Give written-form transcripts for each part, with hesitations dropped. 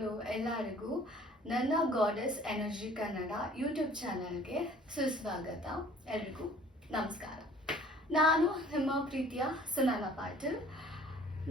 Hello ಎಲ್ಲರಿಗೂ ನನ್ನ goddess energy Kannada YouTube ಚಾನಲ್ಗೆ ಸುಸ್ವಾಗತ. ಎಲ್ರಿಗೂ ನಮಸ್ಕಾರ. ನಾನು ನಿಮ್ಮ ಪ್ರೀತಿಯ ಸುನಾನ ಪಾಟೀಲ್.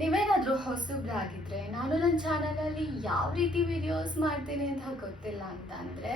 ನೀವೇನಾದರೂ ಹೊಸಬ್ರಾಗಿದ್ದರೆ, ನಾನು ನನ್ನ ಚಾನಲಲ್ಲಿ ಯಾವ ರೀತಿ ವಿಡಿಯೋಸ್ ಮಾಡ್ತೀನಿ ಅಂತ ಗೊತ್ತಿಲ್ಲ ಅಂತ ಅಂದರೆ,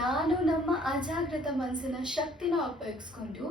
ನಾನು ನಮ್ಮ ಅಜಾಗೃತ ಮನಸ್ಸಿನ ಶಕ್ತಿನ ಉಪಯೋಗಿಸ್ಕೊಂಡು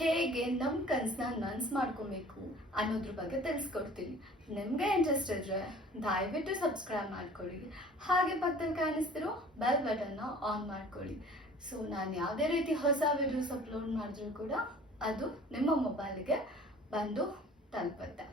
ಹೇಗೆ ನಮ್ಮ ಕನಸನ್ನ ನನ್ಸ್ ಮಾಡ್ಕೊಬೇಕು ಅನ್ನೋದ್ರ ಬಗ್ಗೆ ತಿಳಿಸ್ಕೊಡ್ತೀನಿ. ನಿಮಗೆ ಇಂಟ್ರೆಸ್ಟ್ ಇದ್ದರೆ ದಯವಿಟ್ಟು ಸಬ್ಸ್ಕ್ರೈಬ್ ಮಾಡ್ಕೊಳ್ಳಿ, ಹಾಗೆ ಪಕ್ಕದಲ್ಲಿ ಕಾಣಿಸ್ತಿರೋ ಬೆಲ್ ಬಟನ್ನ ಆನ್ ಮಾಡ್ಕೊಳ್ಳಿ. ಸೊ ನಾನು ಯಾವುದೇ ರೀತಿ ಹೊಸ ವಿಡಿಯೋಸ್ ಅಪ್ಲೋಡ್ ಮಾಡಿದ್ರೂ ಕೂಡ ಅದು ನಿಮ್ಮ ಮೊಬೈಲಿಗೆ ಬಂದು ತಲುಪುತ್ತೆ.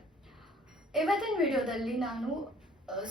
ಇವತ್ತಿನ ವಿಡಿಯೋದಲ್ಲಿ ನಾನು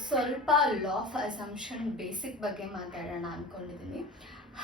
ಸ್ವಲ್ಪ ಲಾ ಆಫ್ ಅಸಂಪ್ಷನ್ ಬೇಸಿಕ್ ಬಗ್ಗೆ ಮಾತಾಡೋಣ ಅಂದ್ಕೊಂಡಿದ್ದೀನಿ.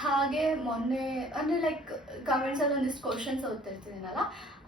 ಹಾಗೆ ಮೊನ್ನೆ ಅಂದರೆ ಲೈಕ್ ಕಮೆಂಟ್ಸಲ್ಲಿ ಒಂದಿಷ್ಟು ಕ್ವಶನ್ಸ್ ಓದ್ತಿರ್ತೀನಲ್ಲ,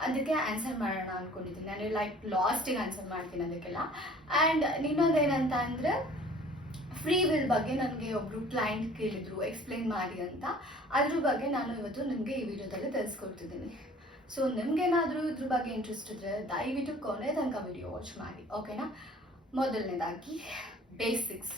ಅದಕ್ಕೆ ಆನ್ಸರ್ ಮಾಡೋಣ ಅಂದ್ಕೊಂಡಿದ್ದೀನಿ. ನಾನು ಲೈಕ್ ಲಾಸ್ಟಿಗೆ ಆನ್ಸರ್ ಮಾಡ್ತೀನಿ ಅದಕ್ಕೆಲ್ಲ. ಆ್ಯಂಡ್ ಇನ್ನೊಂದೇನಂತ ಅಂದರೆ, ಫ್ರೀ ವಿಲ್ ಬಗ್ಗೆ ನನಗೆ ಒಬ್ಬರು ಕ್ಲೈಂಟ್ ಕೇಳಿದರು ಎಕ್ಸ್ಪ್ಲೇನ್ ಮಾಡಿ ಅಂತ. ಅದ್ರ ಬಗ್ಗೆ ನಾನು ಇವತ್ತು ನಿಮಗೆ ಈ ವಿಡಿಯೋದಲ್ಲಿ ತಿಳಿಸ್ಕೊಡ್ತಿದ್ದೀನಿ. ಸೊ ನಿಮ್ಗೇನಾದರೂ ಇದ್ರ ಬಗ್ಗೆ ಇಂಟ್ರೆಸ್ಟ್ ಇದ್ದರೆ ದಯವಿಟ್ಟು ಕೊನೆ ತನಕ ವಿಡಿಯೋ ವಾಚ್ ಮಾಡಿ, ಓಕೆನಾ? ಮೊದಲನೇದಾಗಿ ಬೇಸಿಕ್ಸ್,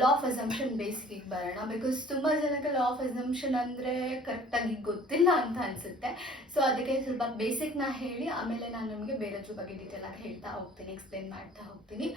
ಲಾ ಆಫ್ ಅಸಂಪ್ಷನ್ ಬೇಸಿಕ್ಕಿಗೆ ಬರೋಣ. ಬಿಕಾಸ್ ತುಂಬ ಜನಕ್ಕೆ ಲಾ ಆಫ್ ಅಸಂಪ್ಷನ್ ಅಂದರೆ ಕರೆಕ್ಟಾಗಿ ಗೊತ್ತಿಲ್ಲ ಅಂತ ಅನಿಸುತ್ತೆ. ಸೊ ಅದಕ್ಕೆ ಸ್ವಲ್ಪ ಬೇಸಿಕ್ನ ಹೇಳಿ ಆಮೇಲೆ ನಾನು ನಿಮಗೆ ಬೇರೆದ್ರ ಬಗ್ಗೆ ಡೀಟೇಲಾಗಿ ಹೇಳ್ತಾ ಹೋಗ್ತೀನಿ, ಎಕ್ಸ್ಪ್ಲೇನ್ ಮಾಡ್ತಾ ಹೋಗ್ತೀನಿ.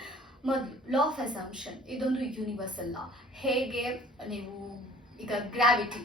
ಮೊದಲು ಲಾ ಆಫ್ ಅಸಂಪ್ಷನ್ ಇದೊಂದು ಯೂನಿವರ್ಸಲ್ ಲಾ. ಹೇಗೆ ನೀವು ಈಗ ಗ್ರಾವಿಟಿ,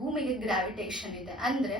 ಭೂಮಿಗೆ ಗ್ರಾವಿಟೇಷನ್ ಇದೆ ಅಂದರೆ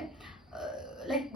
ಲೈಕ್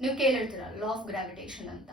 ನೀವು ಕೇಳಿರ್ತೀರ ಲಾ ಆಫ್ ಗ್ರಾವಿಟೇಷನ್ ಅಂತ.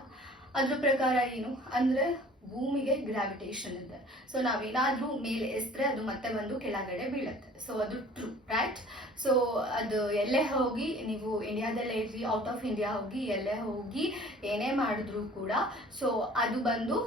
ಅದ್ರ ಪ್ರಕಾರ ಏನು ಅಂದರೆ, ಭೂಮಿಗೆ ಗ್ರಾವಿಟೇಷನ್ ಇದೆ. ಸೊ ನಾವೇನಾದರೂ ಮೇಲೆ ಎಸ್ದ್ರೆ ಅದು ಮತ್ತೆ ಬಂದು ಕೆಳಗಡೆ ಬೀಳುತ್ತೆ. ಸೊ ಅದು ಟ್ರೂ, ರೈಟ್? ಸೊ ಅದು ಎಲ್ಲೇ ಹೋಗಿ, ನೀವು ಇಂಡಿಯಾದಲ್ಲೇ ಇರ್ರಿ, ಔಟ್ ಆಫ್ ಇಂಡಿಯಾ ಹೋಗಿ, ಎಲ್ಲೇ ಹೋಗಿ ಏನೇ ಮಾಡಿದ್ರು ಕೂಡ ಸೊ ಅದು ಬಂದು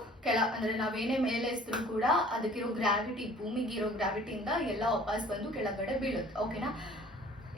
ಅಂದರೆ ನಾವೇನೇ ಮೇಲೆ ಎಸ್ದ್ರು ಕೂಡ ಅದಕ್ಕಿರೋ ಗ್ರಾವಿಟಿ, ಭೂಮಿಗಿರೋ ಗ್ರಾವಿಟಿಯಿಂದ ಎಲ್ಲ ವಾಪಸ್ ಬಂದು ಕೆಳಗಡೆ ಬೀಳುತ್ತೆ, ಓಕೆನಾ?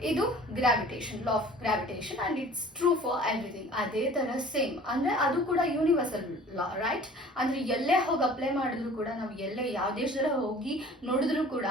ಇದು gravitation, law of gravitation, and it's true for everything. ಅದೇ ಥರ ಸೇಮ್ ಅಂದರೆ ಅದು ಕೂಡ ಯೂನಿವರ್ಸಲ್ ಲಾ, ರೈಟ್? ಅಂದರೆ ಎಲ್ಲೇ ಹೋಗಿ ಅಪ್ಲೈ ಮಾಡಿದ್ರು ಕೂಡ, ನಾವು ಎಲ್ಲೇ ಯಾವ ದೇಶದಲ್ಲಿ ಹೋಗಿ ನೋಡಿದ್ರು ಕೂಡ,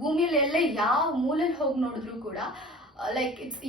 ಭೂಮಿಯಲ್ಲಿ ಎಲ್ಲೇ ಯಾವ ಮೂಲೆಯಲ್ಲಿ ಹೋಗಿ ನೋಡಿದ್ರು ಕೂಡ like it's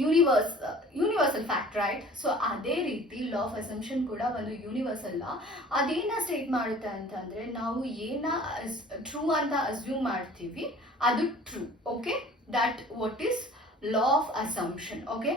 universal fact, right? So ಅದೇ ರೀತಿ ಲಾ ಆಫ್ ಅಸಂಪ್ಷನ್ ಕೂಡ ಒಂದು ಯೂನಿವರ್ಸಲ್ ಲಾ. ಅದೇನ ಸ್ಟೇಟ್ ಮಾಡುತ್ತೆ ಅಂತಂದರೆ, ನಾವು ಏನ ಟ್ರೂ ಅಂತ ಅಸ್ಯೂಮ್ ಮಾಡ್ತೀವಿ ಅದು true, okay? That what is law of assumption, okay?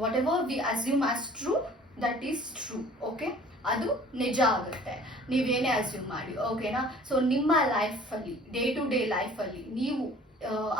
Whatever we assume as true, that is true, okay? ಅದು ನಿಜ ಆಗುತ್ತೆ ನೀವೇನೇ ಅಸ್ಯೂಮ್ ಮಾಡಿ, ಓಕೆನಾ? ಸೊ ನಿಮ್ಮ ಲೈಫಲ್ಲಿ, ಡೇ ಟು ಡೇ ಲೈಫಲ್ಲಿ ನೀವು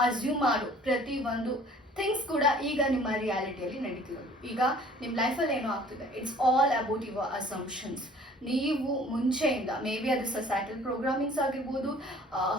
ಅಸ್ಯೂಮ್ ಮಾಡೋ ಪ್ರತಿಯೊಂದು ಥಿಂಗ್ಸ್ ಕೂಡ ಈಗ ನಿಮ್ಮ ರಿಯಾಲಿಟಿಯಲ್ಲಿ ನಡೀತಿರೋದು. ಈಗ ನಿಮ್ಮ ಲೈಫಲ್ಲಿ ಏನೋ ಆಗ್ತಿದೆ, it's all about your assumptions. ನೀವು ಮುಂಚೆಯಿಂದ ಮೇ ಬಿ ಅದು ಸೊಸೈಟಲ್ ಪ್ರೋಗ್ರಾಮಿಂಗ್ಸ್ ಆಗಿರ್ಬೋದು,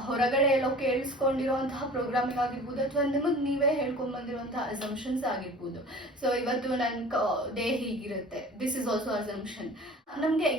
ಹೊರಗಡೆ ಎಲ್ಲೋ ಕೇಳಿಸ್ಕೊಂಡಿರೋಂತಹ ಪ್ರೋಗ್ರಾಮಿಂಗ್ ಆಗಿರ್ಬೋದು, ಅಥವಾ ನಿಮಗೆ ನೀವೇ ಹೇಳ್ಕೊಂಡ್ಬಂದಿರುವಂತಹ ಅಸಂಪ್ಷನ್ಸ್ ಆಗಿರ್ಬೋದು. ಸೊ ಇವತ್ತು ನನ್ನ ಡೇ ಹೀಗಿರುತ್ತೆ, ದಿಸ್ ಇಸ್ ಆಲ್ಸೋ ಅಸಂಪ್ಷನ್. ನಮಗೆ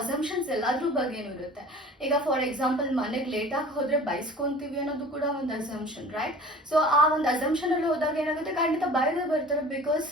ಅಸಂಪ್ಷನ್ಸ್ ಎಲ್ಲಾದ್ರ ಬಗ್ಗೆನೂ ಇರುತ್ತೆ. ಈಗ ಫಾರ್ ಎಕ್ಸಾಂಪಲ್, ಮನೆಗೆ ಲೇಟಾಗಿ ಹೋದರೆ ಬೈಸ್ಕೊತೀವಿ ಅನ್ನೋದು ಕೂಡ ಒಂದು ಅಸಂಪ್ಷನ್, ರೈಟ್? ಸೊ ಆ ಒಂದು ಅಸಂಪ್ಷನಲ್ಲಿ ಹೋದಾಗ ಏನಾಗುತ್ತೆ, ಖಂಡಿತ ಬೈದೇ ಬರ್ತಾರೆ. ಬಿಕಾಸ್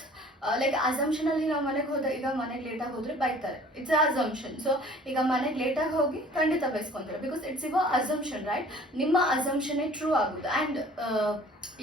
ಲೈಕ್ ಅಸಂಪ್ಷನಲ್ಲಿ ನಾವು ಮನೆಗೆ ಹೋದಾಗ, ಈಗ ಮನೆಗೆ ಲೇಟಾಗಿ ಹೋದರೆ ಬೈತಾರೆ, ಇಟ್ಸ್ ಅ ಅಸಂಪ್ಷನ್. ಸೊ ಈಗ ಮನೆಗೆ ಲೇಟಾಗಿ ಹೋಗಿ ಖಂಡಿತ ಬೈಸ್ಕೊತಾರೆ, because it's your assumption, right? ನಿಮ್ಮ ಅಸಂಪ್ಷನ್ನೇ ಟ್ರೂ ಆಗೋದು. ಆ್ಯಂಡ್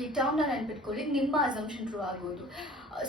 ಈ ಟರ್ಮ್ನ ನೆನ್ಪಿಟ್ಕೊಳ್ಳಿ, ನಿಮ್ಮ ಅಸಂಪ್ಷನ್ ಟ್ರೂ ಆಗೋದು.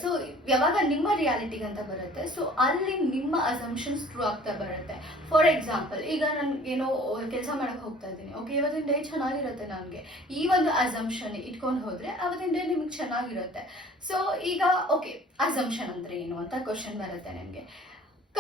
ಸೊ ಯಾವಾಗ ನಿಮ್ಮ ರಿಯಾಲಿಟಿಗೆ ಅಂತ ಬರುತ್ತೆ, ಸೊ ಅಲ್ಲಿ ನಿಮ್ಮ ಅಸಂಪ್ಷನ್ಸ್ ಟ್ರೂ ಆಗ್ತಾ ಬರುತ್ತೆ. ಫಾರ್ ಎಕ್ಸಾಂಪಲ್, ಈಗ ನಾನು ಏನೋ ಕೆಲಸ ಮಾಡೋಕ್ಕೆ ಹೋಗ್ತಾ ಇದ್ದೀನಿ, ಓಕೆ? ಇವತ್ತಿನ ಡೇ ಚೆನ್ನಾಗಿರುತ್ತೆ ನನಗೆ, ಈ ಒಂದು ಅಸಂಪ್ಷನ್ ಇಟ್ಕೊಂಡು ಹೋದರೆ ಅವತ್ತಿನ ಡೇ ನಿಮಗೆ ಚೆನ್ನಾಗಿರುತ್ತೆ. ಸೊ ಈಗ ಓಕೆ, ಅಸಂಪ್ಷನ್ ಅಂದರೆ ಏನು ಅಂತ ಕ್ವಶನ್ ಬರುತ್ತೆ ನಿಮಗೆ.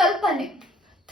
ಕಲ್ಪನೆ,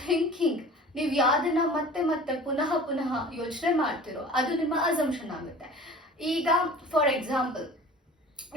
ಥಿಂಕಿಂಗ್, ನೀವು ಯಾವುದನ್ನ ಮತ್ತೆ ಮತ್ತೆ ಪುನಃ ಪುನಃ ಯೋಚನೆ ಮಾಡ್ತಿರೋ ಅದು ನಿಮ್ಮ ಅಸಂಪ್ಷನ್ ಆಗುತ್ತೆ. ಈಗ ಫಾರ್ ಎಕ್ಸಾಂಪಲ್,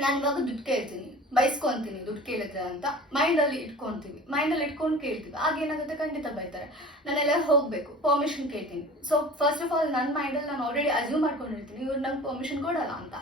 ನಾನು ಇವಾಗ ದುಡ್ಡು ಕೇಳ್ತೀನಿ, ಬೈಸ್ಕೊತೀನಿ ದುಡ್ಡು ಕೇಳಿದ್ರೆ ಅಂತ ಮೈಂಡಲ್ಲಿ ಇಟ್ಕೊಂಡು ಕೇಳ್ತೀವಿ. ಆಗೇನಾಗುತ್ತೆ, ಖಂಡಿತ ಬೈತಾರೆ. ನಾನೆಲ್ಲ ಹೋಗಬೇಕು, ಪರ್ಮಿಷನ್ ಕೇಳ್ತೀನಿ. ಸೊ ಫಸ್ಟ್ ಆಫ್ ಆಲ್ ನನ್ನ ಮೈಂಡಲ್ಲಿ ನಾನು ಆಲ್ರೆಡಿ ಅಸ್ಯೂಮ್ ಮಾಡ್ಕೊಂಡಿರ್ತೀನಿ ಇವ್ರು ನಂಗೆ ಪರ್ಮಿಷನ್ ಕೊಡಲ್ಲ ಅಂತ.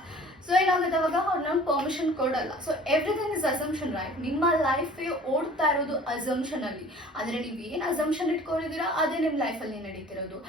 ಸೊ ಏನಾಗುತ್ತೆ, ಅವಾಗ ಅವ್ರು ನಂಗೆ ಪರ್ಮಿಷನ್ ಕೊಡಲ್ಲ. So everything is assumption, right? ನಿಮ್ಮ ಲೈಫೇ ಓಡ್ತಾ ಇರೋದು ಅಸಂಪ್ಷನಲ್ಲಿ. ಅಂದರೆ ನೀವು ಏನು ಅಸಂಪ್ಷನ್ ಇಟ್ಕೊಂಡಿದ್ದೀರಾ ಅದೇ ನಿಮ್ಮ ಲೈಫಲ್ಲಿ ನಡೀತಿರೋದು.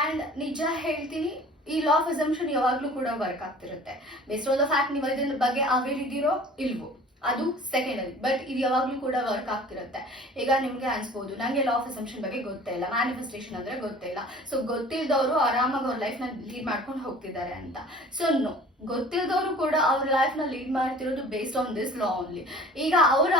ಆ್ಯಂಡ್ ನಿಜ ಹೇಳ್ತೀನಿ, ಈ ಲಾ ಆಫ್ ಅಸಂಪ್ಷನ್ ಯಾವಾಗಲೂ ಕೂಡ ವರ್ಕ್ ಆಗ್ತಿರುತ್ತೆ. ಬೇಸ್ಡ್ ಆನ್ ದ ಫ್ಯಾಕ್ಟ್ ನೀವು ಇದನ್ನ ಬಗ್ಗೆ ಅವೇರ್ ಇದ್ದೀರೋ ಇಲ್ವೋ. ಅದು ಸೆಕೆಂಡರಿ. ಬಟ್ ಇದು ಯಾವಾಗಲೂ ಕೂಡ ವರ್ಕ್ ಆಗ್ತಿರುತ್ತೆ. ಈಗ ನಿಮಗೆ ಅನ್ಸ್ಬೋದು ನನಗೆ ಲಾ ಆಫ್ ಅಸಂಪ್ಷನ್ ಬಗ್ಗೆ ಗೊತ್ತೇ ಇಲ್ಲ, ಮ್ಯಾನಿಫೆಸ್ಟೇಷನ್ ಅಂದ್ರೆ ಗೊತ್ತೇ ಇಲ್ಲ, ಸೊ ಗೊತ್ತಿಲ್ಲದವರು ಆರಾಮಾಗಿ ಅವ್ರ ಲೈಫ್ನ ಲೀಡ್ ಮಾಡ್ಕೊಂಡು ಹೋಗ್ತಿದ್ದಾರೆ ಅಂತ. ಸೊ ನೋ, ಗೊತ್ತಿಲ್ಲದವರು ಕೂಡ ಅವ್ರ ಲೈಫ್ನ ಲೀಡ್ ಮಾಡ್ತಿರೋದು based on this law only. ಈಗ ಅವರ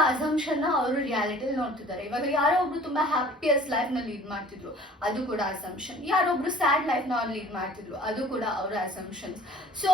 ಅಸಂಪ್ಷನ್ನ ಅವರು ರಿಯಾಲಿಟಿಲಿ ನೋಡ್ತಿದ್ದಾರೆ. ಇವಾಗ ಯಾರೋ ಒಬ್ರು ತುಂಬಾ ಹ್ಯಾಪಿಯಸ್ಟ್ ಲೈಫ್ನ ಲೀಡ್ ಮಾಡ್ತಿದ್ರು, ಅದು ಕೂಡ ಅಸಂಪ್ಷನ್. ಯಾರೊಬ್ರು ಸ್ಯಾಡ್ ಲೈಫ್ನ ಅವ್ರು ಲೀಡ್ ಮಾಡ್ತಿದ್ರು, ಅದು ಕೂಡ ಅವರ assumptions. So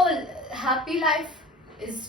happy life is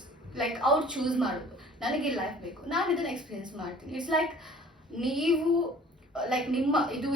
like ಅವ್ರು ಚೂಸ್ ಮಾಡೋದು, ನನಗೆ ಲೈಫ್ ಬೇಕು, ನಾನು ಇದನ್ನ ಎಕ್ಸ್ಪೀರಿಯನ್ಸ್ ಮಾಡ್ತೀನಿ. ಇಟ್ಸ್ ಲೈಕ್ ನೀವು ಲೈಕ್ ನಿಮ್ಮ ಇದು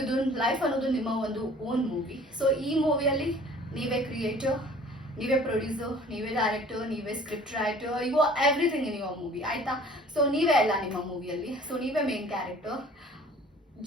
ಲೈಫ್ ಅನ್ನೋದು ನಿಮ್ಮ ಒಂದು ಓನ್ ಮೂವಿ. ಸೊ ಈ ಮೂವಿಯಲ್ಲಿ ನೀವೇ ಕ್ರಿಯೇಟರ್, ನೀವೇ ಪ್ರೊಡ್ಯೂಸರ್, ನೀವೇ ಡೈರೆಕ್ಟರ್, ನೀವೇ script writer, you are everything in your movie, ಆಯ್ತಾ? ಸೊ ನೀವೇ ಅಲ್ಲ ನಿಮ್ಮ ಮೂವಿಯಲ್ಲಿ, ಸೊ ನೀವೇ ಮೇನ್ ಕ್ಯಾರೆಕ್ಟರ್.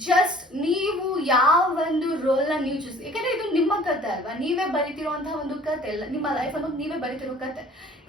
ಜಸ್ಟ್ ನೀವು ಯಾವ ಒಂದು ರೋಲ್ನ ನೀವು ಚೂಸ್, ಯಾಕಂದ್ರೆ ಇದು ನಿಮ್ಮ ಕತೆ ಅಲ್ವಾ, ನೀವೇ ಬರಿತಿರುವಂತಹ ಒಂದು ಕತೆ ಅಲ್ಲ, ನಿಮ್ಮ ಲೈಫ್ ಅನ್ನೋದು ನೀವೇ ಬರಿತಿರೋ ಕತೆ.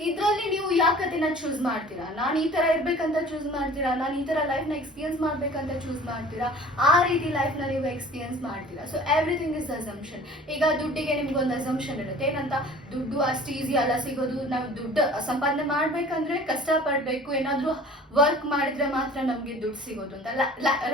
ಇದರಲ್ಲಿ ನೀವು ಯಾವ ಕತೆನ ಚೂಸ್ ಮಾಡ್ತೀರಾ? ನಾನು ಈ ತರ ಇರ್ಬೇಕಂತ ಚೂಸ್ ಮಾಡ್ತೀರಾ? ನಾನು ಈ ತರ ಲೈಫ್ನ ಎಕ್ಸ್ಪೀರಿಯನ್ಸ್ ಮಾಡ್ಬೇಕಂತ ಚೂಸ್ ಮಾಡ್ತೀರಾ? ಆ ರೀತಿ ಲೈಫ್ನ ನೀವು ಎಕ್ಸ್ಪೀರಿಯನ್ಸ್ ಮಾಡ್ತೀರಾ? So everything is assumption. ಈಗ ದುಡ್ಡಿಗೆ ನಿಮ್ಗೊಂದು ಅಸಂಪ್ಷನ್ ಇರುತ್ತೆ, ಏನಂತ? ದುಡ್ಡು ಅಷ್ಟು ಈಸಿ ಅಲ್ಲ ಸಿಗೋದು, ನಾವು ದುಡ್ಡು ಸಂಪಾದನೆ ಮಾಡ್ಬೇಕಂದ್ರೆ ಕಷ್ಟಪಡ್ಬೇಕು, ಏನಾದ್ರೂ ವರ್ಕ್ ಮಾಡಿದ್ರೆ ಮಾತ್ರ ನಮ್ಗೆ ದುಡ್ಡು ಸಿಗೋದು ಅಂತ,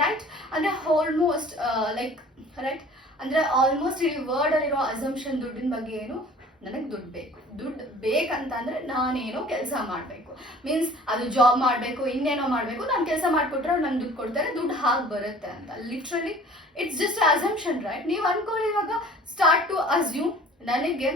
ರೈಟ್? ಅಂದ್ರೆ ಆಲ್ಮೋಸ್ಟ್ ಲೈಕ್ ರೈಟ್, ಅಂದ್ರೆ ಆಲ್ಮೋಸ್ಟ್ ಈ ವರ್ಡ್ ಅಲ್ಲಿರೋ ಅಸಂಪ್ಷನ್ ದುಡ್ಡಿನ ಬಗ್ಗೆ ಏನು, ನನಗೆ ದುಡ್ಡು ಬೇಕು, ದುಡ್ಡು ಬೇಕಂತ ಅಂದ್ರೆ ನಾನೇನೋ ಕೆಲಸ ಮಾಡಬೇಕು, ಮೀನ್ಸ್ ಅದು ಜಾಬ್ ಮಾಡಬೇಕು, ಇನ್ನೇನೋ ಮಾಡಬೇಕು, ನಾನು ಕೆಲಸ ಮಾಡಿಕೊಟ್ರೆ ಅವ್ರು ನಂಗೆ ದುಡ್ಡು ಕೊಡ್ತಾರೆ, ದುಡ್ಡು ಹಾಗೆ ಬರುತ್ತೆ ಅಂತ. Literally it's just assumption, right? ನೀವು ಅನ್ಕೊಳ್ಳಿ, ಇವಾಗ ಸ್ಟಾರ್ಟ್ ಟು ಅಸ್ಯೂಮ್ ನನಗೆ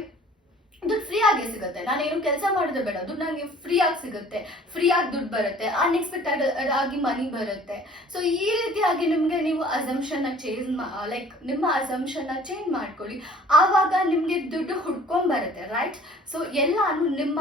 ದುಡ್ಡು ಫ್ರೀ ಆಗಿ ಸಿಗುತ್ತೆ, ನಾನೇನು ಕೆಲಸ ಮಾಡೋದು ಬೇಡ, ದುಡ್ಡು ನನಗೆ ಫ್ರೀ ಆಗಿ ಸಿಗುತ್ತೆ, ಫ್ರೀ ಆಗಿ ದುಡ್ಡು ಬರುತ್ತೆ, ಅನ್ಎಕ್ಸ್ಪೆಕ್ಟೆಡ್ ಆಗಿ ಮನಿ ಬರುತ್ತೆ. ಸೊ ಈ ರೀತಿಯಾಗಿ ನಿಮಗೆ ನೀವು ಅಸಂಪ್ಷನ್ನ ಚೇಂಜ್ ಲೈಕ್ ನಿಮ್ಮ ಅಸಂಪ್ಷನ್ನ ಚೇಂಜ್ ಮಾಡ್ಕೊಳ್ಳಿ, ಆವಾಗ ನಿಮಗೆ ದುಡ್ಡು ಹುಡ್ಕೊಂಡ್ ಬರುತ್ತೆ, ರೈಟ್? ಸೊ ಎಲ್ಲಾನು ನಿಮ್ಮ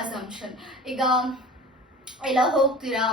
ಅಸಂಪ್ಷನ್. ಈಗ ಎಲ್ಲ ಹೋಗ್ತೀರಾ,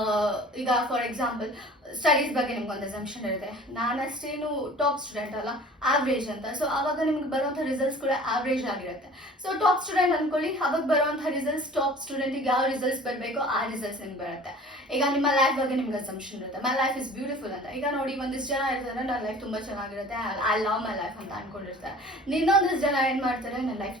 ಈಗ ಫಾರ್ ಎಕ್ಸಾಂಪಲ್ ಸ್ಟಡೀಸ್ ಬಗ್ಗೆ ನಿಮ್ಗೊಂದು ಅಸಂಪ್ಷನ್ ಇರುತ್ತೆ, ನಾನಷ್ಟೇನು ಟಾಪ್ ಸ್ಟೂಡೆಂಟ್ ಅಲ್ಲ, ಆವ್ರೇಜ್ ಅಂತ. ಸೊ ಆವಾಗ ನಿಮ್ಗೆ ಬರುವಂಥ ರಿಸಲ್ಟ್ಸ್ ಕೂಡ ಆವ್ರೇಜ್ ಆಗಿರುತ್ತೆ. ಸೊ ಟಾಪ್ ಸ್ಟೂಡೆಂಟ್ ಅನ್ಕೊಳ್ಳಿ, ಅವಾಗ ಬರುವಂಥ ರಿಸಲ್ಟ್ಸ್, ಟಾಪ್ ಸ್ಟೂಡೆಂಟಿಗೆ ಯಾವ ರಿಸಲ್ಟ್ಸ್ ಬರಬೇಕೋ ಆ ರಿಸಲ್ಟ್ಸ್ ನಿಮ್ಗೆ ಬರುತ್ತೆ. ಈಗ ನಿಮ್ಮ ಲೈಫ್ ಬಗ್ಗೆ ನಿಮ್ಗೆ ಅಸಂಪ್ಷನ್ ಇರುತ್ತೆ, ಮೈ ಲೈಫ್ ಇಸ್ ಬ್ಯೂಟಿಫುಲ್ ಅಂತ. ಈಗ ನೋಡಿ, ಒಂದಿಷ್ಟು ಜನ ಇರ್ತಾರೆ, ನನ್ನ ಲೈಫ್ ತುಂಬ ಚೆನ್ನಾಗಿರುತ್ತೆ, ಐ ಲವ್ ಮೈ ಲೈಫ್ ಅಂತ ಅನ್ಕೊಂಡಿರ್ತಾರೆ. ಇನ್ನೊಂದಿಷ್ಟು ಜನ ಏನು ಮಾಡ್ತಾರೆ, ನನ್ನ ಲೈಫ್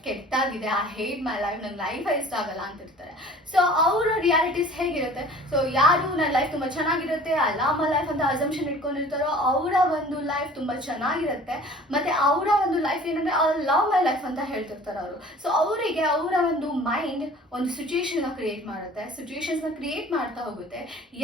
ಕೆಟ್ಟಾಗಿದೆ, ಐ ಹೇಟ್ ಮೈ ಲೈಫ್, ನನ್ನ ಲೈಫ್ ಇಷ್ಟ ಆಗಲ್ಲ ಅಂತ ಇರ್ತಾರೆ. ಸೊ ಅವರ ರಿಯಾಲಿಟೀಸ್ ಹೇಗಿರುತ್ತೆ? ಸೊ ಯಾರು ನನ್ನ ಲೈಫ್ ತುಂಬ ಚೆನ್ನಾಗಿರುತ್ತೆ, ಐ ಲವ್ ಮೈ ಲೈಫ್ ಅಂತ ಅಸಂಪ್ಷನ್ ಇಟ್ಕೊಂಡಿರ್ತಾರೋ ಅವರ ಒಂದು ಲೈಫ್ ತುಂಬಾ ಚೆನ್ನಾಗಿರುತ್ತೆ, ಮತ್ತೆ ಅವರ ಒಂದು ಲೈಫ್ ಏನಂದ್ರೆ ಐ ಲವ್ ಮೈ ಲೈಫ್ ಅಂತ ಹೇಳ್ತಿರ್ತಾರೆ ಅವರು. ಸೊ ಅವರಿಗೆ ಅವರ ಒಂದು ಮೈಂಡ್ ಒಂದು ಸಿಚುಯೇಷನ್ ಕ್ರಿಯೇಟ್ ಮಾಡುತ್ತೆ, ಸಿಚುಯೇಷನ್ಸ್ ಕ್ರಿಯೇಟ್ ಮಾಡ್ತಾ ಹೋಗುತ್ತೆ,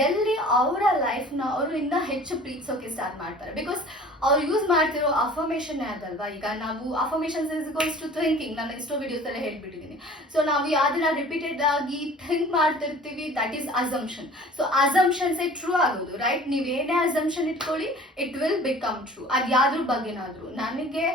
ಎಲ್ಲಿ ಅವರ ಲೈಫ್ನ ಅವರು ಇನ್ನ ಹೆಚ್ಚು ಪ್ರೀತಿಸೋಕೆ ಸ್ಟಾರ್ಟ್ ಮಾಡ್ತಾರೆ. ಬಿಕಾಸ್ ಅವ್ರು ಯೂಸ್ ಮಾಡ್ತಿರೋ ಅಫರ್ಮೇಷನ್ ಅದಲ್ವಾ. ಈಗ ನಾವು affirmations is equals to thinking, ನಾನು ಎಷ್ಟೋ ವಿಡಿಯೋಸ್ ಎಲ್ಲ ಹೇಳ್ಬಿಟ್ಟಿದ್ದೀನಿ. ಸೊ ನಾವು ಯಾವ್ದನ್ನ ರಿಪೀಟೆಡ್ ಆಗಿ ಥಿಂಕ್ ಮಾಡ್ತಿರ್ತೀವಿ, ದಟ್ ಈಸ್ ಅಸಂಪ್ಷನ್. ಸೊ ಅಸಂಪ್ಷನ್ಸೇ ಟ್ರೂ ಆಗೋದು, ರೈಟ್? ನೀವೇನೇ ಅಸಂಪ್ಷನ್ ಇಟ್ಕೊಳ್ಳಿ, ಇಟ್ ವಿಲ್ ಬಿಕಮ್ ಟ್ರೂ. ಅದು ಯಾವ್ದ್ರ ಬಗ್ಗೆನಾದ್ರೂ. ನನಗೆ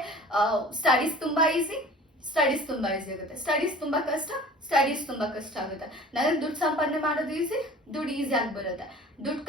ಸ್ಟಡೀಸ್ ತುಂಬಾ ಈಸಿ ಆಗುತ್ತೆ, ಸ್ಟಡೀಸ್ ತುಂಬಾ ಕಷ್ಟ ಆಗುತ್ತೆ. ನನಗೆ ದುಡ್ಡು ಸಂಪಾದನೆ ಮಾಡೋದು ಈಸಿ, ದುಡ್ಡು ಈಸಿಯಾಗಿ ಬರುತ್ತೆ. ದುಡ್ಡು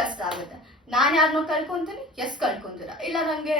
ಕಷ್ಟ ಆಗುತ್ತೆ. ನಾನು ಯಾರನ್ನೋ ಕಳ್ಕೊಂತೀನಿ, ಕಳ್ಕೊಂತೀರ. ಇಲ್ಲ ನನಗೆ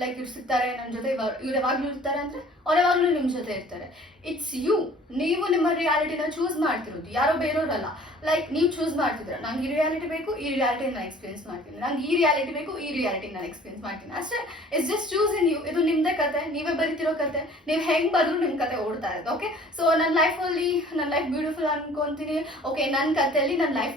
ಲೈಕ್ ಇವ್ರು ಸಿಗ್ತಾರೆ ನನ್ನ ಜೊತೆ, ಇವ್ರು ಯಾವಾಗ್ಲೂ ಇರ್ತಾರೆ ಅಂದ್ರೆ ಅವ್ರು ಯಾವಾಗ್ಲೂ ನಿಮ್ಮ ಜೊತೆ ಇರ್ತಾರೆ. ಇಟ್ಸ್ ಯು, ನೀವು ನಿಮ್ಮ ರಿಯಾಲಿಟಿನ ಚೂಸ್ ಮಾಡ್ತಿರೋದು, ಯಾರೋ ಬೇರೆಯವರಲ್ಲ. ಲೈಕ್ ನೀವು ಚೂಸ್ ಮಾಡ್ತಿದ್ರ, ನಂಗೆ ಈ ರಿಯಾಲಿಟಿ ಬೇಕು, ಈ ರಿಯಾಲಿಟಿ ನಾನು ಎಕ್ಸ್ಪೀರಿಯನ್ಸ್ ಮಾಡ್ತೀನಿ, ನಂಗೆ ಈ ರಿಯಾಲಿಟಿ ಬೇಕು, ಈ ರಿಯಾಲಿಟಿ ನಾನು ಎಕ್ಸ್ಪೀರಿಯನ್ಸ್ ಮಾಡ್ತೀನಿ, ಅಷ್ಟೇ. It's just choose in you. ಇದು ನಿಮ್ದೇ ಕತೆ, ನೀವೇ ಬರೀತಿರೋ ಕತೆ, ನೀವು ಹೆಂಗ್ ಬದ್ರು ನಿಮ್ ಕತೆ ಓಡ್ತಾ ಇರೋದು. ಓಕೆ, ಸೊ ನನ್ನ ಲೈಫ್ ಬ್ಯೂಟಿಫುಲ್ ಅನ್ಕೊಂತೀನಿ, ಓಕೆ, ನನ್ನ ಕತೆಯಲ್ಲಿ ನನ್ನ ಲೈಫ್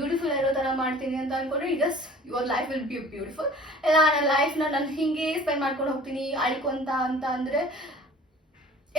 ಬ್ಯೂಟಿಫುಲ್ ಇರೋ ತರ ಮಾಡ್ತೀನಿ ಅಂತ ಅನ್ಕೊಂಡ್ರೆ just your life will be beautiful. ಇಲ್ಲ ನನ್ನ ಲೈಫ್ನ ನಾನು ಹಿಂಗೆ ಸ್ಪೆಂಡ್ ಮಾಡ್ಕೊಂಡು ಹೋಗ್ತೀನಿ ಅಳ್ಕೊಂತ ಅಂತ ಅಂದ್ರೆ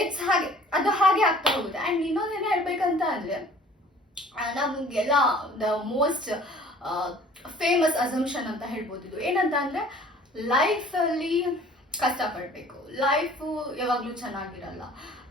ಇಟ್ಸ್ ಹಾಗೆ ಆಗ್ತಾ ಹೋಗುತ್ತೆ. ಅಂಡ್ ಇನ್ನೊಂದೇನು ಹೇಳ್ಬೇಕಂತ ಅಂದ್ರೆ, ನಮಗೆಲ್ಲ ದ ಮೋಸ್ಟ್ ಫೇಮಸ್ ಅಸಂಪ್ಷನ್ ಅಂತ ಹೇಳ್ಬೋದು ಇದು. ಏನಂತ ಅಂದ್ರೆ, ಲೈಫಲ್ಲಿ ಕಷ್ಟಪಡಬೇಕು, ಲೈಫು ಯಾವಾಗಲೂ ಚೆನ್ನಾಗಿರಲ್ಲ.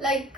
ಲೈಕ್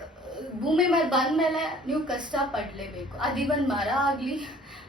ಭೂಮಿ ಮೇಲೆ ಬಂದಮೇಲೆ ನೀವು ಕಷ್ಟಪಡಲೇಬೇಕು. ಅದು ಇವನ್ ಮರ ಆಗಲಿ,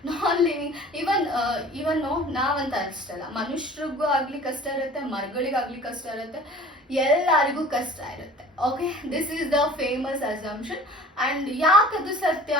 ನಾನ್ ಲಿವಿಂಗ್, ಇವನ್ ನಾವಂತ ಅಷ್ಟಲ್ಲ, ಮನುಷ್ಯರಿಗೂ ಆಗಲಿ ಕಷ್ಟ ಇರುತ್ತೆ, ಮರಗಳಿಗಾಗಲಿ ಕಷ್ಟ ಇರುತ್ತೆ, ಎಲ್ಲರಿಗೂ ಕಷ್ಟ ಇರುತ್ತೆ. Okay, this is the famous assumption. And ಯಾಕದು ಸತ್ಯ?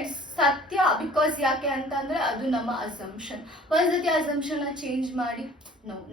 ಇಟ್ಸ್ ಸತ್ಯ ಬಿಕಾಸ್ ಯಾಕೆ ಅಂತಂದ್ರೆ ಅದು ನಮ್ಮ ಅಸಂಪ್ಷನ್. ಒಂದ್ಸತಿ ಅಸಂಪ್ಷನ್ ಚೇಂಜ್ ಮಾಡಿ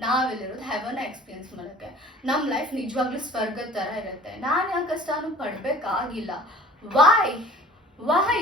ನಾವೆಲ್ಲಿರೋದು ಹೆವನ್ ಎಕ್ಸ್ಪೀರಿಯನ್ಸ್ ಮಾಡೋಕ್ಕೆ. ನಮ್ಮ ಲೈಫ್ ನಿಜವಾಗ್ಲೂ ಸ್ವರ್ಗದ ಥರ ಇರುತ್ತೆ. ನಾನು ಯಾಕೆ ಕಷ್ಟನೂ ಪಡಬೇಕಾಗಿಲ್ಲ. ವೈ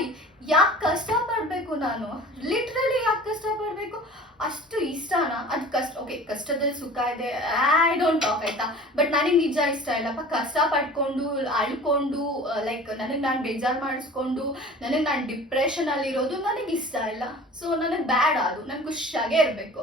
ಯಾಕೆ ಕಷ್ಟಪಡಬೇಕು? ನಾನು ಲಿಟ್ರಲಿ ಯಾಕೆ ಕಷ್ಟಪಡಬೇಕು? ಅಷ್ಟು ಇಷ್ಟನಾ? ಅದು ಕಷ್ಟ. ಓಕೆ, ಕಷ್ಟದಲ್ಲಿ ಸುಖ ಇದೆ, ಐ ಡೋಂಟ್ ಟಾಕ್ ಆಯ್ತಾ. ಬಟ್ ನನಗೆ ನಿಜ ಇಷ್ಟ ಇಲ್ಲಪ್ಪ, ಕಷ್ಟಪಟ್ಕೊಂಡು ಅಳ್ಕೊಂಡು ಲೈಕ್ ನನಗೆ ನಾನು ಬೇಜಾರು ಮಾಡಿಸ್ಕೊಂಡು ನನಗೆ ನಾನು ಡಿಪ್ರೆಷನ್ ಅಲ್ಲಿ ಇರೋದು ನನಗೆ ಇಷ್ಟ ಇಲ್ಲ. ಸೊ ನನಗೆ ಬ್ಯಾಡ್, ಅದು ನನ್ಗೆ ಖುಷಿಯಾಗೇ ಇರಬೇಕು.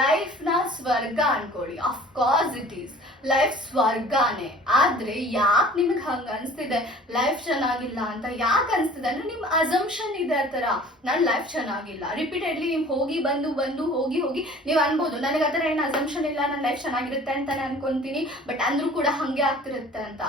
ಲೈಫ್ನ ಸ್ವರ್ಗ ಅನ್ಕೊಳ್ಳಿ, ಅಫ್ಕೋರ್ಸ್ ಇಟ್ ಈಸ್ ಲೈಫ್ ಸ್ವರ್ಗಾನೇ. ಆದ್ರೆ ಯಾಕೆ ನಿಮಗೆ ಹಂಗ ಅನ್ಸ್ತಿದೆ ಲೈಫ್ ಚೆನ್ನಾಗಿಲ್ಲ ಅಂತ? ಯಾಕೆ ಅನ್ಸ್ತಿದೆ ಅಂದ್ರೆ ನಿಮ್ಮ ಅಸಂಪ್ಷನ್ ಇದೆ ಆ ಥರ, ನನ್ನ ಲೈಫ್ ಚೆನ್ನಾಗಿಲ್ಲ. ರಿಪೀಟೆಡ್ಲಿ ನೀವು ಹೋಗಿ ಬಂದು ಹೋಗಿ ನೀವು ಅನ್ಬೋದು ನನಗೆ ಆ ಥರ ಏನು ಅಸಂಪ್ಷನ್ ಇಲ್ಲ, ನನ್ನ ಲೈಫ್ ಚೆನ್ನಾಗಿರುತ್ತೆ ಅಂತಾನೆ ಅನ್ಕೊಂತೀನಿ, ಬಟ್ ಅಂದ್ರೂ ಕೂಡ ಹಂಗೆ ಆಗ್ತಿರುತ್ತೆ ಅಂತ.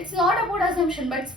It's not about assumption, but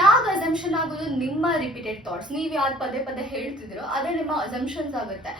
ಯಾವ್ದು ಅಸಂಪ್ಷನ್ ಆಗೋದು? ನಿಮ್ಮ ರಿಪೀಟೆಡ್ ಥಾಟ್ಸ್. ನೀವು ಯಾವ್ದು ಪದೇ ಪದೇ ಹೇಳ್ತಿದ್ದೀರೋ ಅದೇ ನಿಮ್ಮ ಅಸಂಪ್ಷನ್ಸ್ ಆಗುತ್ತೆ.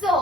ಸೊ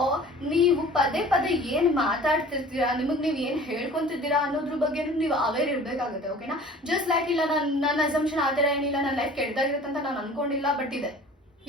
ನೀವು ಪದೇ ಪದೇ ಏನು ಮಾತಾಡ್ತಿರ್ತೀರಾ, ನಿಮಗೆ ನೀವು ಏನು ಹೇಳ್ಕೊಂತಿದ್ದೀರಾ ಅನ್ನೋದ್ರ ಬಗ್ಗೆ ನೀವು ಅವೇರ್ ಇರಬೇಕಾಗುತ್ತೆ. ಓಕೆನಾ? ಜಸ್ಟ್ ಲೈಕ್ ಇಲ್ಲ ನನ್ನ ಅಸಂಪ್ಷನ್ ಆ ಥರ ಏನಿಲ್ಲ, ನನ್ನ ಲೈಫ್ ಕೆಟ್ಟದಾಗಿರುತ್ತೆ ಅಂತ ನಾನು ಅನ್ಕೊಂಡಿಲ್ಲ, ಬಟ್ ಇದೆ.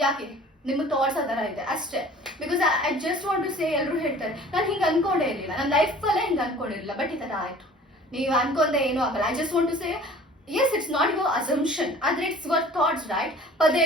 ಯಾಕೆ ನಿಮ್ಮ ಥಾಟ್ಸ್ ಆ ಥರ ಇದೆ ಅಷ್ಟೇ. Because I just want to say, ಎಲ್ಲರೂ ಹೇಳ್ತಾರೆ ನಾನು ಹಿಂಗೆ ಅನ್ಕೊಂಡೇ ಇರಲಿಲ್ಲ, ನನ್ನ ಲೈಫಲ್ಲೇ ಹಿಂಗೆ ಅನ್ಕೊಂಡಿರಲಿಲ್ಲ, ಬಟ್ ಈ ಥರ ಆಯಿತು. ನೀವು ಅನ್ಕೊಂಡೆ ಏನೂ ಆಗಲ್ಲ. I just want to say yes, it's not your assumption, ಆದ್ರೆ ಇಟ್ಸ್ ಯುವರ್ ಥಾಟ್ಸ್, ರೈಟ್? ಪದೇ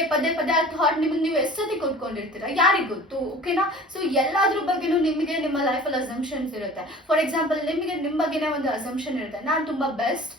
ಆ ಥಾಟ್ ನಿಮಗೆ ನೀವು ಎಷ್ಟೊತ್ತಿ ಕೊಟ್ಕೊಂಡಿರ್ತೀರಾ ಯಾರಿಗೆ ಗೊತ್ತು? ಓಕೆನಾ? ಸೊ ಎಲ್ಲಾದ್ರ ಬಗ್ಗೆನೂ ನಿಮಗೆ ನಿಮ್ಮ ಲೈಫಲ್ಲಿ ಅಸಂಪ್ಷನ್ಸ್ ಇರುತ್ತೆ. ಫಾರ್ ಎಕ್ಸಾಂಪಲ್, ನಿಮಗೆ ನಿಮ್ಮ ಬಗ್ಗೆನೇ ಒಂದು ಅಸಂಪ್ಷನ್ ಇರುತ್ತೆ, ನಾನು ತುಂಬ ಬೆಸ್ಟ್,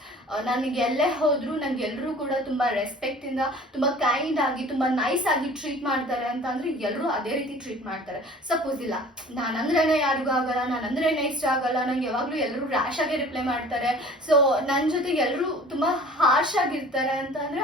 ನನಗೆ ಎಲ್ಲೇ ಹೋದ್ರು ನಂಗೆ ಎಲ್ಲರೂ ಕೂಡ ತುಂಬ ರೆಸ್ಪೆಕ್ಟ್ ಇಂದ, ತುಂಬ ಕೈಂಡ್ ಆಗಿ, ತುಂಬ ನೈಸ್ ಆಗಿ ಟ್ರೀಟ್ ಮಾಡ್ತಾರೆ ಅಂತ ಅಂದ್ರೆ ಎಲ್ಲರೂ ಅದೇ ರೀತಿ ಟ್ರೀಟ್ ಮಾಡ್ತಾರೆ. ಸಪೋಸ್ ಇಲ್ಲ, ನಾನಂದ್ರೇನೆ ಯಾರಿಗೂ ಆಗಲ್ಲ, ನಾನಂದ್ರೇನೆ ಇಷ್ಟ ಆಗಲ್ಲ, ನಂಗೆ ಯಾವಾಗಲೂ ಎಲ್ಲರೂ ರ್ಯಾಶ್ ಆಗಿ ರಿಪ್ಲೈ ಮಾಡ್ತಾರೆ, ಸೊ ನನ್ನ ಜೊತೆಗೆ ಎಲ್ಲರೂ ತುಂಬ ಹಾರ್ಶ್ ಆಗಿರ್ತಾರೆ ಅಂತ ಅಂದ್ರೆ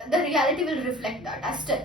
the reality will reflect that ಅಷ್ಟೇ.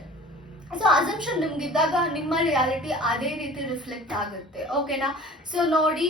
ಸೊ ಅಸಂಪ್ಷನ್ ನಿಮ್ಗಿದ್ದಾಗ ನಿಮ್ಮ ರಿಯಾಲಿಟಿ ಅದೇ ರೀತಿ ರಿಫ್ಲೆಕ್ಟ್ ಆಗುತ್ತೆ. ಓಕೆನಾ? ಸೊ ನೋಡಿ,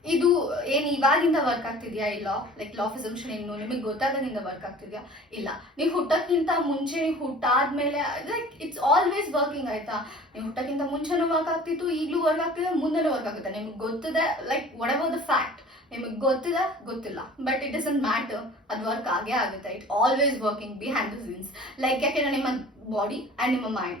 ಇದು ಏನು ಇವಾಗಿಂದ ವರ್ಕ್ ಆಗ್ತಿದ್ಯಾ? ಇಲ್ಲ. ಲೈಕ್ ಲಾ ಆಫ್ ಅಸಂಪ್ಷನ್ ಏನು ನಿಮಗೆ ಗೊತ್ತಾಗದಿಂದ ವರ್ಕ್ ಆಗ್ತಿದ್ಯಾ? ಇಲ್ಲ. ನೀವು ಹುಟ್ಟಕ್ಕಿಂತ ಮುಂಚೆ, ನೀವು ಹುಟ್ಟಾದ್ಮೇಲೆ, ಲೈಕ್ ಇಟ್ಸ್ ಆಲ್ವೇಸ್ ವರ್ಕಿಂಗ್, ಆಯ್ತಾ? ನೀವು ಹುಟ್ಟಕ್ಕಿಂತ ಮುಂಚೆನೂ ವರ್ಕ್ ಆಗ್ತಿತ್ತು, ಈಗಲೂ ವರ್ಕ್ ಆಗ್ತಿದೆ, ಮುಂದೆನೂ ವರ್ಕ್ ಆಗುತ್ತೆ. ನಿಮ್ಗೆ ಗೊತ್ತಿದೆ, like what ever the fact, ನಿಮಗೆ ಗೊತ್ತಿದೆ ಗೊತ್ತಿಲ್ಲ, ಬಟ್ ಇಟ್ ಡಸಂಟ್ ಮ್ಯಾಟರ್, ಅದು ವರ್ಕ್ ಆಗೇ ಆಗುತ್ತೆ. It always working behind the scenes. Like ಯಾಕೆಂದ್ರೆ ನಿಮ್ಮ ಬಾಡಿ ಆ್ಯಂಡ್ ನಿಮ್ಮ ಮೈಂಡ್,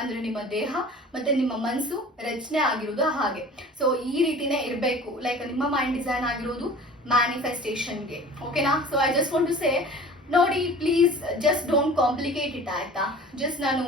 ಅಂದರೆ ನಿಮ್ಮ ದೇಹ ಮತ್ತು ನಿಮ್ಮ ಮನಸ್ಸು ರಚನೆ ಆಗಿರೋದು ಹಾಗೆ. ಸೊ ಈ ರೀತಿನೇ ಇರಬೇಕು. ಲೈಕ್ ನಿಮ್ಮ ಮೈಂಡ್ ಡಿಸೈನ್ ಆಗಿರೋದು ಮ್ಯಾನಿಫೆಸ್ಟೇಷನ್ಗೆ. ಓಕೆನಾ? So I just want to say, ನೋಡಿ please just don't complicate it, ಆಯ್ತಾ? ಜಸ್ಟ್ ನಾನು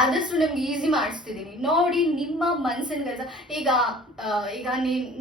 ಆದಷ್ಟು ನಿಮ್ಗೆ ಈಸಿ ಮಾಡಿಸ್ತಿದ್ದೀನಿ. ನೋಡಿ, ನಿಮ್ಮ ಮನಸ್ಸಿನ ಕೆಲಸ, ಈಗ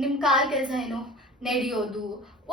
ನಿಮ್ಮ ಕಾಲ್ ಕೆಲಸ ಏನು? ನಡೆಯೋದು.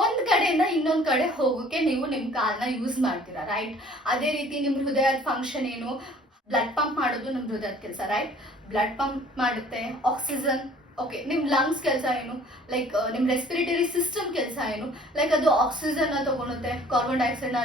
ಒಂದು ಕಡೆಯಿಂದ ಇನ್ನೊಂದು ಕಡೆ ಹೋಗೋಕೆ ನೀವು ನಿಮ್ಮ ಕಾಲನ್ನ ಯೂಸ್ ಮಾಡ್ತೀರಾ, ರೈಟ್? ಅದೇ ರೀತಿ ನಿಮ್ಮ ಹೃದಯದ ಫಂಕ್ಷನ್ ಏನು? ಬ್ಲಡ್ ಪಂಪ್ ಮಾಡೋದು ನಮ್ಮ ಹೃದಯದ ಕೆಲಸ, ರೈಟ್? ಬ್ಲಡ್ ಪಂಪ್ ಮಾಡುತ್ತೆ, ಆಕ್ಸಿಜನ್. ಓಕೆ, ನಿಮ್ಮ ಲಂಗ್ಸ್ ಕೆಲಸ ಏನು? ಲೈಕ್ ನಿಮ್ಮ ರೆಸ್ಪಿರೇಟರಿ ಸಿಸ್ಟಮ್ ಕೆಲಸ ಏನು? ಲೈಕ್ ಅದು ಆಕ್ಸಿಜನ್ನ ತಗೊಳುತ್ತೆ, ಕಾರ್ಬನ್ ಡೈಆಕ್ಸೈಡ್ನ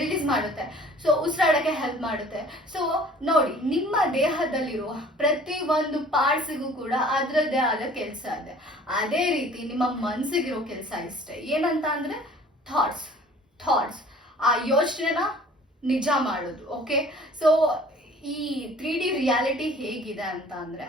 ರಿಲೀಸ್ ಮಾಡುತ್ತೆ, ಸೊ ಉಸಿರಾಡೋಕ್ಕೆ ಹೆಲ್ಪ್ ಮಾಡುತ್ತೆ. ಸೊ ನೋಡಿ, ನಿಮ್ಮ ದೇಹದಲ್ಲಿರುವ ಪ್ರತಿ ಒಂದು ಪಾರ್ಟ್ಸಿಗೂ ಕೂಡ ಅದರದ್ದೇ ಆದ ಕೆಲಸ ಇದೆ. ಅದೇ ರೀತಿ ನಿಮ್ಮ ಮನಸ್ಸಿಗಿರೋ ಕೆಲಸ ಇಷ್ಟೇ. ಏನಂತ ಅಂದರೆ ಥಾಟ್ಸ್, ಆ ಯೋಚನೆನ ನಿಜ ಮಾಡೋದು. ಓಕೆ? ಸೊ ಈ 3D ರಿಯಾಲಿಟಿ ಹೇಗಿದೆ ಅಂತ ಅಂದರೆ,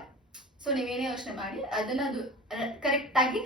ಸೊ ನೀವೇನೇ ಯೋಚನೆ ಮಾಡಿ ಅದನ್ನು ಅದು ಕರೆಕ್ಟಾಗಿ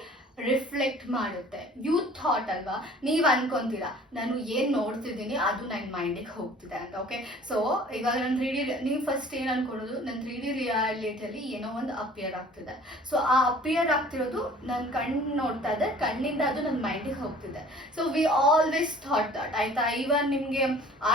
ರಿಫ್ಲೆಕ್ಟ್ ಮಾಡುತ್ತೆ. ಯು ಥಾಟ್ ಅಲ್ವಾ, ನೀವು ಅನ್ಕೊಂತೀರಾ ನಾನು ಏನು ನೋಡ್ತಿದ್ದೀನಿ ಅದು ನನ್ನ ಮೈಂಡಿಗೆ ಹೋಗ್ತಿದೆ ಅಂತ. ಓಕೆ? ಸೊ ಇವಾಗ ನನ್ನ 3D, ನೀವು ಫಸ್ಟ್ ಏನು ಅನ್ಕೊಳ್ಳೋದು, ನನ್ನ 3D ರಿಯಾಲಿಟಿಯಲ್ಲಿ ಏನೋ ಒಂದು ಅಪಿಯರ್ ಆಗ್ತಿದೆ. ಸೊ ಆ ಅಪಿಯರ್ ಆಗ್ತಿರೋದು ನನ್ನ ಕಣ್ಣು ನೋಡ್ತಾ ಇದೆ, ಕಣ್ಣಿಂದ ಅದು ನನ್ನ ಮೈಂಡಿಗೆ ಹೋಗ್ತಿದೆ. So we always thought that, ಆಯ್ತಾ? ಈವನ್ ನಿಮಗೆ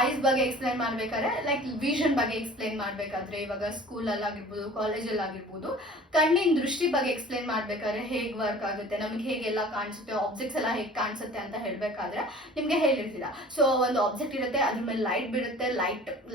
ಐಸ್ ಬಗ್ಗೆ ಎಕ್ಸ್ಪ್ಲೈನ್ ಮಾಡ್ಬೇಕಾದ್ರೆ, ಲೈಕ್ ವಿಷನ್ ಬಗ್ಗೆ ಎಕ್ಸ್ಪ್ಲೈನ್ ಮಾಡಬೇಕಾದ್ರೆ, ಇವಾಗ ಸ್ಕೂಲಲ್ಲಾಗಿರ್ಬೋದು, ಕಾಲೇಜಲ್ಲಾಗಿರ್ಬೋದು, ಕಣ್ಣಿನ ದೃಷ್ಟಿ ಬಗ್ಗೆ ಎಕ್ಸ್ಪ್ಲೈನ್ ಮಾಡಬೇಕಾದ್ರೆ ಹೇಗೆ ವರ್ಕ್ ಆಗುತ್ತೆ, ನಮಗೆ ಹೇಗೆಲ್ಲ ಕಾಣಿಸುತ್ತೆ, ಆಬ್ಜೆಕ್ಟ್ಸ್ ಎಲ್ಲ ಹೇಗೆ ಕಾಣಿಸುತ್ತೆ ಅಂತ ಹೇಳಬೇಕಾದ್ರೆ ನಿಮಗೆ ಹೇಳಿರ್ತೀರಾ. ಸೊ ಒಂದು ಆಬ್ಜೆಕ್ಟ್ ಇರುತ್ತೆ, ಅದ್ರ ಮೇಲೆ ಲೈಟ್ ಬೀಳುತ್ತೆ,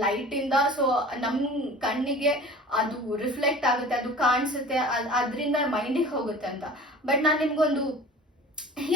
ಲೈಟಿಂದ ಸೊ ನಮ್ಮ ಕಣ್ಣಿಗೆ ಅದು ರಿಫ್ಲೆಕ್ಟ್ ಆಗುತ್ತೆ, ಅದು ಕಾಣಿಸುತ್ತೆ, ಅದರಿಂದ ಮೈಂಡಿಗೆ ಹೋಗುತ್ತೆ ಅಂತ. ಬಟ್ ನಾನು ನಿಮ್ಗೊಂದು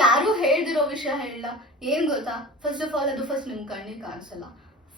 ಯಾರು ಹೇಳ್ದಿರೋ ವಿಷಯ ಹೇಳಲ್ಲ. ಏನು ಗೊತ್ತಾ? ಫಸ್ಟ್ ಆಫ್ ಆಲ್ ಅದು ಫಸ್ಟ್ ನಿಮ್ಮ ಕಣ್ಣಿಗೆ ಕಾಣಿಸಲ್ಲ,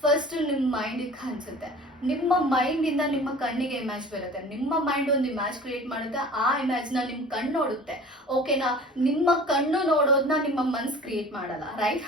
ಫಸ್ಟ್ ನಿಮ್ಮ ಮೈಂಡಿಗೆ ಕಾಣಿಸುತ್ತೆ. ನಿಮ್ಮ ಮೈಂಡಿಂದ ನಿಮ್ಮ ಕಣ್ಣಿಗೆ ಇಮ್ಯಾಜ್ ಬರುತ್ತೆ, ನಿಮ್ಮ ಮೈಂಡ್ ಒಂದು ಇಮ್ಯಾಜ್ ಕ್ರಿಯೇಟ್ ಮಾಡುತ್ತೆ, ಆ ಇಮ್ಯಾಜ್ನ ನಿಮ್ಮ ಕಣ್ಣು ನೋಡುತ್ತೆ. ಓಕೆನಾ? ನಿಮ್ಮ ಕಣ್ಣು ನೋಡೋದನ್ನ ನಿಮ್ಮ ಮನ್ಸು ಕ್ರಿಯೇಟ್ ಮಾಡಲ್ಲ, ರೈಟ್?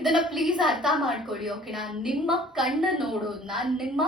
ಇದನ್ನ ಪ್ಲೀಸ್ ಅರ್ಥ ಮಾಡ್ಕೊಳ್ಳಿ. ಓಕೆನಾ? ನಿಮ್ಮ ಕಣ್ಣು ನೋಡೋದನ್ನ ನಿಮ್ಮ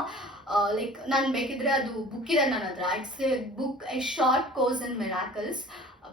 ಲೈಕ್, ನಾನು ಬೇಕಿದ್ರೆ ಅದು ಬುಕ್ ಇದೆ ನನ್ನ ಹತ್ರ, it's a book, a short course in miracles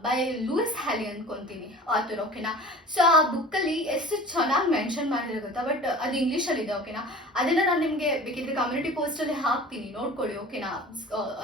by Louise Hay ಅನ್ಕೊಂತೀನಿ ಆಥರ್. ಓಕೆನಾ? ಸೊ ಆ ಬುಕ್ಕಲ್ಲಿ ಎಷ್ಟು ಚೆನ್ನಾಗಿ ಮೆನ್ಷನ್ ಮಾಡಿದ್ರೆ ಗೊತ್ತಾ, ಬಟ್ ಅದು ಇಂಗ್ಲೀಷಲ್ಲಿದೆ. ಓಕೆನಾ? ಅದನ್ನು ನಾನು ನಿಮಗೆ ಬೇಕಿದ್ರೆ ಕಮ್ಯುನಿಟಿ ಪೋಸ್ಟಲ್ಲಿ ಹಾಕ್ತೀನಿ, ನೋಡ್ಕೊಳ್ಳಿ. ಓಕೆನಾ?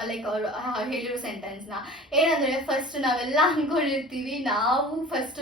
ಲೈಕ್ ಅವ್ರು ಹೇಳಿರೋ ಸೆಂಟೆನ್ಸ್ನ ಏನಂದರೆ, ಫಸ್ಟ್ ನಾವೆಲ್ಲ ಅಂದ್ಕೊಂಡಿರ್ತೀವಿ ನಾವು ಫಸ್ಟ್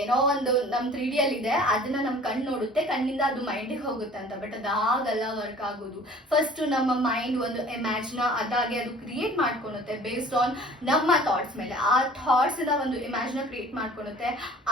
ಏನೋ ಒಂದು ನಮ್ಮ 3D ಇದೆ, ಅದನ್ನು ನಮ್ಮ ಕಣ್ಣು ನೋಡುತ್ತೆ, ಕಣ್ಣಿಂದ ಅದು ಮೈಂಡಿಗೆ ಹೋಗುತ್ತೆ ಅಂತ. ಬಟ್ ಅದಾಗಲ್ಲ ವರ್ಕ್ ಆಗೋದು. ಫಸ್ಟ್ ನಮ್ಮ ಮೈಂಡ್ ಒಂದು ಇಮ್ಯಾಜ್ನ ಅದಾಗೆ ಅದು ಕ್ರಿಯೇಟ್ ಮಾಡ್ಕೊಳುತ್ತೆ ಬೇಸ್ಡ್ ಆನ್ ನಮ್ಮ ಥಾಟ್ಸ್ ಮೇಲೆ. ಆ ಥಾಟ್ಸ್ ಇಂದ ಒಂದು ಇಮ್ಯಾಜಿನ ಕ್ರಿಯೇಟ್ ಮಾಡ್ಕೊಳುತ್ತೆ.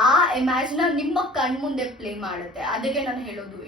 ಆ ಇಮ್ಯಾಜಿನ ನಿಮ್ಮ ಕಣ್ಮುಂದೆ ಪ್ಲೇ ಮಾಡುತ್ತೆ. ಅದಕ್ಕೆ ನಾನು ಹೇಳೋದು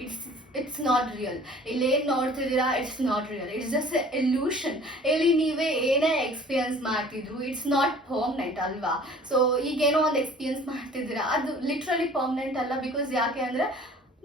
ಇಟ್ಸ್ ನಾಟ್ ರಿಯಲ್. ಇಲ್ಲೇನು ನೋಡ್ತಿದ್ದೀರಾ, it's not real, it's just elution. ಇಲ್ಲಿ ನೀವೇ ಏನೇ ಎಕ್ಸ್ಪೀರಿಯನ್ಸ್ ಮಾಡ್ತಿದ್ರು ಇಟ್ಸ್ ನಾಟ್ ಪರ್ಮನೆಂಟ್ ಅಲ್ವಾ. ಸೊ ಈಗೇನೋ ಒಂದು ಎಕ್ಸ್ಪೀರಿಯನ್ಸ್ ಮಾಡ್ತಿದ್ದೀರಾ, ಅದು ಲಿಟ್ರಲಿ ಪರ್ಮನೆಂಟ್ ಅಲ್ಲ. ಬಿಕಾಸ್ ಯಾಕೆ ಅಂದರೆ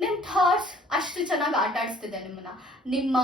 ನಿಮ್ಮ ಥಾಟ್ಸ್ ಅಷ್ಟು ಚೆನ್ನಾಗಿ ಆಟ ಆಡಿಸ್ತಿದೆ ನಿಮ್ಮನ್ನ. ನಿಮ್ಮ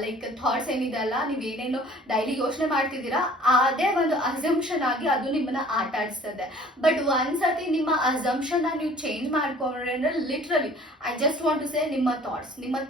ಲೈಕ್ ಥಾಟ್ಸ್ ಏನಿದೆ ಅಲ್ಲ, ನೀವು ಏನೇನು ಡೈಲಿ ಯೋಚನೆ ಮಾಡ್ತಿದ್ದೀರಾ ಅದೇ ಒಂದು ಅಸಂಪ್ಷನ್ ಆಗಿ ಅದು ನಿಮ್ಮನ್ನ ಆಟ ಆಡಿಸ್ತದೆ. ಬಟ್ ಒಂದ್ಸತಿ ನಿಮ್ಮ ಅಸಂಪ್ಷನ್ನ ನೀವು ಚೇಂಜ್ ಮಾಡ್ಕೊಂಡ್ರೆ ಅಂದರೆ literally I just want to say ನಿಮ್ಮ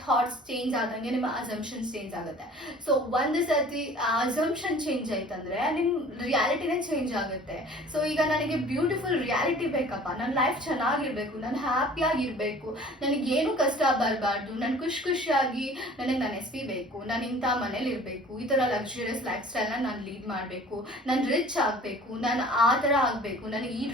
ಥಾಟ್ಸ್ ಚೇಂಜ್ ಆದಂಗೆ ನಿಮ್ಮ ಅಸಂಪ್ಷನ್ಸ್ ಚೇಂಜ್ ಆಗುತ್ತೆ. ಸೊ ಒಂದು ಸತಿ ಆ ಅಸಂಪ್ಷನ್ ಚೇಂಜ್ ಆಯ್ತಂದ್ರೆ ನಿಮ್ಮ ರಿಯಾಲಿಟಿನೇ ಚೇಂಜ್ ಆಗುತ್ತೆ. ಸೊ ಈಗ ನನಗೆ ಬ್ಯೂಟಿಫುಲ್ ರಿಯಾಲಿಟಿ ಬೇಕಪ್ಪ, ನನ್ನ ಲೈಫ್ ಚೆನ್ನಾಗಿರ್ಬೇಕು, ನಾನು ಹ್ಯಾಪಿಯಾಗಿರ್ಬೇಕು, ನನಗೇನು ಕಷ್ಟ ಬರಬಾರ್ದು, ನಾನು ಖುಷಿಯಾಗಿ ನನಗೆ ನನ್ನ ಎಸ್ ಪಿ ಬೇಕು, ನಾನು ಇಂಥ ಮನೇಲಿ ಇರಬೇಕು, ಈ ಥರ ಲಕ್ಸುರಿಯಸ್ ಲೈಫ್ ಸ್ಟೈಲ್ನ ನಾನು ಲೀಡ್ ಮಾಡಬೇಕು, ನಾನು ರಿಚ್ ಆಗಬೇಕು, ನಾನು ಆ ಥರ ಆಗಬೇಕು, ನನಗೆ ಈ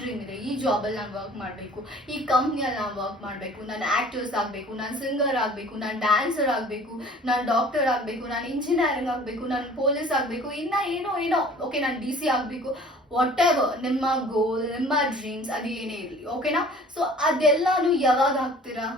ಡ್ರೀಮ್ ಇದೆ, ಈ ಜಾಬಲ್ಲಿ ನಾನು ವರ್ಕ್ ಮಾಡಬೇಕು, ಈ ಕಂಪ್ನಿಯಲ್ಲಿ ನಾನು ವರ್ಕ್ ಮಾಡಬೇಕು, ನಾನು ಆ್ಯಕ್ಟರ್ಸ್ ಆಗಬೇಕು, ನಾನು ಸಿಂಗರ್ ಆಗಬೇಕು, ನಾನು ಡ್ಯಾನ್ಸರ್ ಆಗಬೇಕು, ನಾನು ಡಾಕ್ಟರ್ ಆಗಬೇಕು, ನಾನು ಇಂಜಿನಿಯರಿಂಗ್ ಆಗಬೇಕು, ನಾನು ಪೊಲೀಸ್ ಆಗಬೇಕು, ಇನ್ನು ಏನೋ ಓಕೆ ನಾನು DC ಆಗಬೇಕು, ವಾಟ್ ಎವರ್ ನಿಮ್ಮ ಗೋಲ್, ನಿಮ್ಮ ಡ್ರೀಮ್ಸ್ ಅದು ಏನೇ ಇರಲಿ, ಓಕೆನಾ. ಸೊ ಅದೆಲ್ಲನೂ ಯಾವಾಗ ಆಗ್ತೀರಾ,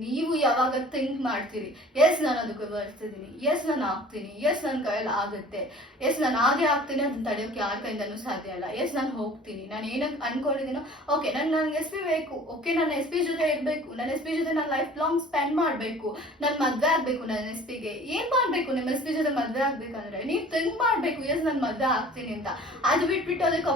ನೀವು ಯಾವಾಗ ಥಿಂಕ್ ಮಾಡ್ತೀರಿ, ಎಸ್ ನಾನು ಅದಕ್ಕೆ ಬರ್ತಿದ್ದೀನಿ, ಎಸ್ ನಾನು ಆಗ್ತೀನಿ, ಎಸ್ ನನ್ನ ಕೈಯಲ್ಲಿ ಆಗುತ್ತೆ, ಎಸ್ ನಾನು ಹಾಗೆ ಆಗ್ತೀನಿ, ಅದನ್ನ ತಡೆಯೋಕೆ ಯಾರ ಕೈಯಿಂದನೂ ಸಾಧ್ಯ ಅಲ್ಲ, ಎಸ್ ನಾನು ಹೋಗ್ತೀನಿ, ನಾನು ಏನಕ್ಕೆ ಅನ್ಕೊಂಡಿದ್ದೀನೋ ಓಕೆ ನನಗೆ ಎಸ್ ಪಿ ಬೇಕು, ಓಕೆ ನನ್ನ ಎಸ್ ಪಿ ಜೊತೆ ಇರಬೇಕು, ನನ್ನ ಎಸ್ ಪಿ ಜೊತೆ ನಾನು ಲೈಫ್ ಲಾಂಗ್ ಸ್ಪೆಂಡ್ ಮಾಡಬೇಕು, ನಾನು ಮದುವೆ ಆಗಬೇಕು, ನನ್ನ ಎಸ್ ಪಿಗೆ ಏನು ಮಾಡಬೇಕು, ನಿಮ್ಮ ಎಸ್ ಪಿ ಜೊತೆ ಮದುವೆ ಆಗಬೇಕಂದ್ರೆ ನೀವು ಥಿಂಕ್ ಮಾಡಬೇಕು, ಎಸ್ ನಾನು ಮದುವೆ ಆಗ್ತೀನಿ ಅಂತ. ಅದು ಬಿಟ್ಬಿಟ್ಟು ಅದಕ್ಕೆ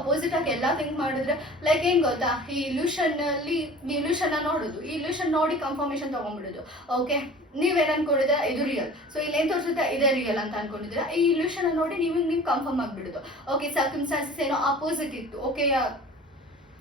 ಅಪೋಸಿಟ್ ಆಗಿ ಎಲ್ಲ ಥಿಂಕ್ ಮಾಡಿದ್ರೆ ಲೈಕ್ ಏನು ಗೊತ್ತಾ, ಈ ಇಲ್ಯೂಷನ್ನ ನೋಡೋದು, ಈ ಇಲ್ಯೂಷನ್ ನೋಡಿ ಕನ್ಫರ್ಮೇಷನ್ ತಗೊಂಡ್ಬಿಡೋದು. ಓಕೆ ನೀವೇನು ಅನ್ಕೊಂಡಿದ್ರೆ ಇದು ರಿಯಲ್, ಸೊ ಇಲ್ಲೇನು ತೋರಿಸುತ್ತೆ ಇದೇ ರಿಯಲ್ ಅಂತ ಅನ್ಕೊಂಡಿದ್ರೆ ಈ ಇಲ್ಯೂಷನ್ ನೋಡಿ ನೀವು ಕನ್ಫರ್ಮ್ ಆಗಿಬಿಡೋದು. ಓಕೆ ಸರ್ಕಮ್ಸ್ಟಾನ್ಸಸ್ ಏನೋ ಅಪೋಸಿಟ್ ಇತ್ತು, ಓಕೆ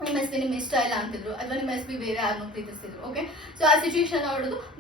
ನಿಮ್ಮ ಎಸ್ ಪಿ ನಿಮ್ಮ ಇಷ್ಟ ಇಲ್ಲ ಅಂತಿದ್ರು, ಅಥವಾ ನಿಮ್ಮ ಎಸ್ ಪಿ ಬೇರೆ ಯಾರನ್ನೂ ಪ್ರೀತಿಸ್ತಿದ್ರು, ಓಕೆ ಸೊ ಆ ಸಿಚುವೇಶನ್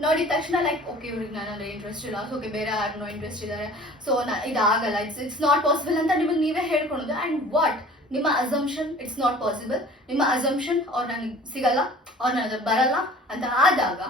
ನೋಡಿದ ತಕ್ಷಣ ಲೈಕ್ ಓಕೆ ಇವ್ರಿಗೆ ನಾನಂದ್ರೆ ಇಂಟ್ರೆಸ್ಟ್ ಇಲ್ಲ, ಓಕೆ ಬೇರೆ ಯಾರನ್ನೋ ಇಂಟ್ರೆಸ್ಟ್ ಇದ್ದಾರೆ, ಸೊ ಇದಾಗಲ್ಲ, ಇಟ್ಸ್ ನಾಟ್ ಪಾಸಿಬಲ್ ಅಂತ ನಿಮಗೆ ನೀವೇ ಹೇಳ್ಕೊಳೋದು. ಆ್ಯಂಡ್ ವಾಟ್ ನಿಮ್ಮ ಅಸಂಪ್ಷನ್ ಇಟ್ಸ್ ನಾಟ್ ಪಾಸಿಬಲ್, ನಿಮ್ಮ ಅಸಂಪ್ಷನ್ ಅವ್ರು ನನಗೆ ಸಿಗಲ್ಲ, ಅವ್ರು ನನಗೆ ಬರಲ್ಲ ಅಂತ ಆದಾಗ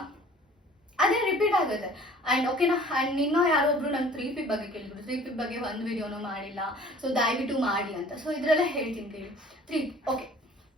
ಅದೇ ರಿಪೀಟ್ ಆಗುತ್ತೆ. ಆ್ಯಂಡ್ ಓಕೆನಾ. ಆ್ಯಂಡ್ ಇನ್ನೂ ಯಾರೋ ಒಬ್ರು ನಂಗೆ 3P ಬಗ್ಗೆ ಕೇಳಿದ್ರು, 3P ಬಗ್ಗೆ ಒಂದು ವಿಡಿಯೋನೂ ಮಾಡಿಲ್ಲ, ಸೊ ದಯವಿಟ್ಟು ಮಾಡಿ ಅಂತ. ಸೊ ಇದರಲ್ಲೇ ಹೇಳ್ತೀನಿ ಕೇಳಿ.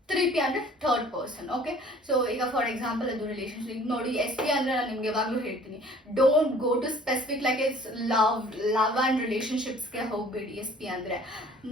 3P ಅಂದರೆ ಥರ್ಡ್ ಪರ್ಸನ್. ಓಕೆ ಸೊ ಈಗ ಫಾರ್ ಎಕ್ಸಾಂಪಲ್ ಅದು ರಿಲೇಷನ್ಶಿಪ್ ನೋಡಿ, ಎಸ್ ಪಿ ಅಂದರೆ ನಾನು ನಿಮ್ಗೆ ಯಾವಾಗಲೂ ಹೇಳ್ತೀನಿ, don't go to specific like it's love and ರಿಲೇಷನ್ಶಿಪ್ಸ್ಗೆ ಹೋಗಬೇಡಿ. ಎಸ್ ಪಿ ಅಂದರೆ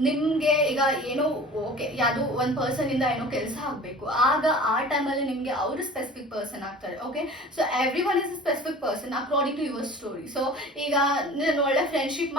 ನಿಮಗೆ ಈಗ ಏನೋ ಓಕೆ ಯಾವುದೋ ಒಂದು ಪರ್ಸನಿಂದ ಏನೋ ಕೆಲಸ ಆಗಬೇಕು, ಆಗ ಆ ಟೈಮಲ್ಲಿ ನಿಮಗೆ ಅವರು ಸ್ಪೆಸಿಫಿಕ್ ಪರ್ಸನ್ ಆಗ್ತಾರೆ. Okay so every one is a specific person according to your story. So ಈಗ ನಾನು ಒಳ್ಳೆ ಫ್ರೆಂಡ್ಶಿಪ್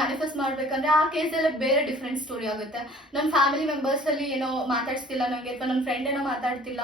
ಮ್ಯಾನಿಫೆಸ್ಟ್ ಮಾಡಬೇಕಂದ್ರೆ ಆ ಕೇಸಲ್ಲಿ ಬೇರೆ ಡಿಫ್ರೆಂಟ್ ಸ್ಟೋರಿ ಆಗುತ್ತೆ. ನನ್ನ ಫ್ಯಾಮಿಲಿ ಮೆಂಬರ್ಸಲ್ಲಿ ಏನೋ ಮಾತಾಡ್ಸ್ತಿಲ್ಲ ನನಗೆ, ಅಥವಾ ನನ್ನ ಫ್ರೆಂಡ್ ಏನೋ ಮಾತಾಡ್ತಿಲ್ಲ,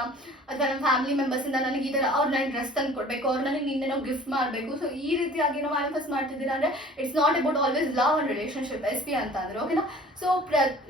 ಅಥವಾ ನಮ್ಮ ಫ್ಯಾಮಿಲಿ ಮೆಂಬರ್ಸಿಂದ ನನಗೆ ಈ ಥರ ಅವ್ರು ನನಗೆ ಡ್ರೆಸ್ ತಂದು ಕೊಡಬೇಕು, ಅವ್ರು ನನಗೆ ನಿನ್ನೇನೋ ಗಿಫ್ಟ್ ಮಾಡಬೇಕು, ಸೊ ಈ ರೀತಿಯಾಗಿ ಏನೋ ಮ್ಯಾನಿಫೆಸ್ಟ್ ಮಾಡ್ತಿದ್ದೀರಾ ಅಂದರೆ it's not about always love and relationship. S P ಅಂತ ಅಂದರೆ ಓಕೆನಾ. ಸೊ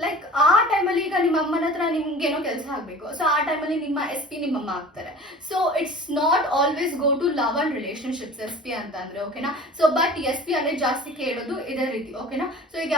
ಲೈಕ್ ಆ ಟೈಮಲ್ಲಿ ಈಗ ನಿಮ್ಮ ಅಮ್ಮನ ಹತ್ರ ನಿಮ್ಗೇನೋ ಕೆಲಸ ಆಗಬೇಕು, ಸೊ ಆ ಟೈಮಲ್ಲಿ ನಿಮ್ಮ ಎಸ್ ಪಿ ನಿಮ್ಮಮ್ಮ ಆಗ್ತಾರೆ. So it's not always go to love and relationships S P ಅಂತ ಅಂದರೆ ಓಕೆನಾ. ಸೊ ಬಟ್ ಎಸ್ ಪಿ ಅಂದರೆ ಜಾಸ್ತಿ ಕೇಳೋದು ಇದೇ ರೀತಿ ಓಕೆನಾ. ಸೊ ಈಗ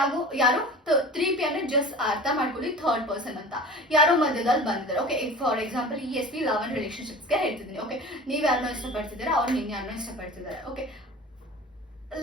ಯಾರು 3P ಅಂದರೆ ಜಸ್ಟ್ ಅರ್ಥ ಮಾಡ್ಕೊಳ್ಳಿ ಥರ್ಡ್ ಪರ್ಸನ್ ಅಂತ, ಯಾರೋ ಮಧ್ಯದಲ್ಲಿ ಬಂದಿದ್ದಾರೆ. ಓಕೆ ಈಗ ಫಾರ್ ಎಕ್ಸಾಂಪಲ್ ಈ ಎಸ್ ಪಿ ಲವ್ ಆ್ಯಂಡ್ ರಿಲೇಷನ್ಶಿಪ್ಸ್ಗೆ ಹೇಳ್ತಿದ್ದೀನಿ. ಓಕೆ ನೀವು ಯಾರನ್ನೋ ಇಷ್ಟಪಡ್ತಿದ್ದೀರಾ, ಅವ್ರು ನಿನ್ನ ಯಾರನ್ನೋ ಇಷ್ಟಪಡ್ತಿದ್ದಾರೆ. Okay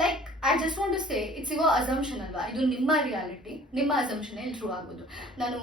like I just want to say it's your assumption ಅಲ್ವಾ, ಇದು ನಿಮ್ಮ ರಿಯಾಲಿಟಿ, ನಿಮ್ಮ ಅಸಂಪ್ಷನ್ನೇ ಟ್ರೂ ಆಗೋದು. ನಾನು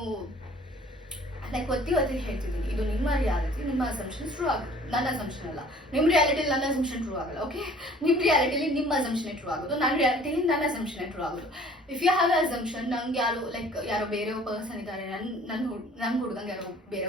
ಲೈಕ್ ಒತ್ತಿ ಹೇಳ್ತಿದ್ದೀನಿ, ಇದು ನಿಮ್ಮ ರಿಯಾಲಿಟಿ, ನಿಮ್ಮ ಅಸಂಪ್ಷನ್ ಟ್ರೂ ಆಗೋದು, ನನ್ನ ಅಸಂಪ್ಷನ್ ಅಲ್ಲ. ನಿಮ್ಮ ರಿಯಾಲಿಟಿಲಿ ನನ್ನ ಅಸಂಪ್ಷನ್ ಟ್ರೂ ಆಗಲ್ಲ. ಓಕೆ ನಿಮ್ಮ ರಿಯಾಲಿಟಿಲಿ ನಿಮ್ಮ ಅಸಂಪ್ಷನ್ನೇ ಟ್ರೂ ಆಗೋದು, ನನ್ನ ರಿಯಾಲಿಟಿಲಿ ನನ್ನ ಅಸಂಪ್ಷನ್ನೇ ಟ್ರೂ ಆಗೋದು. ಇಫ್ ಯು ಹ್ಯಾವ್ ಅಸಂಪ್ಷನ್ ನಂಗೆ ಯಾರೋ ಬೇರೆ ಪರ್ಸನ್ ಇದ್ದಾರೆ, ನನ್ನ ಹುಡುಗಂಗೆ ಯಾರೋ ಬೇರೆ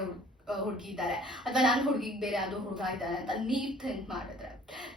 ಹುಡುಗಿ ಇದ್ದಾರೆ, ಅಥವಾ ನನ್ನ ಹುಡುಗಿಗೆ ಬೇರೆ ಯಾವುದೋ ಹುಡುಗ ಇದ್ದಾರೆ ಅಂತ ನೀವು ಥಿಂಕ್ ಮಾಡಿದ್ರೆ,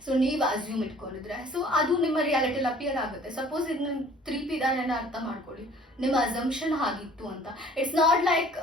ಸೊ ನೀವು ಅಸ್ಯೂಮ್ ಇಟ್ಕೊಂಡಿದ್ರೆ, ಸೊ ಅದು ನಿಮ್ಮ ರಿಯಾಲಿಟಿಲಿ ಅಪಿಯರ್ ಆಗುತ್ತೆ. ಸಪೋಸ್ ಇದು ನನ್ನ 3P ಇದ್ದಾನೆ ಅರ್ಥ ಮಾಡ್ಕೊಳ್ಳಿ, ನಿಮ್ಮ ಅಸಂಪ್ಷನ್ ಆಗಿತ್ತು ಅಂತ. It's not like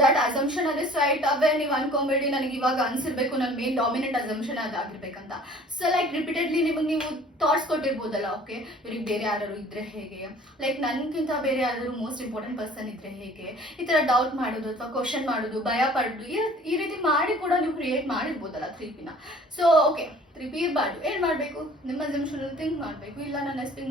that assumption ಅದೇ ಸ್ಟ್ರೈಟ್ ಅವೇ ನೀವು ಅನ್ಕೊಂಬೇಡಿ ನನಗೆ ಇವಾಗ ಅನ್ಸಿರ್ಬೇಕು ನನ್ನ ಮೇನ್ ಡಾಮಿನೆಂಟ್ ಅಸಂಪ್ಷನ್ ಅದಾಗಿರ್ಬೇಕಂತ. ಸೊ ಲೈಕ್ ರಿಪೀಟೆಡ್ಲಿ ನಿಮಗೆ ನೀವು ಥಾಟ್ಸ್ ಕೊಟ್ಟಿರ್ಬೋದಲ್ಲ, ಓಕೆ ಇವ್ರಿಗೆ ಬೇರೆ ಯಾರು ಇದ್ರೆ ಹೇಗೆ, ಲೈಕ್ ನನಗಿಂತ ಬೇರೆ ಯಾರು ಮೋಸ್ಟ್ ಇಂಪಾರ್ಟೆಂಟ್ ಪರ್ಸನ್ ಇದ್ರೆ ಹೇಗೆ, ಈ ಥರ ಡೌಟ್ ಮಾಡೋದು ಅಥವಾ ಕ್ವಶನ್ ಮಾಡೋದು, ಭಯ ಪಡೋದು, ಈ ರೀತಿ ಮಾಡಿ ಕೂಡ ನೀವು ಕ್ರಿಯೇಟ್ ಮಾಡಿರ್ಬೋದಲ್ಲ 3Pನ. ಸೊ ಓಕೆ 3P ಇರಬಾರ್ದು. ಏನು ಮಾಡಬೇಕು, ನಿಮ್ಮ ಅಸಂಪ್ಷನ್ ಥಿಂಕ್ ಮಾಡಬೇಕು, ಇಲ್ಲ ನನ್ನ ಎಸ್ ಪಿಗೆ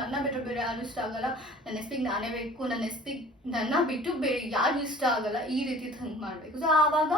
ನನ್ನ ಬಿಟ್ಟರೆ ಬೇರೆ ಯಾರು ಇಷ್ಟ ಆಗಲ್ಲ, ನನ್ನ ಎಸ್ ಪಿಗೆ ನಾನೇ ಬೇಕು, ನನ್ನ ಎಸ್ ಪಿಗೆ ನನ್ನ ಬಿಟ್ಟು ಬೇರೆ ಯಾರು ಇಷ್ಟ ಆಗಲ್ಲ, ಈ ರೀತಿ ಥಿಂಕ್ ಮಾಡಬೇಕು. ಸೊ ಆವಾಗ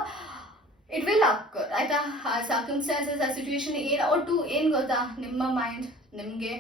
ಇಟ್ ವಿಲ್ ಅಕ್ಕರ್ ಆಯಿತಾ. ಆ ಸರ್ಕಮ್ಸ್ಟಾನ್ಸಸ್ ಆ ಸಿಚುವೇಶನ್ ಒಟ್ಟು ಏನು ಗೊತ್ತಾ, ನಿಮ್ಮ ಮೈಂಡ್ ನಿಮಗೆ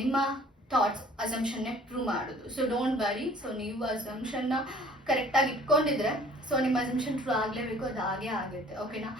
ನಿಮ್ಮ ಥಾಟ್ಸ್ ಅಸಂಪ್ಷನ್ನೇ ಪ್ರೂವ್ ಮಾಡೋದು. So don't worry. ಸೊ ನೀವು ಅಸಂಪ್ಷನ್ನ ಕರೆಕ್ಟಾಗಿ ಇಟ್ಕೊಂಡಿದ್ರೆ ಸೊ ನಿಮ್ಮ ಅಸಂಪ್ಷನ್ ಟ್ರೂ ಆಗಲೇಬೇಕು, ಅದು ಹಾಗೇ ಆಗುತ್ತೆ. ಓಕೆನಾ?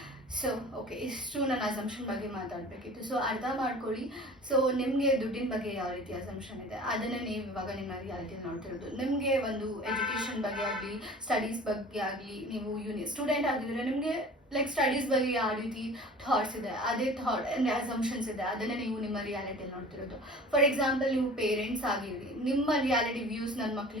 ಸೊ ಓಕೆ, ಇಷ್ಟು ನನ್ನ ಅಸಂಪ್ಷನ್ ಬಗ್ಗೆ ಮಾತಾಡಬೇಕಿತ್ತು. ಸೊ ಅರ್ಥ ಮಾಡ್ಕೊಳ್ಳಿ. ಸೊ ನಿಮಗೆ ದುಡ್ಡಿನ ಬಗ್ಗೆ ಯಾವ ರೀತಿ ಅಸಂಪ್ಷನ್ ಇದೆ ಅದನ್ನು ನೀವು ಇವಾಗ ನಿಮ್ಮ ರಿಯಾಲಿಟಿಯಲ್ಲಿ ನೋಡ್ತಿರೋದು. ನಿಮಗೆ ಒಂದು ಎಜುಕೇಷನ್ ಬಗ್ಗೆ ಆಗಲಿ, ಸ್ಟಡೀಸ್ ಬಗ್ಗೆ ಆಗಲಿ, ನೀವು ಸ್ಟೂಡೆಂಟ್ ಆಗಿದ್ರೆ ನಿಮಗೆ ಲೈಕ್ ಸ್ಟಡೀಸ್ ಬಗ್ಗೆ ಯಾವ ರೀತಿ ಥಾಟ್ಸ್ ಇದೆ, ಅದೇ ಥಾಟ್ ಅಂದರೆ ಅಸಂಪ್ಷನ್ಸ್ ಇದೆ, ಅದನ್ನೇ ನೀವು ನಿಮ್ಮ ರಿಯಾಲಿಟಿಯಲ್ಲಿ ನೋಡ್ತಿರೋದು. ಫಾರ್ ಎಕ್ಸಾಂಪಲ್, ನೀವು ಪೇರೆಂಟ್ಸ್ ಆಗಿರಿ, ನಿಮ್ಮ ರಿಯಾಲಿಟಿ ವ್ಯೂಸ್ ನನ್ನ ಮಕ್ಳು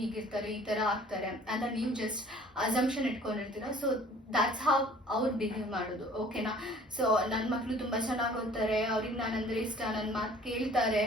ಹೀಗಿರ್ತಾರೆ, ಈ ಥರ ಆಗ್ತಾರೆ ಅಂತ ನೀವು ಜಸ್ಟ್ ಅಸಂಪ್ಷನ್ ಇಟ್ಕೊಂಡಿರ್ತೀರ. ಸೊ ದ್ಯಾಟ್ಸ್ ಹೌ ಅವ್ರು ಬಿಹೇವ್ ಮಾಡೋದು. ಓಕೆನಾ? ಸೊ ನನ್ನ ಮಕ್ಕಳು ತುಂಬ ಚೆನ್ನಾಗಿ ಓದ್ತಾರೆ, ಅವ್ರಿಗೆ ನಾನು ಅಂದರೆ ಇಷ್ಟ, ನನ್ನ ಮಾತು ಕೇಳ್ತಾರೆ,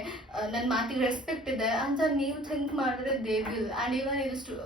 ನನ್ನ ಮಾತಿಗೆ ರೆಸ್ಪೆಕ್ಟ್ ಇದೆ ಅಂತ ನೀವು ಥಿಂಕ್ ಮಾಡಿದ್ರೆ ದೇ ವಿಲ್. ಆ್ಯಂಡ್ ಇವನ್ ಇದು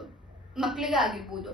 ಮಕ್ಕಳಿಗೆ ಆಗಿರ್ಬೋದು,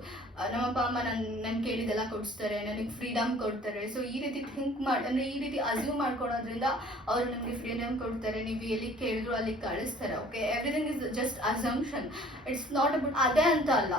ನಮ್ಮಪ್ಪ ಅಮ್ಮ ನನ್ನ ಕೇಳಿದೆಲ್ಲ ಕೊಡಿಸ್ತಾರೆ, ನನಗೆ ಫ್ರೀಡಮ್ ಕೊಡ್ತಾರೆ. ಸೊ ಈ ರೀತಿ ಥಿಂಕ್ ಅಂದರೆ ಈ ರೀತಿ ಅಸ್ಯೂಮ್ ಮಾಡ್ಕೊಳೋದ್ರಿಂದ ಅವರು ನಿಮಗೆ ಫ್ರೀಡಮ್ ಕೊಡ್ತಾರೆ, ನೀವು ಎಲ್ಲಿ ಕೇಳಿದ್ರು ಅಲ್ಲಿ ಕಳಿಸ್ತಾರೆ. Okay, everything is just assumption. It's not about ಅದೇ ಅಂತ ಅಲ್ಲ.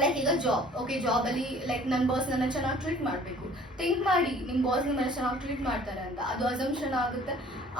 ಲೈಕ್ ಈಗ ಜಾಬ್, ಓಕೆ, ಜಾಬಲ್ಲಿ ಲೈಕ್ ನನ್ನ ಬಾಸ್ ನನ್ನ ಚೆನ್ನಾಗಿ ಟ್ರೀಟ್ ಮಾಡಬೇಕು. ಥಿಂಕ್ ಮಾಡಿ, ನಿಮ್ಮ ಬಾಸ್ ನಿಮ್ಮನ್ನು ಚೆನ್ನಾಗಿ ಟ್ರೀಟ್ ಮಾಡ್ತಾರೆ ಅಂತ, ಅದು ಅಸಂಪ್ಷನ್ ಆಗುತ್ತೆ.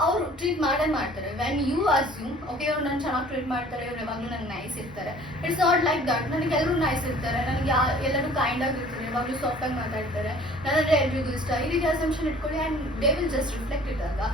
ಅವರು ಟ್ರೀಟ್ ಮಾಡೇ ಮಾಡ್ತಾರೆ. ವೆನ್ ಯು ಅಸ್ಯೂಮ್ ಓಕೆ ಅವ್ರು ನನ್ನ ಚೆನ್ನಾಗಿ ಟ್ರೀಟ್ ಮಾಡ್ತಾರೆ, ಇವ್ರು ಯಾವಾಗಲೂ ನಂಗೆ ನೈಸ್ ಇರ್ತಾರೆ, ಇಟ್ಸ್ ನಾಟ್ ಲೈಕ್ ದಟ್. ನನಗೆ ಎಲ್ಲರೂ ನೈಸ್ ಇರ್ತಾರೆ, ನನಗೆ ಎಲ್ಲರೂ ಕೈಂಡ್ ಆಗಿರ್ತಾರೆ, ಯಾವಾಗಲೂ ಸಾಫ್ಟಾಗಿ ಮಾತಾಡ್ತಾರೆ, ನನ್ನಂದರೆ ಎಲ್ರಿಗೂ ಇಷ್ಟ, ಈ ರೀತಿ ಅಸಂಪ್ಷನ್ ಇಟ್ಕೊಳ್ಳಿ. And they will just reflect it ಅಲ್ವಾ.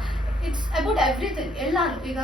It's about everything. ಎಲ್ಲಾನು ಈಗ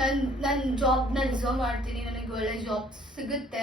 ನನ್ನ ಜಾಬ್ನ ಡಿಸರ್ವ್ ಮಾಡ್ತೀನಿ, ನನಗೆ ಒಳ್ಳೆ ಜಾಬ್ ಸಿಗುತ್ತೆ,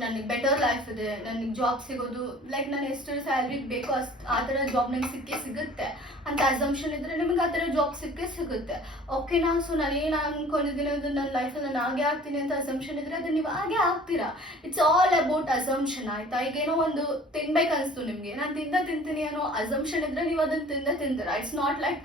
ನನಗೆ ಬೆಟರ್ ಲೈಫ್ ಇದೆ, ನನಗೆ ಜಾಬ್ ಸಿಗೋದು ಲೈಕ್ ನಾನು ಎಷ್ಟು ಸ್ಯಾಲ್ರಿ ಬೇಕೋ ಆ ಥರ ಜಾಬ್ ನಂಗೆ ಸಿಗುತ್ತೆ ಅಂತ ಅಸಂಪ್ಷನ್ ಇದ್ದರೆ ನಿಮಗೆ ಆ ಥರ ಜಾಬ್ ಸಿಗುತ್ತೆ. ಓಕೆನಾ? ಸೊ ನಾನೇನು ಅಂದ್ಕೊಂಡಿದ್ದೀನಿ ಅದು ನನ್ನ ಲೈಫಲ್ಲಿ ನಾನು ಹಾಗೆ ಆಗ್ತೀನಿ ಅಂತ ಅಸಂಪ್ಷನ್ ಇದ್ದರೆ ಅದು ನೀವು ಹಾಗೆ ಆಗ್ತೀರಾ. It's all about assumption. ಆಯಿತಾ? ಈಗೇನೋ ಒಂದು ತಿನ್ಬೇಕು ಅನಿಸ್ತು ನಿಮಗೆ, ನಾನು ತಿಂತೀನಿ ಅನ್ನೋ ಅಸಂಪ್ಷನ್ ಇದ್ದರೆ ನೀವು ಅದನ್ನು ತಿಂತೀರಾ. ಇಟ್ಸ್ ನಾಟ್ ಲೈಕ್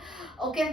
ಓಕೆ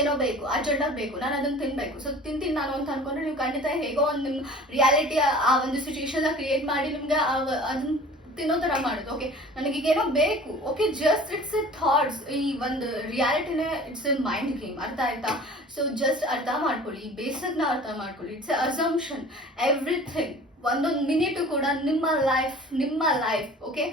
ಏನೋ ಬೇಕು, ಅರ್ಜೆಂಟಾಗಿ ಬೇಕು, ನಾನು ಅದನ್ನು ತಿನ್ನಬೇಕು, ಸೊ ತಿಂತೀನಿ ನಾನು ಅಂತ ಅಂದ್ಕೊಂಡ್ರೆ ನೀವು ಖಂಡಿತ ಹೇಗೋ ಒಂದು ನಿಮ್ಮ ರಿಯಾಲಿಟಿ ಆ ಒಂದು ಸಿಚುವೇಶನ್ನ ಕ್ರಿಯೇಟ್ ಮಾಡಿ ನಿಮಗೆ ಅದನ್ನು ತಿನ್ನೋ ಥರ ಮಾಡೋದು. ಓಕೆ, ನನಗೀಗೇನೋ ಬೇಕು, okay, just it's A thoughts. ಈ ಒಂದು ರಿಯಾಲಿಟಿನೇ ಇಟ್ಸ್ ಎ ಮೈಂಡ್ ಗೇಮ್. ಅರ್ಥ ಆಯ್ತಾ? ಸೊ ಜಸ್ಟ್ ಅರ್ಥ ಮಾಡ್ಕೊಳ್ಳಿ, ಬೇಸಿಕ್ನ ಅರ್ಥ ಮಾಡ್ಕೊಳ್ಳಿ. It's A assumption. ಎವ್ರಿಥಿಂಗ್, ಒಂದೊಂದು ಮಿನಿಟು ಕೂಡ ನಿಮ್ಮ ಲೈಫ್ ಓಕೆ,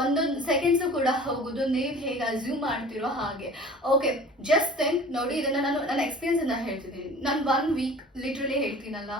ಒಂದೊಂದು ಸೆಕೆಂಡ್ಸು ಕೂಡ ಹೋಗೋದು ನೀವು ಹೇಗೆ ಅಸ್ಯೂಮ್ ಮಾಡ್ತಿರೋ ಹಾಗೆ. Okay, just think. ನೋಡಿ, ಇದನ್ನು ನಾನು ನನ್ನ ಎಕ್ಸ್ಪೀರಿಯನ್ಸಿಂದ ಹೇಳ್ತಿದ್ದೀನಿ. ನಾನು 1 ವೀಕ್ ಲಿಟ್ರಲಿ ಹೇಳ್ತೀನಲ್ಲ,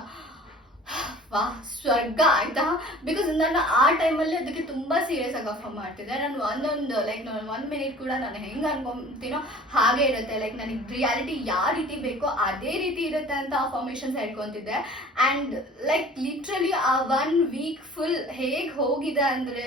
ವಾ ಸ್ವರ್ಗ. ಆಯ್ತಾ? ಬಿಕಾಸ್ ನಾನು ಆ ಟೈಮಲ್ಲಿ ಅದಕ್ಕೆ ತುಂಬ ಸೀರಿಯಸ್ ಆಗಿ ಅಫರ್ಮ್ ಮಾಡ್ತಿದ್ದೆ. ನಾನು ಒಂದೊಂದು ಲೈಕ್ ನಾನು 1 ಮಿನಿಟ್ ಕೂಡ ನಾನು ಹೆಂಗೆ ಅನ್ಕೊಂತೀನೋ ಹಾಗೆ ಇರುತ್ತೆ. ಲೈಕ್ ನನಗೆ ರಿಯಾಲಿಟಿ ಯಾವ ರೀತಿ ಬೇಕೋ ಅದೇ ರೀತಿ ಇರುತ್ತೆ ಅಂತ ಅಫರ್ಮೇಷನ್ಸ್ ಹೇಳ್ಕೊತಿದ್ದೆ. ಆ್ಯಂಡ್ ಲೈಕ್ ಲಿಟ್ರಲಿ ಆ 1 ವೀಕ್ ಫುಲ್ ಹೇಗೆ ಹೋಗಿದೆ ಅಂದರೆ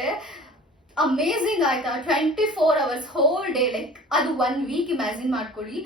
ಅಮೇಝಿಂಗ್. ಆಯ್ತಾ? 24 hours ಹೋಲ್ ಡೇ, ಲೈಕ್ ಅದು 1 ವೀಕ್ ಇಮ್ಯಾಜಿನ್ ಮಾಡ್ಕೊಳ್ಳಿ.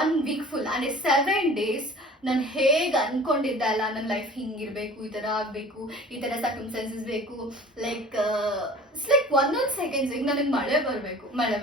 1 ವೀಕ್ ಫುಲ್ ಅಂದರೆ 7 days ನಾನು ಹೇಗೆ ಅಂದ್ಕೊಂಡಿದ್ದೆ ಅಲ್ಲ, ನನ್ನ ಲೈಫ್ ಹಿಂಗಿರಬೇಕು, ಈ ಥರ ಆಗಬೇಕು, ಈ ಥರ ಸರ್ಕಮ್ಸ್ಟೆನ್ಸಸ್ ಬೇಕು, ಲೈಕ್ ಇಟ್ಸ್ ಲೈಕ್ ಒಂದೊಂದು ಸೆಕೆಂಡ್ಸ್. ಈಗ ನನಗೆ ಮಳೆ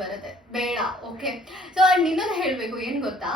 ಬರುತ್ತೆ ಬೇಡ. ಓಕೆ, ಸೊ ಆ್ಯಂಡ್ ಇನ್ನೊಂದು ಹೇಳಬೇಕು, ಏನು ಗೊತ್ತಾ,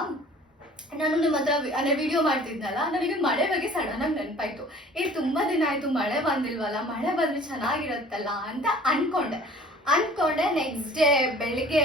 ನಾನು ನಿಮ್ಮ ಹತ್ರ ಅಂದರೆ ವಿಡಿಯೋ ಮಾಡ್ತಿದ್ನಲ್ಲ, ನನಗೆ ಮಳೆ ಬಗ್ಗೆ ಸಡನ್ನಾಗಿ ನೆನಪಾಯಿತು. ತುಂಬ ದಿನ ಆಯಿತು ಮಳೆ ಬಂದಿಲ್ವಲ್ಲ, ಮಳೆ ಬಂದರೆ ಚೆನ್ನಾಗಿರುತ್ತಲ್ಲ ಅಂತ ಅಂದ್ಕೊಂಡೆ. ನೆಕ್ಸ್ಟ್ ಡೇ ಬೆಳಿಗ್ಗೆ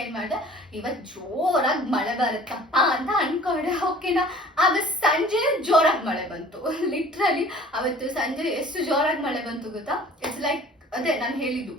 ಏನು ಮಾಡಿದೆ, ಇವತ್ತು ಜೋರಾಗಿ ಮಳೆ ಬರುತ್ತಪ್ಪ ಅಂತ ಅಂದ್ಕೊಂಡೆ. ಓಕೆನಾ? ಅವತ್ತು ಸಂಜೆ ಜೋರಾಗಿ ಮಳೆ ಬಂತು. ಲಿಟ್ರಲಿ ಅವತ್ತು ಸಂಜೆ ಎಷ್ಟು ಜೋರಾಗಿ ಮಳೆ ಬಂತು ಗೊತ್ತಾ? ಇಟ್ಸ್ ಲೈಕ್ ಅದೇ ನಾನು ಹೇಳಿದ್ದು,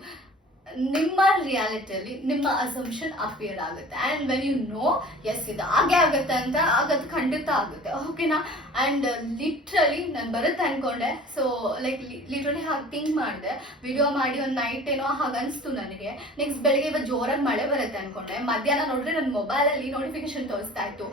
ನಿಮ್ಮ ರಿಯಾಲಿಟಿಯಲ್ಲಿ ನಿಮ್ಮ ಅಸಂಪ್ಷನ್ ಅಪಿಯರ್ ಆಗುತ್ತೆ. And when you know yes ಇದು ಹಾಗೆ ಆಗುತ್ತೆ ಅಂತ ಆಗದು ಖಂಡಿತ ಆಗುತ್ತೆ. ಓಕೆನಾ? ಆ್ಯಂಡ್ ಲಿಟ್ರಲಿ ನಾನು ಬರುತ್ತೆ ಅಂದ್ಕೊಂಡೆ. ಸೊ ಲೈಕ್ ಲಿಟ್ರಲಿ ಹಾಗೆ ಥಿಂಕ್ ಮಾಡಿದೆ, ವಿಡಿಯೋ ಮಾಡಿ ಒಂದು ನೈಟ್ ಏನೋ ಹಾಗೆ ಅನಿಸ್ತು ನನಗೆ. ನೆಕ್ಸ್ಟ್ ಬೆಳಗ್ಗೆ ಇವತ್ತು ಜೋರಾಗಿ ಮಳೆ ಬರುತ್ತೆ ಅಂದ್ಕೊಂಡೆ. ಮಧ್ಯಾಹ್ನ ನೋಡಿದ್ರೆ ನನ್ನ ಮೊಬೈಲಲ್ಲಿ ನೋಟಿಫಿಕೇಶನ್ ತೋರಿಸ್ತಾ ಇತ್ತು,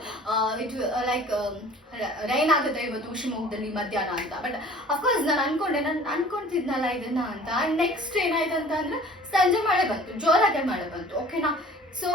ಇಟ್ ಲೈಕ್ ರೈನ್ ಆಗುತ್ತೆ ಇವತ್ತು ಶಿವಮೊಗ್ಗದಲ್ಲಿ ಮಧ್ಯಾಹ್ನ ಅಂತ. ಬಟ್ ಅಫ್ಕೋರ್ಸ್ ನಾನು ಅನ್ಕೊಳ್ತಿದ್ನಲ್ಲ ಇದನ್ನ ಅಂತ. ಆ್ಯಂಡ್ ನೆಕ್ಸ್ಟ್ ಏನಾಯ್ತು ಅಂತ ಅಂದರೆ ಸಂಜೆ ಮಳೆ ಬಂತು, ಜೋರಾಗೆ ಮಳೆ ಬಂತು. ಓಕೆನಾ? So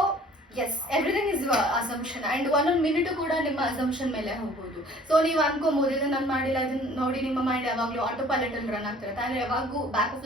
yes, everything is assumption. And ಒಂದೊಂದು ಮಿನಿಟು ಕೂಡ ನಿಮ್ಮ ಅಸಂಪ್ಷನ್ ಮೇಲೆ ಹೋಗ್ಬೋದು. ಸೊ ನೀವು ಅನ್ಕೊಬೋದು ಇದನ್ನು ನಾನು ಮಾಡಿಲ್ಲ, ಇದನ್ನು ನೋಡಿ ನಿಮ್ಮ ಮೈಂಡ್ ಯಾವಾಗಲೂ ಆಟೋ ಪೈಲಟಲ್ಲಿ ರನ್ ಆಗ್ತಿರುತ್ತೆ. ಅಂದರೆ ಯಾವಾಗೂ back of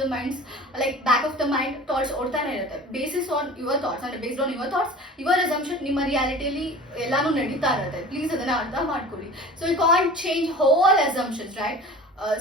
the mind thoughts ಓಡ್ತಾನೆ ಇರುತ್ತೆ. ಬೇಸಿಸ್ ಆನ್ ಯುವರ್ ಥಾಟ್ಸ್, ಅಂದರೆ based on your thoughts your assumption ನಿಮ್ಮ ರಿಯಾಲಿಟಿಯಲ್ಲಿ ಎಲ್ಲಾನು ನಡೀತಾ ಇರುತ್ತೆ. ಪ್ಲೀಸ್ ಅದನ್ನು ಅರ್ಥ ಮಾಡ್ಕೊಳ್ಳಿ. So you can't change whole assumptions, right?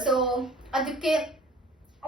So ಅದಕ್ಕೆ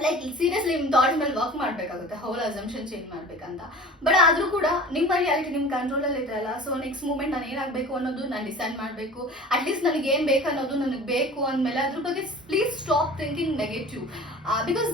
ಲೈಕ್ ಸೀರಿಯಸ್ಲಿ ನಿಮ್ಮ ಥಾಟ್ಸ್ ಮೇಲೆ ವರ್ಕ್ ಮಾಡಬೇಕಾಗುತ್ತೆ, ಹೋಲ್ ಅಸಂಪ್ಷನ್ ಚೇಂಜ್ ಮಾಡಬೇಕಂತ. ಬಟ್ ಆದರೂ ಕೂಡ ನಿಮ್ಮ ರಿಯಾಲಿಟಿ ನಿಮ್ಮ ಕಂಟ್ರೋಲಲ್ಲಿ ಇದೆಯಲ್ಲ. ಸೊ ನೆಕ್ಸ್ಟ್ ಮೂಮೆಂಟ್ ನಾನು ಏನಾಗಬೇಕು ಅನ್ನೋದು ನಾನು ಡಿಸೈಡ್ ಮಾಡಬೇಕು. ಅಟ್ಲೀಸ್ಟ್ ನನಗೆ ಏನು ಬೇಕು ಅನ್ನೋದು ನನಗೆ ಬೇಕು ಅಂದಮೇಲೆ ಅದ್ರ ಬಗ್ಗೆ please stop thinking negative. Because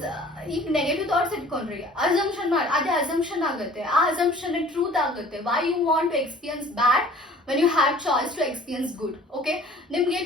ಈಗ ನೆಗೆಟಿವ್ ಥಾಟ್ಸ್ ಇಟ್ಕೊಂಡ್ರಿ ಅಸಂಪ್ಷನ್ ಅದೇ ಅಸಂಪ್ಷನ್ ಆಗುತ್ತೆ, ಆ ಅಸಂಪ್ಷನ್ ಟ್ರೂತ್ ಆಗುತ್ತೆ. Why you want to experience bad when you have choice to experience good. Okay, ನಿಮಗೆ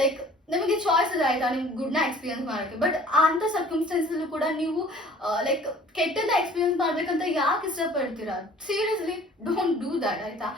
ಲೈಕ್ ನಿಮಗೆ ಚಾಯ್ಸ್ ಇದೆ ಆಯ್ತಾ, ನಿಮ್ಗೆ ಗುಡ್ನ ಎಕ್ಸ್ಪೀರಿಯನ್ಸ್ ಮಾಡೋಕ್ಕೆ. ಬಟ್ ಅಂಥ ಸರ್ಕಮ್ಸ್ಟೆನ್ಸಲ್ಲೂ ಕೂಡ ನೀವು ಲೈಕ್ ಕೆಟ್ಟದ ಎಕ್ಸ್ಪೀರಿಯನ್ಸ್ ಮಾಡ್ಬೇಕಂತ ಯಾಕೆ ಇಷ್ಟಪಡ್ತೀರಾ? ಸೀರಿಯಸ್ಲಿ ಡೋಂಟ್ ಡೂ ದ್ಯಾಟ್ ಆಯ್ತಾ.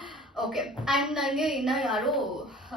ಓಕೆ, ಆ್ಯಂಡ್ ನನಗೆ ಇನ್ನು ಯಾರೋ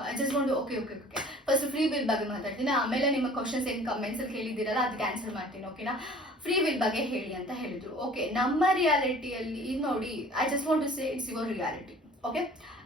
I just want okay okay okay first free will ಬಗ್ಗೆ ಮಾತಾಡ್ತೀನಿ, ಆಮೇಲೆ ನಿಮ್ಮ ಕ್ವಶನ್ಸ್ ಏನು ಕಮೆಂಟ್ಸಲ್ಲಿ ಕೇಳಿದ್ದೀರಲ್ಲ ಅದಕ್ಕೆ ಆನ್ಸರ್ ಮಾಡ್ತೀನಿ. ಓಕೆನಾ? ಫ್ರೀ ವಿಲ್ ಬಗ್ಗೆ ಹೇಳಿ ಅಂತ ಹೇಳಿದ್ರು. ಓಕೆ, ನಮ್ಮ ರಿಯಾಲಿಟಿಯಲ್ಲಿ ನೋಡಿ, I just want to say it's your reality. Okay,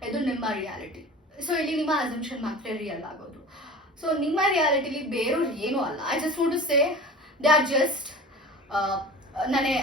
ಇದು ನಿಮ್ಮ ರಿಯಾಲಿಟಿ. ಸೊ ಇಲ್ಲಿ ನಿಮ್ಮ ಅಸಂಪ್ಷನ್ ಮಾತ್ರ ರಿಯಲ್ ಆಗೋದು. ಸೊ ನಿಮ್ಮ ರಿಯಾಲಿಟಿಲಿ ಬೇರೆಯವ್ರು ಏನೂ ಅಲ್ಲ. I just want to say they are just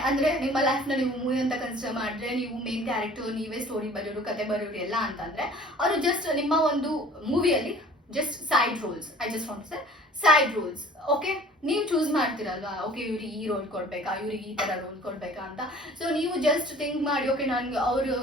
ಅಂದರೆ ನಿಮ್ಮ ಲೈಫ್ನ ನೀವು ಮೂವಿ ಅಂತ ಕನ್ಸಿಡರ್ ಮಾಡಿದ್ರೆ, ನೀವು ಮೇನ್ ಕ್ಯಾರೆಕ್ಟರ್, ನೀವೇ ಸ್ಟೋರಿ ಬರೆಯೋರು, ಕತೆ ಬರೆಯೋರು ಎಲ್ಲ ಅಂತಂದರೆ, ಅವರು ಜಸ್ಟ್ ನಿಮ್ಮ ಒಂದು ಮೂವಿಯಲ್ಲಿ just side roles. I just want to say side roles. Okay, ನೀವು ಚೂಸ್ ಮಾಡ್ತೀರಲ್ವಾ, ಓಕೆ ಇವ್ರಿಗೆ ಈ ರೋಲ್ ಕೊಡಬೇಕಾ, ಇವ್ರಿಗೆ ಈ ಥರ ರೋಲ್ ಕೊಡಬೇಕಾ ಅಂತ. ಸೊ ನೀವು ಜಸ್ಟ್ ಥಿಂಕ್ ಮಾಡಿ, ಓಕೆ ನನಗೆ ಅವರು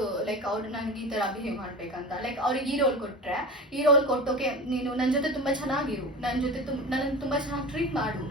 ನನಗೆ ಈ ಥರ ಬಿಹೇವ್ ಮಾಡಬೇಕಂತ, ಲೈಕ್ ಅವ್ರಿಗೆ ಈ ರೋಲ್ ಕೊಟ್ಟರೆ, ಈ ರೋಲ್ ಕೊಟ್ಟು ಓಕೆ ನೀನು ನನ್ನ ಜೊತೆ ತುಂಬ ಚೆನ್ನಾಗಿರು, ನನ್ನ ಜೊತೆ ನನ್ನನ್ನು ತುಂಬ ಚೆನ್ನಾಗಿ ಟ್ರೀಟ್ ಮಾಡು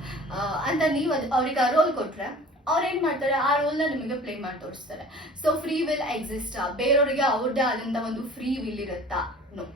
ಅಂತ ನೀವು ಅವ್ರಿಗೆ ಆ ರೋಲ್ ಕೊಟ್ಟರೆ, ಅವ್ರು ಏನು ಮಾಡ್ತಾರೆ, ಆ ರೋಲ್ನ ನಿಮಗೆ ಪ್ಲೇ ಮಾಡಿ ತೋರಿಸ್ತಾರೆ. ಸೊ ಫ್ರೀ ವಿಲ್ ಎಕ್ಸಿಸ್ಟಾ? ಬೇರೆಯವರಿಗೆ ಅವ್ರದ್ದೇ ಆದಂಥ ಒಂದು ಫ್ರೀ ವಿಲ್ ಇರುತ್ತಾ? ನೋ.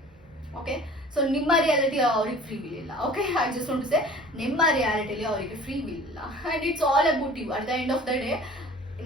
ಓಕೆ, ಸೊ ನಿಮ್ಮ ರಿಯಾಲಿಟಿ ಅವ್ರಿಗೆ ಫ್ರೀ ವಿಲ್ ಇಲ್ಲ. Okay, I just want to say ನಿಮ್ಮ ರಿಯಾಲಿಟಿಲಿ ಅವರಿಗೆ ಫ್ರೀ ವಿಲ್ ಇಲ್ಲ. And it's all about you. At the end of the day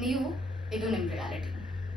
ನೀವು, ಇದು ನಿಮ್ಮ ರಿಯಾಲಿಟಿ.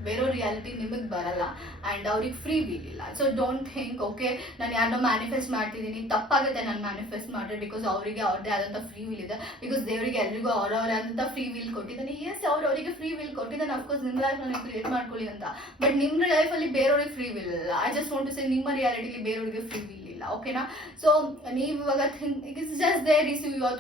ಬೇರೆಯವ್ರ ರಿಯಾಲಿಟಿ ನಿಮಗೆ ಬರಲ್ಲ ಆ್ಯಂಡ್ ಅವ್ರಿಗೆ ಫ್ರೀ ವಿಲ್ ಇಲ್ಲ. ಸೊ ಡೋಂಟ್ ಥಿಂಕ್ ಓಕೆ ನಾನು ಯಾರನ್ನೋ ಮ್ಯಾನಿಫೆಸ್ಟ್ ಮಾಡ್ತಿದ್ದೀನಿ, ತಪ್ಪಾಗುತ್ತೆ ನಾನು ಮ್ಯಾನಿಫೆಸ್ಟ್ ಮಾಡಿದ್ರೆ, ಬಿಕಾಸ್ ಅವರಿಗೆ ಅವ್ರದ್ದೇ ಆದಂಥ ಫ್ರೀ ವಿಲ್ ಇದೆ. ಬಿಕಾಸ್ ದೇವರಿಗೆ ಎಲ್ರಿಗೂ ಅವ್ರವ್ರಂಥ ಫ್ರೀ ವಿಲ್ ಕೊಟ್ಟಿದ್ದಾನೆ. ಎಸ್, ಅವರಿಗೆ ಫ್ರೀ ವಿಲ್ ಕೊಟ್ಟಿದ್ದಾನೆ. ಅಫ್ಕೋರ್ಸ್ ನಿಮ್ಮ ಲೈಫ್ನ ಕ್ರಿಯೇಟ್ ಮಾಡ್ಕೊಳ್ಳಿ ಅಂತ. ಬಟ್ ನಿಮ್ಮ ಲೈಫಲ್ಲಿ ಬೇರೆಯವ್ರಿಗೆ ಫ್ರೀ ವಿಲ್ ಇಲ್ಲ. I just want to say ನಿಮ್ಮ ರಿಯಾಲಿಟಿಲಿ ಬೇರೆಯವ್ರಿಗೆ ಫ್ರೀ ವಿಲ್ ಇಲ್ಲ. ಓಕೆನಾ? ಸೊ ನೀವು ಇವಾಗ think it's just they receive your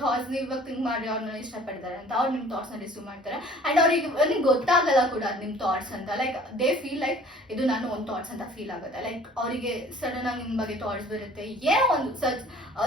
thoughts. ನೀವು ಇವಾಗ ಥಿಂಕ್ ಮಾಡಿ ಅವ್ರನ್ನ ಇಷ್ಟಪಡ್ತಾರೆ ಅಂತ, ಅವ್ರು ನಿಮ್ಮ ಥಾಟ್ಸ್ನ ರಿಸೀವ್ ಮಾಡ್ತಾರೆ. ಆ್ಯಂಡ್ ಅವ್ರಿಗೆ ಗೊತ್ತಾಗಲ್ಲ ಕೂಡ ಅದು ನಿಮ್ಮ ಥಾಟ್ಸ್ ಅಂತ. ಲೈಕ್ ದೇ ಫೀಲ್ ಲೈಕ್ ಇದು ನಾನು ಒಂದು ಥಾಟ್ಸ್ ಅಂತ ಫೀಲ್ ಆಗುತ್ತೆ. ಲೈಕ್ ಅವರಿಗೆ ಸಡನ್ ಆಗಿ ನಿಮ್ಮ ಬಗ್ಗೆ ಥಾಟ್ಸ್ ಬರುತ್ತೆ, ಏನೋ ಒಂದು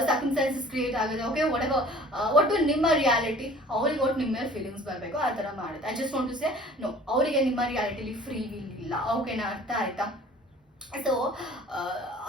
ಸರ್ಕಮ್ಸ್ಟೆನ್ಸಸ್ ಕ್ರಿಯೇಟ್ ಆಗುತ್ತೆ. ಓಕೆ, ಒಟ್ಟು ನಿಮ್ಮ ರಿಯಾಲಿಟಿ ಅವ್ರಿಗೆ ಒಟ್ಟು ನಿಮ್ಮ ಮೇಲೆ ಫೀಲಿಂಗ್ಸ್ ಬರಬೇಕು, ಆ ಥರ ಮಾಡುತ್ತೆ. I just want to say no, ಅವರಿಗೆ ನಿಮ್ಮ ರಿಯಾಲಿಟಿಲಿ ಫ್ರೀ ವಿಲ್ ಇಲ್ಲ. ಓಕೆನಾ? ಅರ್ಥ ಆಯ್ತಾ? ಸೊ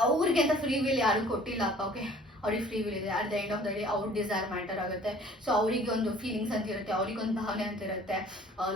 ಅವ್ರಿಗೆ ಅಂತ ಫ್ರೀ ವಿಲ್ ಯಾರು ಕೊಟ್ಟಿಲ್ಲಪ್ಪ. ಓಕೆ, ಅವ್ರಿಗೆ ಫ್ರೀ ವಿಲ್ ಇದೆ. At the end of the day ಅವ್ರ ಡಿಸೈರ್ ಮ್ಯಾಟರ್ ಆಗುತ್ತೆ. ಸೊ ಅವರಿಗೆ ಒಂದು ಫೀಲಿಂಗ್ಸ್ ಅಂತ ಇರುತ್ತೆ, ಅವ್ರಿಗೊಂದು ಭಾವನೆ ಅಂತ ಇರುತ್ತೆ,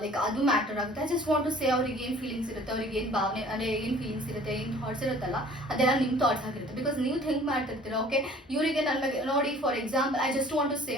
ಲೈಕ್ ಅದು ಮ್ಯಾಟರ್ ಆಗುತ್ತೆ. I just want to say ಅವ್ರಿಗೆ ಏನು ಫೀಲಿಂಗ್ಸ್ ಇರುತ್ತೆ, ಅವ್ರಿಗೆ ಏನು ಭಾವನೆ ಅಂದರೆ ಏನು ಫೀಲಿಂಗ್ಸ್ ಇರುತ್ತೆ, ಏನು ಥಾಟ್ಸ್ ಇರುತ್ತಲ್ಲ, ಅದೆಲ್ಲ ನಿಮ್ಮ ಥಾಟ್ಸ್ ಆಗಿರುತ್ತೆ. ಬಿಕಾಸ್ ನೀವು ಥಿಂಕ್ ಮಾಡ್ತಿರ್ತೀರ. ಓಕೆ, ಇವರಿಗೆ ನನ್ನ ಬಗ್ಗೆ ನೋಡಿ, for example I just want to say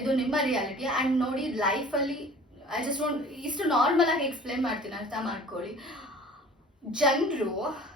ಇದು ನಿಮ್ಮ ರಿಯಾಲಿಟಿ. ಆ್ಯಂಡ್ ನೋಡಿ, ಲೈಫಲ್ಲಿ ಐ ಜಸ್ಟ್ ವಾಂಟ್ ಇಷ್ಟು ನಾರ್ಮಲ್ ಆಗಿ ಎಕ್ಸ್ಪ್ಲೇನ್ ಮಾಡ್ತೀನಿ, ಅರ್ಥ ಮಾಡ್ಕೊಳ್ಳಿ. ಜನರು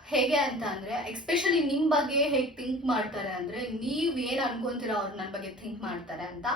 ಹೇಗೆ ಅಂತ ಅಂದರೆ, ಎಸ್ಪೆಷಲಿ ನಿಮ್ಮ ಬಗ್ಗೆ ಹೇಗೆ ಥಿಂಕ್ ಮಾಡ್ತಾರೆ ಅಂದರೆ, ನೀವೇನು ಅನ್ಕೊಂತೀರೋ ಅವ್ರು ನನ್ನ ಬಗ್ಗೆ ಥಿಂಕ್ ಮಾಡ್ತಾರೆ ಅಂತ,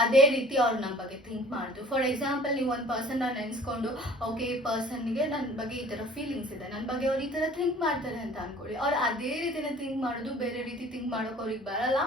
ಅದೇ ರೀತಿ ಅವ್ರು ನಮ್ಮ ಬಗ್ಗೆ ಥಿಂಕ್ ಮಾಡ್ತೀವಿ. ಫಾರ್ ಎಕ್ಸಾಂಪಲ್, ನೀವು ಒಂದು ಪರ್ಸನ್ನ ನೆನೆಸ್ಕೊಂಡು ಓಕೆ ಈ ಪರ್ಸನ್ಗೆ ನನ್ನ ಬಗ್ಗೆ ಈ ಥರ ಫೀಲಿಂಗ್ಸ್ ಇದೆ, ನನ್ನ ಬಗ್ಗೆ ಅವ್ರು ಈ ಥರ ಥಿಂಕ್ ಮಾಡ್ತಾರೆ ಅಂತ ಅಂದ್ಕೊಳ್ಳಿ. ಅವ್ರು ಅದೇ ರೀತಿನೇ ಥಿಂಕ್ ಮಾಡೋದು, ಬೇರೆ ರೀತಿ ಥಿಂಕ್ ಮಾಡೋಕೆ ಅವ್ರಿಗೆ ಬರಲ್ಲ,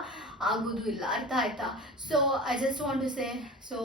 ಆಗೋದು ಇಲ್ಲ. ಅರ್ಥ ಆಯ್ತಾ? So I just want to say, so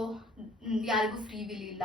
ಯಾರಿಗೂ ಫ್ರೀ ವಿಲ್ ಇಲ್ಲ.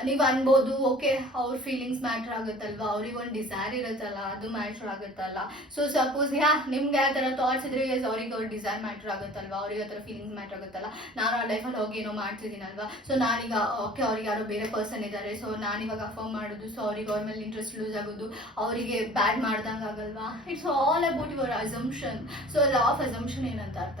ನೀವು ಅನ್ಬೋದು ಓಕೆ ಅವ್ರ ಫೀಲಿಂಗ್ಸ್ ಮ್ಯಾಟ್ರ್ ಆಗುತ್ತಲ್ವಾ, ಅವ್ರಿಗೆ ಒಂದು ಡಿಸೈರ್ ಇರುತ್ತಲ್ಲ, ಅದು ಮ್ಯಾಟ್ರ್ ಆಗುತ್ತಲ್ಲ. ಸೊ ಸಪೋಸ್ ನಿಮ್ಗೆ ಆ ಥರ ಥಾಟ್ಸ್ ಇದ್ರೆ ಅವ್ರಿಗೆ ಅವ್ರ ಡಿಸೈರ್ ಮ್ಯಾಟ್ರ್ ಆಗುತ್ತಲ್ವಾ, ಅವ್ರಿಗೆ ಆ ಥರ ಫೀಲಿಂಗ್ಸ್ ಮ್ಯಾಟ್ರ್ ಆಗುತ್ತಲ್ಲ. ನಾನು ಆ ಲೈಫಲ್ಲಿ ಹೋಗಿ ಏನೋ ಮಾಡ್ತಿದ್ದೀನಲ್ವಾ, ಸೊ ನಾನೀಗ ಓಕೆ ಅವ್ರಿಗೆ ಯಾರೋ ಬೇರೆ ಪರ್ಸನ್ ಇದ್ದಾರೆ, ಸೊ ನಾನಿವಾಗ ಅಫರ್ಮ್ ಮಾಡೋದು, ಸೊ ಅವ್ರಿಗೆ ಅವ್ರ ಮೇಲೆ ಇಂಟ್ರೆಸ್ಟ್ ಲೂಸ್ ಆಗೋದು, ಅವರಿಗೆ ಬ್ಯಾಡ್ ಮಾಡ್ದಂಗೆ ಆಗಲ್ವಾ. It's all about your assumption. So law of assumption ಏನಂತ ಅರ್ಥ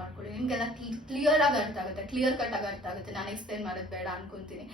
ಮಾಡ್ಕೊಳ್ಳಿ, ನಿಮಗೆಲ್ಲ ಕ್ಲಿಯರ್ ಆಗಿ ಅರ್ಥ ಆಗುತ್ತೆ, ಕ್ಲಿಯರ್ ಕಟ್ ಆಗಿ ಅರ್ಥ ಆಗುತ್ತೆ. ನಾನು ಎಕ್ಸ್ಪ್ಲೇನ್ ಮಾಡೋದು ಬೇಡ ಅನ್ಕೊಂತೀನಿ.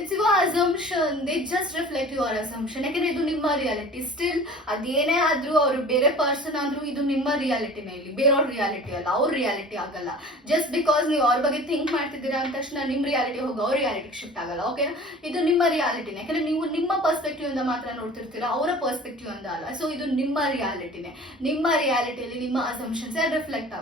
It's your assumption, they just reflect your assumption. ಯಾಕೆಂದರೆ ಇದು ನಿಮ್ಮ ರಿಯಾಲಿಟಿ. ಸ್ಟಿಲ್ ಅದೇನೇ ಆದರೂ, ಅವರು ಬೇರೆ ಪರ್ಸನ್ ಆದರೂ, ಇದು ನಿಮ್ಮ ರಿಯಾಲಿಟಿನೇ. ಇಲ್ಲಿ ಬೇರೆಯವ್ರ ರಿಯಾಲಿಟಿ ಅಲ್ಲ, ಅವ್ರ ರಿಯಾಲಿಟಿ ಆಗಲ್ಲ. ಜಸ್ಟ್ ಬಿಕಾಸ್ ನೀವು ಅವ್ರ ಬಗ್ಗೆ ಥಿಂಕ್ ಮಾಡ್ತಿದ್ದೀರಾ ಅಂದ ತಕ್ಷಣ ನಿಮ್ಮ ರಿಯಾಲಿಟಿ ಹೋಗಿ ಅವ್ರ ರಿಯಾಲಿಟಿಗೆ ಶಿಫ್ಟ್ ಆಗಲ್ಲ. ಓಕೆ, ಇದು ನಿಮ್ಮ ರಿಯಾಲಿಟಿನೇ. ಯಾಕಂದರೆ ನೀವು ನಿಮ್ಮ ಪರ್ಸ್ಪೆಕ್ಟಿವ್ ಇಂದ ಮಾತ್ರ ನೋಡ್ತಿರ್ತೀರಾ, ಅವರ ಪರ್ಸ್ಪೆಕ್ಟಿವ್ ಅಂತ ಅಲ್ಲ. ಸೊ ಇದು ನಿಮ್ಮ ರಿಯಾಲಿಟಿನೇ. ನಿಮ್ಮ ರಿಯಾಲಿಟಿಯಲ್ಲಿ ನಿಮ್ಮ ಅಸಂಪ್ಷನ್ಸ್ ರಿಫ್ಲೆಕ್ಟ್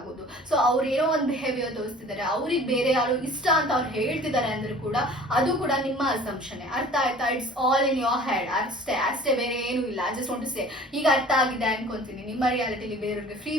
ಆಗೋದು. ಸೊ ಅವ್ರು ಏನೋ ಒಂದು ಬಿಹೇವಿಯರ್ ತೋರಿಸ್ತಿದ್ದಾರೆ, ಅವ್ರಿಗೆ ಬೇರೆ ಯಾರು ಇಷ್ಟ ಅಂತ ಅವ್ರು ಹೇಳ್ತಿದ್ದಾರೆ ಅಂದ್ರೂ ಕೂಡ ಅದು ಕೂಡ ನಿಮ್ಮ ಅಸಂಪ್ಷನ್. ಅರ್ಥ ಆಯ್ತಾ? It's all in your head. ಅಷ್ಟೇ, ಬೇರೆ ಏನೂ ಇಲ್ಲ. I just want to say, ಈಗ ಅರ್ಥ ಆಗಿದೆ ಅನ್ಕೊಂತೀನಿ, ನಿಮ್ಮ ರಿಯಾಲಿಟಿಲಿ ಬೇರೆಯವ್ರಿಗೆ ಫ್ರೀ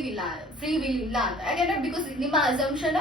ವಿಲ್ ಇಲ್ಲ ಅಂತ. ಯಾಕಂದ್ರೆ ಬಿಕಾಸ್ ನಿಮ್ಮ ಅಸಂಪ್ಷನ್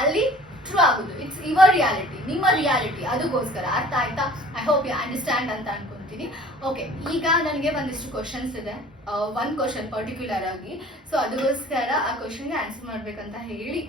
ಅಲ್ಲಿ ಟ್ರೂ ಆಗೋದು. ಇಟ್ಸ್ ಯುವರ್ ರಿಯಾಲಿಟಿ, ನಿಮ್ಮ ರಿಯಾಲಿಟಿ, ಅದಕ್ಕೋಸ್ಕರ. ಅರ್ಥ ಆಯ್ತಾ? ಐ ಹೋಪ್ ಯು ಅಂಡರ್ಸ್ಟ್ಯಾಂಡ್ ಅಂತ ಅನ್ಕೊಂತೀನಿ. ಓಕೆ, ಈಗ ನನಗೆ ಒಂದಿಷ್ಟು ಕ್ವಶನ್ಸ್ ಇದೆ, ಒಂದು ಕ್ವಶನ್ ಪರ್ಟಿಕ್ಯುಲರ್ ಆಗಿ. ಸೊ ಅದಕ್ಕೋಸ್ಕರ ಆ ಕ್ವಶನ್ಗೆ ಆನ್ಸರ್ ಮಾಡ್ಬೇಕಂತ ಹೇಳಿ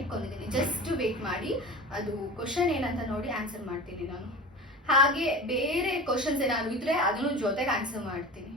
ಇಟ್ಕೊಂಡಿದ್ದೀನಿ. ಜಸ್ಟ್ ವೇಟ್ ಮಾಡಿ, ಅದು ಕ್ವಶನ್ ಏನಂತ ನೋಡಿ ಆನ್ಸರ್ ಮಾಡ್ತೀನಿ ನಾನು. ಹಾಗೆ ಬೇರೆ ಕ್ವಶನ್ಸ್ ಏನಾದ್ರು ಇದ್ರೆ ಅದನ್ನು ಜೊತೆಗೆ ಆನ್ಸರ್ ಮಾಡ್ತೀನಿ.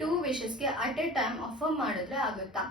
ಟೂ ವಿಶಸ್ಗೆ ಅಟ್ ಎ ಟೈಮ್ ಆಫರ್ ಮಾಡಿದ್ರೆ ಆಗುತ್ತಾ?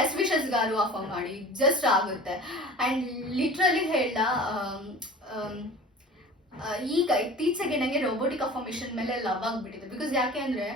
ಎಸ್ ವಿಶಸ್ಗಾರು ಅಫರ್ಮ್ ಮಾಡಿ, ಜಸ್ಟ್ ಆಗುತ್ತೆ. ಆ್ಯಂಡ್ ಲಿಟ್ರಲಿ ಹೇಳ ಈಗ ಇತ್ತೀಚೆಗೆ ನನಗೆ ರೋಬೋಟಿಕ್ ಅಫರ್ಮೇಷನ್ ಮೇಲೆ ಲವ್ ಆಗಿಬಿಟ್ಟಿದೆ. ಬಿಕಾಸ್ ಯಾಕೆ ಅಂದರೆ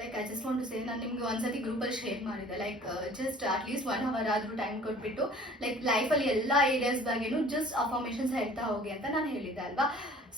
like I just want to say, ನಾನು ನಿಮಗೆ ಒಂದ್ಸತಿ ಗ್ರೂಪಲ್ಲಿ ಶೇರ್ ಮಾಡಿದೆ, ಲೈಕ್ ಜಸ್ಟ್ ಅಟ್ಲೀಸ್ಟ್ 1 hour ಆದರೂ ಟೈಮ್ ಕೊಟ್ಬಿಟ್ಟು ಲೈಕ್ ಲೈಫಲ್ಲಿ ಎಲ್ಲ ಏರಿಯಾಸ್ ಬಗ್ಗೆನೂ ಜಸ್ಟ್ ಅಫರ್ಮೇಷನ್ಸ್ ಹೇಳ್ತಾ ಹೋಗಿ ಅಂತ ನಾನು ಹೇಳಿದ್ದೆ ಅಲ್ವಾ.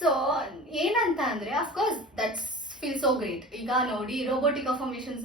ಸೊ ಏನಂತ ಅಂದರೆ of course that's feel so great. ಈಗ ನೋಡಿ ರೋಬೋಟಿಕ್ ಅಫರ್ಮೇಷನ್ಸ್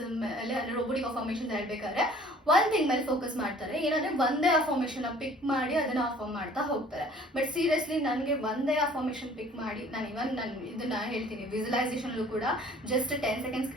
ಹೇಳ್ಬೇಕಾದ್ರೆ ಒನ್ ಥಿಂಗ್ ಮೇಲೆ ಫೋಕಸ್ ಮಾಡ್ತಾರೆ, ಏನಂದ್ರೆ ಒಂದೇ ಅಫರ್ಮೇಷನ್ ಪಿಕ್ ಮಾಡಿ ಅದನ್ನ ಅಫರ್ಮ್ ಮಾಡ್ತಾ ಹೋಗ್ತಾರೆ. ಬಟ್ ಸೀರಿಯಸ್ಲಿ ನನಗೆ ಒಂದೇ ಅಫರ್ಮೇಷನ್ ಪಿಕ್ ಮಾಡಿ ನಾನು ಇದನ್ನ ಹೇಳ್ತೀನಿ, ವಿಜುವಲೈಸೇಷನ್ ಕೂಡ ಜಸ್ಟ್ 10 seconds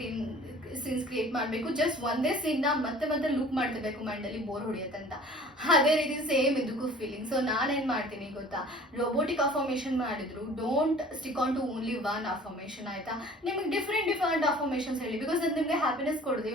ಸೀನ್ಸ್ ಕ್ರಿಯೇಟ್ ಮಾಡಬೇಕು, ಜಸ್ಟ್ ಒಂದೇ ಸೀನ್ನ ಮತ್ತೆ ಮತ್ತೆ ಲುಕ್ ಮಾಡ್ತಿರ್ಬೇಕು ಮೈಂಡಲ್ಲಿ, ಬೋರ್ ಹೊಡಿಯತ್ತಂತ. ಅದೇ ರೀತಿ ಸೇಮ್ ಇದಕ್ಕೂ ಫೀಲಿಂಗ್. ಸೊ ನಾನೇನು ಮಾಡ್ತೀನಿ ಗೊತ್ತಾ, ರೋಬೋಟಿಕ್ ಅಫರ್ಮೇಷನ್ ಮಾಡಿದ್ರು don't stick on to only one affirmation, ಆಯ್ತಾ. ನಿಮಗೆ ಡಿಫ್ರೆಂಟ್ ಅಫರ್ಮೇಷನ್ಸ್ ಹೇಳಿ, ಬಿಕಾಸ್ ಅದು ನಿಮಗೆ ಹ್ಯಾಪಿನೆಸ್ ಕೊಡುತ್ತೆ.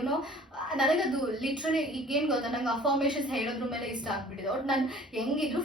ನನಗದು ಲಿಟ್ರಲಿ ಈಗೇನು ಗೊತ್ತಾ, ನಂಗೆ ಅಫರ್ಮೇಷನ್ಸ್ ಹೇಳೋದ್ರ ಮೇಲೆ ಇಷ್ಟ ಆಗ್ಬಿಟ್ಟಿದೆ. ಒಟ್ಟು ನಾನು ಹೆಂಗಿದ್ರು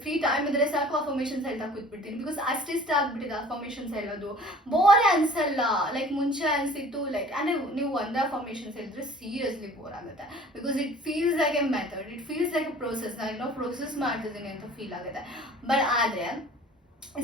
ಫ್ರೀ ಟೈಮ್ ಇದ್ರೆ ಸಾಕು ಅಫರ್ಮೇಷನ್ಸ್ ಹೇಳ್ತಾ ಕೂತ್ಬಿಡ್ತೀನಿ, ಬಿಕಾಸ್ ಅಷ್ಟು ಇಷ್ಟ ಆಗ್ಬಿಟ್ಟಿದೆ ಅಫರ್ಮೇಷನ್ಸ್ ಹೇಳೋದು. ಬೋರೇ ಅನ್ಸಲ್ಲ. ಲೈಕ್ ಮುಂಚೆ ಅನ್ಸಿತ್ತು ಲೈಕ್ ನೀವು ಒಂದೇ ಅಫರ್ಮೇಷನ್ಸ್ ಹೇಳಿದ್ರೆ ಸೀರಿಯಸ್ಲಿ ಬೋರ್ ಆಗುತ್ತೆ, because it feels like A method, it feels like A process. ನಾನು ಪ್ರೋಸೆಸ್ ಮಾಡ್ತಿದ್ದೀನಿ ಅಂತ ಫೀಲ್ ಆಗುತ್ತೆ. ಬಟ್ ಆದರೆ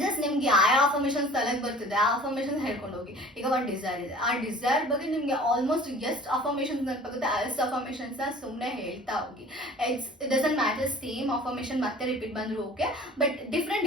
ಜಸ್ಟ್ ನಿಮ್ಗೆ ಯಾವ ಅಫರ್ಮೇಷನ್ಸ್ ತಲೆಗೆ ಬರ್ತಿದೆ ಆ ಅಫರ್ಮೇಷನ್ಸ್ ಹೇಳ್ಕೊಂಡು ಹೋಗಿ. ಈಗ ಒಂದು ಡಿಸೈರ್ ಇದೆ, ಆ ಡಿಸೈರ್ ಬಗ್ಗೆ ನಿಮಗೆ ಆಲ್ಮೋಸ್ಟ್ ಎಷ್ಟು ಅಫರ್ಮೇಷನ್ಸ್ ನೆನಪಾಗುತ್ತೆ ಅಷ್ಟು ಅಫರ್ಮೇಷನ್ಸ್ನ ಸುಮ್ಮನೆ ಹೇಳ್ತಾ ಹೋಗಿ. It doesn't matter same affirmation ಮತ್ತೆ ರಿಪೀಟ್ ಬಂದರೂ ಓಕೆ, ಬಟ್ ಡಿಫ್ರೆಂಟ್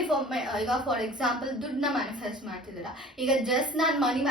ಈಗ ಫಾರ್ ಎಕ್ಸಾಂಪಲ್ ದುಡ್ಡನ್ನ ಮ್ಯಾನಿಫೆಸ್ಟ್ ಮಾಡ್ತಿದ್ದೀರಾ, ಈಗ ಜಸ್ಟ್ ನಾನು ಮನಿ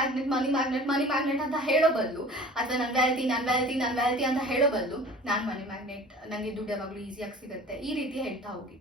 ಮ್ಯಾಗ್ನೆಟ್ ಅಂತ ಹೇಳೋ ಬದಲು, ಅಥವಾ ನನ್ನ ವ್ಯಾಲ್ತಿ ಅಂತ ಹೇಳೋ ಬದಲು, ನಾನು ಮನಿ ಮ್ಯಾಗ್ನೆಟ್, ನನಗೆ ದುಡ್ಡು ಯಾವಾಗಲೂ ಈಸಿಯಾಗಿ ಸಿಗುತ್ತೆ, ಈ ರೀತಿ ಹೇಳ್ತಾ ಹೋಗಿ.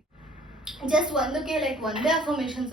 ಜಸ್ಟ್ ಒಂದಕ್ಕೆ ಲೈಕ್ ಒಂದೇ ಅಫರ್ಮೇಷನ್ಸ್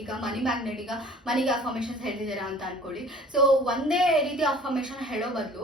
ಈಗ ಮನಿ ಮ್ಯಾಗ್ನೆಟ್, ಈಗ ಮನಿಗೆ ಅಫರ್ಮೇಷನ್ಸ್ ಹೇಳ್ತಿದ್ದೀರಾ ಅಂತ ಅನ್ಕೊಳ್ಳಿ. ಸೊ ಒಂದೇ ರೀತಿ ಅಫರ್ಮೇಷನ್ ಹೇಳೋ ಬದಲು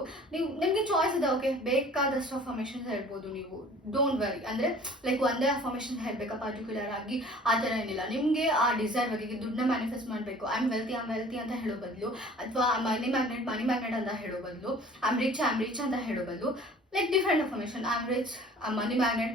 ನಿಮಗೆ ಚಾಯ್ಸ್ ಇದೆ, ಓಕೆ, ಬೇಕಾದಷ್ಟು ಅಫರ್ಮೇಷನ್ಸ್ ಹೇಳ್ಬೋದು ನೀವು, ಡೋಂಟ್ ವರಿ. ಅಂದರೆ ಲೈಕ್ ಒಂದೇ ಅಫರ್ಮೇಷನ್ ಹೇಳಬೇಕಾ ಪರ್ಟಿಕ್ಯುಲರ್ ಆಗಿ ಆ ಥರ ಏನಿಲ್ಲ. ನಿಮಗೆ ಆ ಡಿಸೈರ್ ಬಗ್ಗೆ ದುಡ್ಡನ್ನ ಮ್ಯಾನಿಫೆಸ್ಟ್ ಮಾಡಬೇಕು, ಐ ಆಮ್ ವೆಲ್ತಿ ಅಂತ ಹೇಳೋ ಬದಲು, ಅಥವಾ ಮನಿ ಮ್ಯಾಗ್ನೆಟ್ ಅಂತ ಹೇಳೋ ಬದಲು, ಐ ಆಮ್ ರಿಚ್ ಅಂತ ಹೇಳೋ ಬದಲು, like different affirmation, I am rich, money magnet,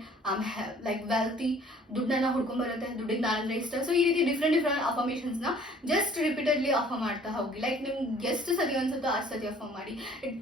like wealthy, ದುಡ್ಡನ್ನ ಹುಡ್ಕೊಂಬರುತ್ತೆ, ದುಡ್ಡಿಗೆ ನಾನಂದ್ರೆ ಇಷ್ಟ. ಸೊ ಈ ರೀತಿ ಡಿಫ್ರೆಂಟ್ ಅಫರ್ಮೇಷನ್ಸ್ನ ಜಸ್ಟ್ ರಿಪೀಟೆಡ್ಲಿ ಅಫರ್ ಮಾಡ್ತಾ ಹೋಗಿ. ಲೈಕ್ ನಿಮ್ಗೆ ಎಷ್ಟು ಸತಿ ಅನ್ಸುತ್ತೋ ಅಷ್ಟು ಸತಿ ಅಫರ್ ಮಾಡಿ.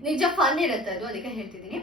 ನಿಜ ಫನ್ ಇರುತ್ತೆ ಅದು, ಅದಕ್ಕೆ ಹೇಳ್ತಿದ್ದೀನಿ.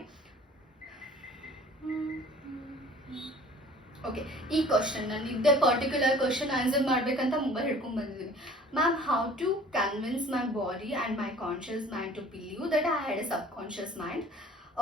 ಓಕೆ, ಈ ಕ್ವಶನ್ ನಾನು ಇದ್ದೇ ಪರ್ಟಿಕ್ಯುಲರ್ ಕ್ವಶನ್ ಆನ್ಸರ್ ಮಾಡ್ಬೇಕಂತ ಮೊಬೈಲ್ ಹಿಡ್ಕೊಂಡ್ ಬಂದಿದ್ದೀನಿ. Ma'am, how to convince my body and my conscious mind to believe that I had a subconscious mind?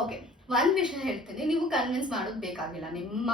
Okay, ಒಂದು ವಿಷಯ ಹೇಳ್ತೀನಿ, ನೀವು ಕನ್ವಿನ್ಸ್ ಮಾಡೋದು ಬೇಕಾಗಿಲ್ಲ. ನಿಮ್ಮ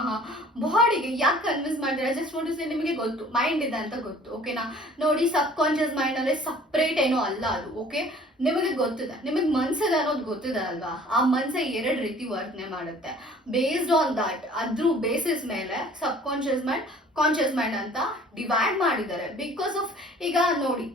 ಬಾಡಿಗೆ ಯಾಕೆ ಕನ್ವಿನ್ಸ್ ಮಾಡ್ತೀರಾ, ಜಸ್ಟ್ ನೋಟಿಸ್ ನಿಮಗೆ ಗೊತ್ತು ಮೈಂಡ್ ಇದೆ ಅಂತ ಗೊತ್ತು, ಓಕೆನಾ. ನೋಡಿ, ಸಬ್ ಕಾನ್ಷಿಯಸ್ ಮೈಂಡ್ ಅಂದರೆ ಸಪ್ರೇಟ್ ಏನೋ ಅಲ್ಲ ಅದು, ಓಕೆ. ನಿಮಗೆ ಗೊತ್ತಿದೆ, ನಿಮಗೆ ಮನ್ಸಿದೆ ಅನ್ನೋದು ಗೊತ್ತಿದೆ ಅಲ್ವಾ. ಆ ಮನ್ಸೆ 2 ರೀತಿ ವರ್ತನೆ ಮಾಡುತ್ತೆ. ಬೇಸ್ಡ್ ಆನ್ ದಟ್, ಅದ್ರ ಬೇಸಿಸ್ ಮೇಲೆ ಸಬ್ ಕಾನ್ಷಿಯಸ್ ಮೈಂಡ್, ಕಾನ್ಷಿಯಸ್ ಮೈಂಡ್ ಅಂತ ಡಿವೈಡ್ ಮಾಡಿದ್ದಾರೆ. ಬಿಕಾಸ್ ಆಫ್, ಈಗ ನೋಡಿ,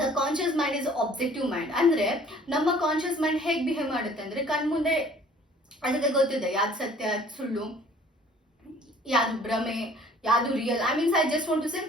the conscious mind is objective mind. ಅಂದರೆ ನಮ್ಮ ಕಾನ್ಷಿಯಸ್ ಮೈಂಡ್ ಹೇಗೆ ಬಿಹೇವ್ ಮಾಡುತ್ತೆ ಅಂದರೆ, ಕಣ್ಮುಂದೆ ಅದಕ್ಕೆ ಗೊತ್ತಿದೆ ಯಾವ್ದು ಸತ್ಯ, ಯಾವ್ದು ಸುಳ್ಳು, ಯಾವುದು ಭ್ರಮೆ, ಯಾವುದು real. I just want to say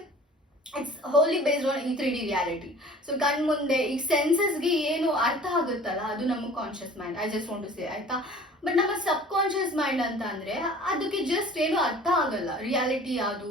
it's wholly based on ಈ 3D ರಿಯಾಲಿಟಿ. ಸೊ ಕಣ್ಮುಂದೆ ಈ ಸೆನ್ಸಸ್ಗೆ ಏನು ಅರ್ಥ ಆಗುತ್ತಲ್ಲ, ಅದು ನಮ್ಮ conscious mind, I just want to say, ಆಯ್ತಾ. ಬಟ್ ನಮ್ಮ ಸಬ್ ಕಾನ್ಷಿಯಸ್ ಮೈಂಡ್ ಅಂತ ಅಂದರೆ ಅದಕ್ಕೆ ಜಸ್ಟ್ ಏನು ಅರ್ಥ ಆಗಲ್ಲ, ರಿಯಾಲಿಟಿ ಯಾವುದು,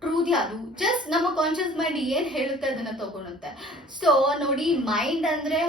ಟ್ರೂತ್ ಯಾವುದು, ಜಸ್ಟ್ ನಮ್ಮ ಕಾನ್ಷಿಯಸ್ ಮೈಂಡ್ ಏನು ಹೇಳುತ್ತೆ ಅದನ್ನು ತಗೊಳುತ್ತೆ. ಸೊ ನೋಡಿ, ಮೈಂಡ್ ಅಂದರೆ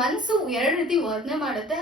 ಮನಸ್ಸು 2 ರೀತಿ ವರ್ತನೆ ಮಾಡುತ್ತೆ.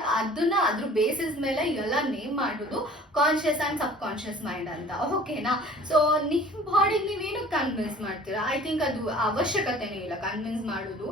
ಅದ್ರ ಬೇಸಿಸ್ ಮೇಲೆ ಎಲ್ಲ ನೇಮ್ ಮಾಡೋದು conscious and sub conscious mind ಅಂತ, ಓಕೆನಾ. ಸೊ ನಿಮ್ಮ ಬಾಡಿಗೆ ನೀವೇನು ಕನ್ವಿನ್ಸ್ ಮಾಡ್ತೀರಾ, ಐ ಥಿಂಕ್ ಅದು ಅವಶ್ಯಕತೆನೇ ಇಲ್ಲ ಕನ್ವಿನ್ಸ್ ಮಾಡೋದು.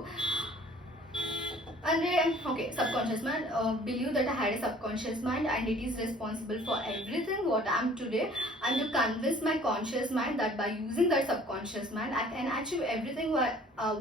ಅಂದರೆ okay, subconscious mind, believe that I had a subconscious mind and it is responsible for everything what I am today, and to convince my conscious mind that by using that subconscious mind I can achieve everything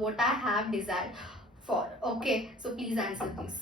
what I have desired for. Okay, so please answer this.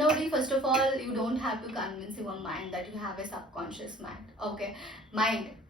Nobody, first of all, you don't have to convince your mind that you have a subconscious mind. Okay,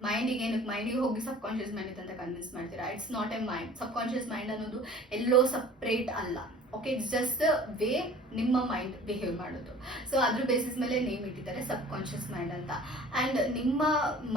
ಮೈಂಡಿಗೆ ಹೋಗಿ subconscious mind ಅಂತ convince ಮಾಡ್ತೀರಾ. It's not A mind. Subconscious mind ಅನ್ನೋದು ಎಲ್ಲೋ separate ಅಲ್ಲ, okay. It's just the way ನಿಮ್ಮ mind behave ಮಾಡೋದು. So ಅದ್ರ basis ಮೇಲೆ name ಇಟ್ಟಿದ್ದಾರೆ ಸಬ್ಕಾನ್ಷಿಯಸ್ ಮೈಂಡ್ ಅಂತ. ಆ್ಯಂಡ್ ನಿಮ್ಮ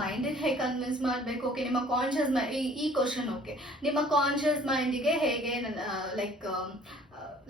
ಮೈಂಡಿಗೆ ಹೇಗೆ ಕನ್ವಿನ್ಸ್ ಮಾಡಬೇಕು, ಓಕೆ, ನಿಮ್ಮ ಕಾನ್ಷಿಯಸ್ ಮೈಂಡ್, ಈ ಕ್ವಶನ್ ಓಕೆ, ನಿಮ್ಮ ಕಾನ್ಷಿಯಸ್ ಮೈಂಡಿಗೆ ಹೇಗೆ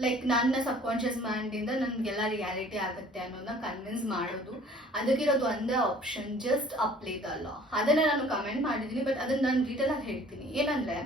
ಲೈಕ್ ನನ್ನ ಸಬ್ಕಾನ್ಷಿಯಸ್ ಮೈಂಡಿಂದ ನನಗೆಲ್ಲ ರಿಯಾಲಿಟಿ ಆಗುತ್ತೆ ಅನ್ನೋದನ್ನ ಕನ್ವಿನ್ಸ್ ಮಾಡೋದು. ಅದಕ್ಕಿರೋದು ಒಂದೇ option, just apply the law. ಅದನ್ನು ನಾನು ಕಮೆಂಟ್ ಮಾಡಿದ್ದೀನಿ, ಬಟ್ ಅದನ್ನು ನಾನು ಡೀಟೇಲ್ ಆಗಿ ಹೇಳ್ತೀನಿ. ಏನಂದರೆ,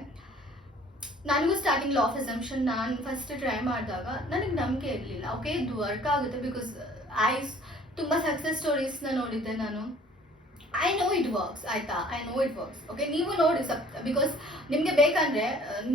ನನಗೂ ಸ್ಟಾರ್ಟಿಂಗ್ ಲಾ ಆಫ್ ಅಸಂಪ್ಷನ್ ನಾನು ಫಸ್ಟ್ ಟ್ರೈ ಮಾಡಿದಾಗ ನನಗೆ ನಂಬಿಕೆ ಇರಲಿಲ್ಲ. ಓಕೆ, ಇದು ವರ್ಕ್ ಆಗುತ್ತೆ ಬಿಕಾಸ್ ತುಂಬ ಸಕ್ಸಸ್ ಸ್ಟೋರೀಸ್ನ ನೋಡಿದ್ದೆ ನಾನು. ಐ ನೋ ಇಟ್ ವರ್ಕ್ಸ್ ಆಯ್ತಾ, I know it works. Okay, ನೀವು ನೋಡಿ ಬಿಕಾಸ್ ನಿಮಗೆ ಬೇಕಂದ್ರೆ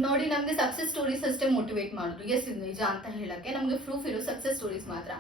ನೋಡಿ, ನಮಗೆ ಸಕ್ಸಸ್ ಸ್ಟೋರೀಸ್ ಅಷ್ಟೇ ಮೋಟಿವೇಟ್ ಮಾಡೋದು, ಎಸ್ ಇದು ನಿಜ ಅಂತ ಹೇಳಕ್ಕೆ ನಮಗೆ ಪ್ರೂಫ್ ಇರೋ ಸಕ್ಸಸ್ ಸ್ಟೋರೀಸ್ ಮಾತ್ರ.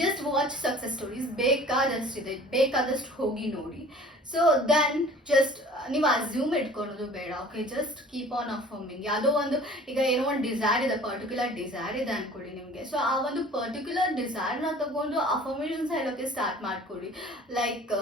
ಜಸ್ಟ್ ವಾಚ್ ಸಕ್ಸಸ್ ಸ್ಟೋರೀಸ್, ಬೇಕಾದಷ್ಟಿದೆ, ಬೇಕಾದಷ್ಟು ಹೋಗಿ ನೋಡಿ. ಸೊ ದೆನ್ ಜಸ್ಟ್ ನೀವು ಅಸ್ಯೂಮ್ ಇಟ್ಕೊಳೋದು ಬೇಡ. Okay, just keep on affirming. ಯಾವುದೋ ಒಂದು, ಈಗ ಏನೋ ಒಂದು ಡಿಸೈರ್ ಇದೆ, ಪರ್ಟಿಕ್ಯುಲರ್ ಡಿಸೈರ್ ಇದೆ ಅನ್ಕೊಳ್ಳಿ ನಿಮಗೆ. ಸೊ ಆ ಒಂದು ಪರ್ಟಿಕ್ಯುಲರ್ ಡಿಸೈರ್ನ ತಗೊಂಡು ಅಫರ್ಮೇಷನ್ಸ್ ಹೇಳೋಕ್ಕೆ ಸ್ಟಾರ್ಟ್ ಮಾಡ್ಕೊಳ್ಳಿ. ಲೈಕ್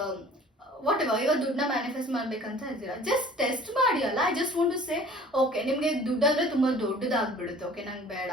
ವಾಟ್ ಎವರ್, ಇವಾಗ ದುಡ್ಡನ್ನ ಮ್ಯಾನಿಫೆಸ್ಟ್ ಮಾಡ್ಬೇಕಂತ ಇದ್ದೀರಾ, ಜಸ್ಟ್ ಟೆಸ್ಟ್ ಮಾಡಿ ಅಲ್ಲ. I just want to say, okay ನಿಮಗೆ ದುಡ್ಡು ಅಂದರೆ ತುಂಬ ದೊಡ್ಡದಾಗ್ಬಿಡುತ್ತೆ. ಓಕೆ, ನಂಗೆ ಬೇಡ,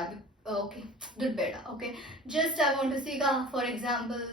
ಓಕೆ ದುಡ್ಡು ಬೇಡ. Okay, just I want to see, ಈಗ ಫಾರ್ ಎಕ್ಸಾಂಪಲ್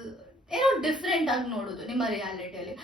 ಏನೋ ಡಿಫ್ರೆಂಟ್ ಆಗಿ ನೋಡೋದು ನಿಮ್ಮ ರಿಯಾಲಿಟಿಯಲ್ಲಿ.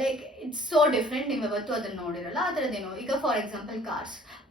ಲೈಕ್ ಇಟ್ಸ್ ಸೋ ಡಿಫ್ರೆಂಟ್, ನೀವು ಯಾವತ್ತೂ ಅದನ್ನು ನೋಡಿರಲ್ಲ ಆ ಥರದ್ದೇನೋ. ಈಗ ಫಾರ್ ಎಕ್ಸಾಂಪಲ್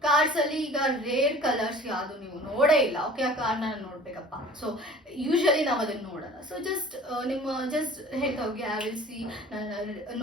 ಕಾರ್ಸಲ್ಲಿ ಈಗ ರೇರ್ ಕಲರ್ಸ್ ಯಾವುದು ನೀವು ನೋಡೇ ಇಲ್ಲ. ಓಕೆ, ಆ ಕಾರ್ನ ನೋಡಬೇಕಪ್ಪ. ಸೊ ಯೂಶ್ವಲಿ ನಾವು ಅದನ್ನು ನೋಡೋಲ್ಲ. ಸೊ ಜಸ್ಟ್ ನಿಮ್ಮ ಜಸ್ಟ್ ಹೇಳ್ತಾ ಹೋಗಿ, ಐ ವಿಲ್ ಸಿ,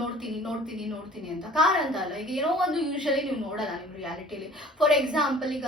ನೋಡ್ತೀನಿ ಅಂತ. ಕಾರ್ ಅಂತ ಅಲ್ಲ, ಈಗ ಏನೋ ಒಂದು ಯೂಶ್ವಲಿ ನೀವು ನೋಡಲ್ಲ ನಿಮ್ಮ ರಿಯಾಲಿಟಿಯಲ್ಲಿ. ಫಾರ್ ಎಕ್ಸಾಂಪಲ್ ಈಗ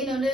ಏನಂದರೆ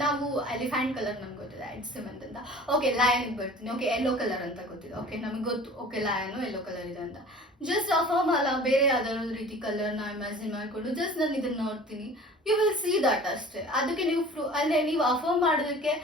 ನಾವು ಎಲಿಫೆಂಟ್ ಕಲರ್ ನಮ್ಗೆ ಗೊತ್ತಿದೆ, ಇಟ್ಸ್ ಸಿಮೆಂಟ್ ಅಂತ. ಓಕೆ, ಲಯನ್ಗೆ ಬರ್ತೀನಿ. ಓಕೆ, ಯೆಲ್ಲೋ ಕಲರ್ ಅಂತ ಗೊತ್ತಿದೆ. ಓಕೆ, ನಮಗೆ ಗೊತ್ತು, ಓಕೆ ಲಯನು ಯೆಲ್ಲೋ ಕಲರ್ ಇದೆ ಅಂತ. ಜಸ್ಟ್ ಅಫರ್ಮ್ ಅಲ್ಲ, ಬೇರೆ ಯಾವ್ದಾದ್ರು ರೀತಿ ಕಲರ್ನ ಇಮ್ಯಾಜಿನ್ ಮಾಡಿಕೊಂಡು ಜಸ್ಟ್ ನಾನು ಇದನ್ನು ನೋಡ್ತೀನಿ, ಯು ವಿಲ್ ಸಿ ದಟ್ ಅಷ್ಟೇ. ಅದಕ್ಕೆ ನೀವು ಅಂದರೆ ನೀವು ಅಫರ್ಮ್ ಮಾಡೋದಕ್ಕೆ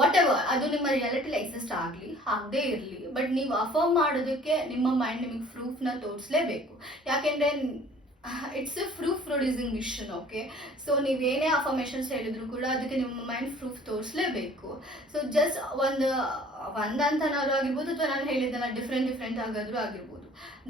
ವಾಟ್ ಎವರ್ ಅದು ನಿಮ್ಮ ರಿಯಾಲಿಟಿಲಿ ಎಕ್ಸಿಸ್ಟ್ ಆಗಲಿ ಆಗದೇ ಇರಲಿ, ಬಟ್ ನೀವು ಅಫರ್ಮ್ ಮಾಡೋದಕ್ಕೆ ನಿಮ್ಮ ಮೈಂಡ್ ನಿಮಗೆ ಪ್ರೂಫ್ನ ತೋರಿಸಲೇಬೇಕು. ಯಾಕೆಂದರೆ it's a proof producing machine. Okay, so ನೀವೇನೇ ಅಫರ್ಮೇಷನ್ಸ್ ಹೇಳಿದ್ರು ಕೂಡ ಅದಕ್ಕೆ ನಿಮ್ಮ ಮೈಂಡ್ ಪ್ರೂಫ್ ತೋರಿಸಲೇಬೇಕು. ಸೊ ಜಸ್ಟ್ ಒಂದಂತನಾದ್ರು ಆಗಿರ್ಬೋದು, ಅಥವಾ ನಾನು ಹೇಳಿದ್ದೆಲ್ಲ ಡಿಫ್ರೆಂಟ್ ಆಗಾದರೂ ಆಗಿರ್ಬೋದು.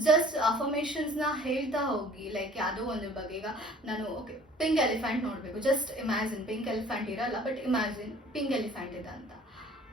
ಜಸ್ಟ್ ಅಫರ್ಮೇಷನ್ಸ್ನ ಹೇಳ್ತಾ ಹೋಗಿ. ಲೈಕ್ ಯಾವುದೋ ಒಂದು ಬಗ್ಗೆ, ಈಗ ನಾನು ಓಕೆ ಪಿಂಕ್ ಎಲಿಫೆಂಟ್ ನೋಡಬೇಕು, ಜಸ್ಟ್ ಇಮ್ಯಾಜಿನ್, ಪಿಂಕ್ ಎಲಿಫೆಂಟ್ ಇರಲ್ಲ ಬಟ್ ಇಮ್ಯಾಜಿನ್ ಪಿಂಕ್ ಎಲಿಫೆಂಟ್ ಇದೆ ಅಂತ.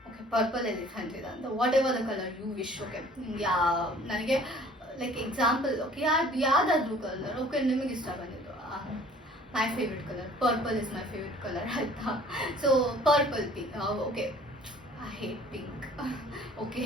ಓಕೆ, ಪರ್ಪಲ್ ಎಲಿಫೆಂಟ್ ಇದೆ ಅಂತ, whatever the colour you wish. Okay, ನನಗೆ ಲೈಕ್ ಎಕ್ಸಾಂಪಲ್, ಓಕೆ ಯಾವುದಾದ್ರೂ ಕಲರ್, ಓಕೆ ನಿಮಗೆ ಇಷ್ಟ ಬಂದಿದ್ದು, my favourite colour purple is my favourite colour ಆಯಿತಾ. So purple, pink, okay I hate pink. Okay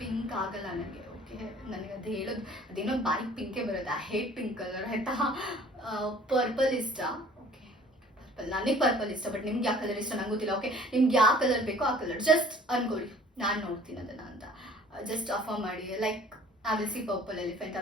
pink ಆಗಲ್ಲ ನನಗೆ. ಓಕೆ, ನನಗೆ ಅದು ಹೇಳೋದು ಅದೇನೋ ಬಾಯಿ ಪಿಂಕೇ ಬರುತ್ತೆ. ಐ ಹೇಟ್ ಪಿಂಕ್ ಕಲರ್ ಆಯಿತಾ. ಪರ್ಪಲ್ ಇಷ್ಟ. ಓಕೆ, ಪರ್ಪಲ್, ನನಗೆ ಪರ್ಪಲ್ ಇಷ್ಟ, ಬಟ್ ನಿಮ್ಗೆ ಯಾವ ಕಲರ್ ಇಷ್ಟ ನಂಗೆ ಗೊತ್ತಿಲ್ಲ. ಓಕೆ, ನಿಮ್ಗೆ ಯಾವ ಕಲರ್ ಬೇಕೋ ಆ ಕಲರ್ ಜಸ್ಟ್ ಅನ್ಕೊಳ್ಳಿ, ನಾನು ನೋಡ್ತೀನಿ ಅದನ್ನು ಅಂತ. ಜಸ್ಟ್ ಅಫರ್ ಮಾಡಿ, like I will see purple elephant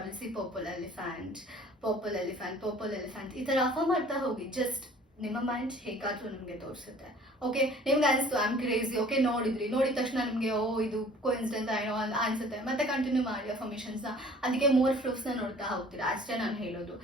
ಈ ಥರ ಅಫರ್ ಮಾಡ್ತಾ ಹೋಗಿ. ಜಸ್ಟ್ ನಿಮ್ಮ ಮೈಂಡ್ ಹೇಗಾದರೂ ನಿಮಗೆ ತೋರಿಸುತ್ತೆ. ಓಕೆ, ನಿಮ್ಗೆ ಅನಿಸ್ತು ಐ ಆಮ್ ಕ್ರೇಜಿ. ಓಕೆ, ನೋಡಿದ ತಕ್ಷಣ ನಿಮಗೆ ಇದು ಕೋಇನ್ಸಿಡೆನ್ಸ್ ಏನೋ ಅನಿಸುತ್ತೆ, ಮತ್ತೆ ಕಂಟಿನ್ಯೂ ಮಾಡಿ ಅಫರ್ಮೇಷನ್ಸ್ನ. ಅದಕ್ಕೆ ಮೋರ್ ಪ್ರೂಫ್ಸ್ನ ನೋಡ್ತಾ ಹೋಗ್ತೀರಾ ಅಷ್ಟೇ ನಾನು ಹೇಳೋದು.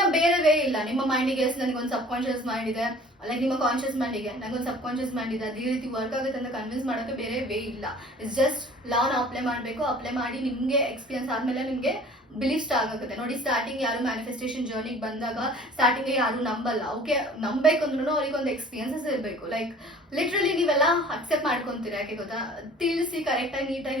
ಬೇರೆ ವೇ ಇಲ್ಲ. ನಿಮ್ಮ ಮೈಂಡಿಗೆ ನನಗೊಂದು ಸಬ್ ಕಾನ್ಷಿಯಸ್ ಮೈಂಡ್ ಇದೆ, ಲೈಕ್ ನಿಮ್ಮ ಕಾನ್ಷಿಯಸ್ ಮೈಂಡಿಗೆ ನನಗೊಂದು ಸಬ್ ಕಾನ್ಷಿಯಸ್ ಮೈಂಡ್ ಇದೆ, ಅದೇ ರೀತಿ ವರ್ಕ್ ಆಗುತ್ತೆ ಅಂತ ಕನ್ವಿನ್ಸ್ ಮಾಡೋಕ್ಕೆ ಬೇರೆ ವೇ ಇಲ್ಲ. ಇಟ್ಸ್ ಜಸ್ಟ್ ಲಾನ ಅಪ್ಲೈ ಮಾಡಬೇಕು. ಅಪ್ಲೈ ಮಾಡಿ ನಿಮಗೆ ಎಕ್ಸ್ಪೀರಿಯನ್ಸ್ ಆದಮೇಲೆ ನಿಮಗೆ ಬಿಲೀವ್ ಸ್ಟಾರ್ಟ್ ಆಗುತ್ತೆ. ನೋಡಿ, ಸ್ಟಾರ್ಟಿಂಗ್ ಯಾರು ಮ್ಯಾನಿಫೆಸ್ಟೇಷನ್ ಜರ್ನಿಗೆ ಬಂದಾಗ ಸ್ಟಾರ್ಟಿಂಗ್ಗೆ ಯಾರು ನಂಬಲ್ಲ. ಓಕೆ, ನಂಬೇಕಂದ್ರೂ ಅವ್ರಿಗೊಂದು ಎಕ್ಸ್ಪೀರಿಯನ್ಸಸ್ ಇರಬೇಕು. ಲೈಕ್ ಲಿಟ್ರಲಿ ನೀವೆಲ್ಲ ಅಕ್ಸೆಪ್ಟ್ ಮಾಡ್ಕೊತೀರಾ. ಯಾಕೆ ಗೊತ್ತಾ, ತಿಳಿಸಿ ಕರೆಕ್ಟಾಗಿ ನೀಟಾಗಿ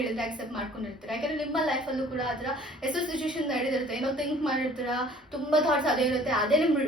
ಹೇಳಿದ್ರೆ ಅಕ್ಸೆಪ್ಟ್ ಮಾಡ್ಕೊಂಡಿರ್ತೀರ. ಯಾಕೆಂದರೆ ನಿಮ್ಮ ಲೈಫಲ್ಲೂ ಕೂಡ ಆ ಥರ ಎಷ್ಟೋ ಸಿಚುವೇಶನ್ ನಡೆದಿರುತ್ತೆ, ಏನೋ ಥಿಂಕ್ ಮಾಡಿರ್ತೀರ, ತುಂಬ ಥಾಟ್ಸ್ ಅದೇ ಇರುತ್ತೆ, ಅದೇ ನಿಮ್ಮ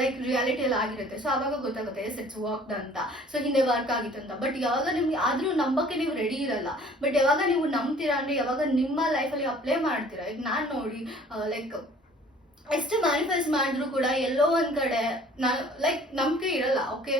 ಲೈಕ್ ರಿಯಾಲಿಟಿಯಲ್ಲಿ ಆಗಿರುತ್ತೆ. ಸೊ ಆವಾಗ ಗೊತ್ತಾಗುತ್ತೆ ಎಸ್ ಇಟ್ಸ್ ವರ್ಕ್ಡ್ ಅಂತ, ಸೊ ಹಿಂದೆ ವರ್ಕ್ ಆಗಿತ್ತು ಅಂತ. ಬಟ್ ಯಾವಾಗ ನಿಮ್ಗೆ ಆದರೂ ನಂಬಕ್ಕೆ ನೀವು ರೆಡಿ ಇರಲ್ಲ. ಬಟ್ ಯಾವಾಗ ನೀವು ನಂಬ್ತೀರಾ ಅಂದರೆ ಯಾವಾಗ ನಿಮ್ಮ ಲೈಫಲ್ಲಿ ಅಪ್ಲೈ ಮಾಡ್ತೀರಾ. ಈಗ ನಾನು ನೋಡಿ ಲೈಕ್ ಎಷ್ಟು ಮ್ಯಾನಿಫೆಸ್ಟ್ ಮಾಡಿದ್ರು ಕೂಡ ಎಲ್ಲೋ ಒಂದು ಕಡೆ ಲೈಕ್ ನಂಬಿಕೆ ಇರಲ್ಲ. ಓಕೆ,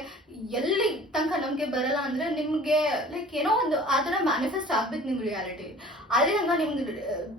ಎಲ್ಲಿ ತನಕ ನಂಬಿಕೆ ಬರಲ್ಲ ಅಂದರೆ ನಿಮಗೆ ಲೈಕ್ ಏನೋ ಒಂದು ಆ ಥರ ಮ್ಯಾನಿಫೆಸ್ಟ್ ಆಗ್ಬೇಕು ನಿಮ್ಮ ರಿಯಾಲಿಟಿ, ಅಲ್ಲಿ ತನಕ ನಿಮ್ಗೆ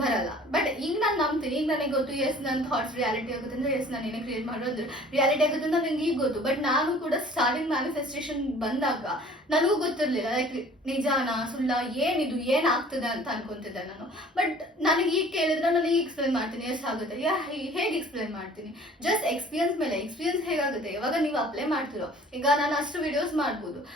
ಬರಲ್ಲ. ಬಟ್ ಈಗ ನಾನು ನಂಬ್ತೀನಿ, ಈಗ ನನಗೆ ಗೊತ್ತು ಎಸ್ ನನ್ನ ಥಾಟ್ಸ್ ರಿಯಾಲಿಟಿ ಆಗುತ್ತೆ ಅಂದರೆ ಎಸ್ ನಾನು ಏನೇ ಕ್ರಿಯೇಟ್ ಮಾಡೋದು ರಿಯಾಲಿಟಿ ಆಗುತ್ತೆ ಅಂತ ನನಗೆ ಈಗ ಗೊತ್ತು. ಬಟ್ ನಾನು ಕೂಡ ಸ್ಟಾರ್ಟಿಂಗ್ ಮ್ಯಾನಿಫೆಸ್ಟೇಷನ್ ಬಂದಾಗ ನನಗೂ ಗೊತ್ತಿರಲಿಲ್ಲ ಲೈಕ್ ನಿಜಾನ ಸುಳ್ಳ ಏನಿದು ಏನಾಗ್ತದೆ ಅಂತ ಅನ್ಕೊತಿದ್ದೆ ನಾನು. ಬಟ್ ನನಗೆ ಈಗ ಕೇಳಿದ್ರೆ ನಾನು ಈಗ ಎಕ್ಸ್ಪ್ಲೇನ್ ಮಾಡ್ತೀನಿ ಎಷ್ಟಾಗುತ್ತೆ, ಹೇಗೆ ಎಕ್ಸ್ಪ್ಲೇನ್ ಮಾಡ್ತೀನಿ. ಜಸ್ಟ್ ಎಕ್ಸ್ಪೀರಿಯನ್ಸ್ ಮೇಲೆ ಎಕ್ಸ್ಪೀರಿಯನ್ಸ್ ಹೇಗಾಗುತ್ತೆ ಯಾವಾಗ ನೀವು ಅಪ್ಲೈ ಮಾಡ್ತಿರೋ. ಈಗ ನಾನು ಅಷ್ಟು ವಿಡಿಯೋಸ್ ಮಾಡ್ಬೋದು,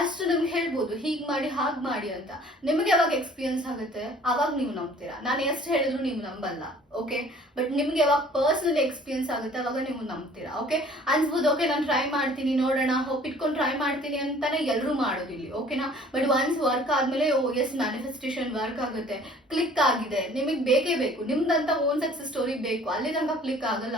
ಅಷ್ಟು ನಿಮ್ಗೆ ಹೇಳ್ಬೋದು ಹೀಗೆ ಮಾಡಿ ಹಾಗೆ ಮಾಡಿ ಅಂತ. ನಿಮಗೆ ಯಾವಾಗ ಎಕ್ಸ್ಪೀರಿಯನ್ಸ್ ಆಗುತ್ತೆ ಆವಾಗ ನೀವು ನಂಬ್ತೀರಾ. ನಾನು ಎಷ್ಟು ಹೇಳಿದ್ರು ನೀವು ನಂಬಲ್ಲ. ಓಕೆ, ಬಟ್ ನಿಮ್ಗೆ ಯಾವಾಗ ಪರ್ಸನಲಿ ಎಕ್ಸ್ಪೀರಿಯನ್ಸ್ ಆಗುತ್ತೆ ಅವಾಗ ನೀವು ನಂಬ್ತೀರಾ. ಓಕೆ, ಅನ್ಸ್ಬೋದು ಓಕೆ ನಾನು ಟ್ರೈ ಮಾಡ್ತೀನಿ ನೋಡೋಣ ಹೋಪ್ ಇಟ್ಕೊಂಡು ಟ್ರೈ ಮಾಡ್ತೀನಿ ಅಂತಾನೆ ಎಲ್ಲರೂ ಮಾಡೋದಿಲ್ಲಿ. ಓಕೆನಾ, ಬಟ್ ಒನ್ಸ್ ವರ್ಕ್ ಆದಮೇಲೆ ಓ ಎಸ್ ಮ್ಯಾನಿಫೆಸ್ಟೇಷನ್ ವರ್ಕ್ ಆಗುತ್ತೆ, ಕ್ಲಿಕ್ ಆಗಿದೆ, ನಿಮಗೆ ಬೇಕೇ ಬೇಕು, ನಿಮ್ದಂತ ಓನ್ ಸಕ್ಸಸ್ ಸ್ಟೋರಿ ಬೇಕು. ಅಲ್ಲಿ ತನಕ ಕ್ಲಿಕ್ ಆಗಲ್ಲ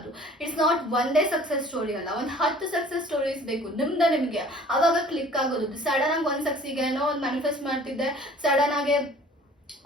ಅದು. ಇಟ್ಸ್ ನಾಟ್ ಒಂದೇ ಸಕ್ಸಸ್ ಸ್ಟೋರಿ ಅಲ್ಲ, ಒಂದು 10 ಸಕ್ಸಸ್ ಸ್ಟೋರೀಸ್ ಬೇಕು ನಿಮಗೆ, ಆವಾಗ ಕ್ಲಿಕ್ ಆಗೋದು. ಸಡನ್ ಆಗಿ ಒಂದು ಸಕ್ಸಿಗೆ ಏನೋ ಒಂದು ಮ್ಯಾನಿಫೆಸ್ಟ್ ಮಾಡ್ತಿದ್ದೆ, ಸಡನ್ ಆಗಿ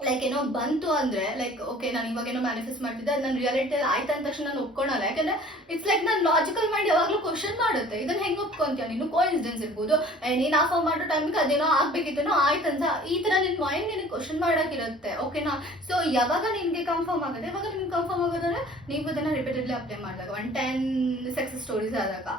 ಲೈಕ್ ಏನೋ ಬಂತು ಅಂದ್ರೆ ಲೈಕ್ ಓಕೆ ನಾನು ಇವಾಗ ಏನೋ ಮ್ಯಾನಿಫೆಸ್ಟ್ ಮಾಡ್ತಿದ್ದೆ ಅದು ನನ್ನ ರಿಯಾಲಿಟಿಯಲ್ಲಿ ಆಯ್ತು ಅಂದ ತಕ್ಷಣ ನಾನು ಒಪ್ಕೊಳಲ್ಲ. ಯಾಕಂದ್ರೆ ಇಟ್ಸ್ ಲೈಕ್ ನನ್ನ ಲಾಜಿಕಲ್ ಮೈಂಡ್ ಯಾವಾಗಲೂ ಕ್ವಶನ್ ಮಾಡುತ್ತೆ, ಇದನ್ನ ಹೆಂಗೆ ಒಪ್ಕೊಂತೀಯ ನೀನು, ಕೋಇನ್ಸಿಡೆನ್ಸ್ ಇರ್ಬೋದು, ನೀನು ಆಫರ್ ಮಾಡೋ ಟೈಮಿಗೆ ಅದೇನೋ ಆಗ್ಬೇಕಿತ್ತೇನೋ ಆಯ್ತು ಅಂತ ಈ ತರ ನಿನ್ನ ಮೈಂಡ್ ನಿನಗೆ ಕ್ವಶನ್ ಮಾಡೋಕ್ಕಿರುತ್ತೆ. ಓಕೆನಾ? ಸೊ ಯಾವಾಗ ನಿಮಗೆ ಕನ್ಫರ್ಮ್ ಆಗುತ್ತೆ, ಯಾವಾಗ ನಿಮ್ಗೆ ಕನ್ಫರ್ಮ್ ಆಗೋದಂದ್ರೆ ನೀವು ಅದನ್ನ ರಿಪೀಟೆಡ್ಲಿ ಅಪ್ಲೈ ಮಾಡಿದಾಗ 110 ಸಕ್ಸಸ್ ಸ್ಟೋರೀಸ್ ಆದಾಗ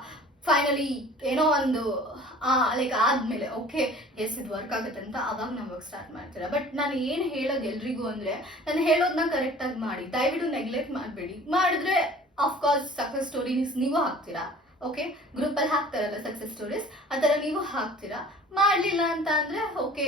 ಫೈನಲಿ ಏನೋ ಒಂದು ಲೈಕ್ ಆದ್ಮೇಲೆ ಓಕೆ ಎಸ್ ಇದು ವರ್ಕ್ ಆಗುತ್ತೆ ಅಂತ ಅವಾಗ ನಾವು ಸ್ಟಾರ್ಟ್ ಮಾಡ್ತೀರಾ. ಬಟ್ ನಾನು ಏನು ಹೇಳೋದು ಎಲ್ರಿಗೂ ಅಂದ್ರೆ, ನಾನು ಹೇಳೋದನ್ನ ಕರೆಕ್ಟಾಗಿ ಮಾಡಿ, ದಯವಿಟ್ಟು ನೆಗ್ಲೆಕ್ಟ್ ಮಾಡಬೇಡಿ. ಮಾಡಿದ್ರೆ ಅಫ್ಕೋರ್ಸ್ ಸಕ್ಸಸ್ ಸ್ಟೋರೀಸ್ ನೀವು ಹಾಕ್ತೀರಾ. ಓಕೆ, ಗ್ರೂಪಲ್ಲಿ ಹಾಕ್ತಾರಲ್ಲ ಸಕ್ಸಸ್ ಸ್ಟೋರೀಸ್, ಆ ಥರ ನೀವು ಹಾಕ್ತೀರಾ. ಮಾಡಲಿಲ್ಲ ಅಂತ ಅಂದರೆ ಓಕೆ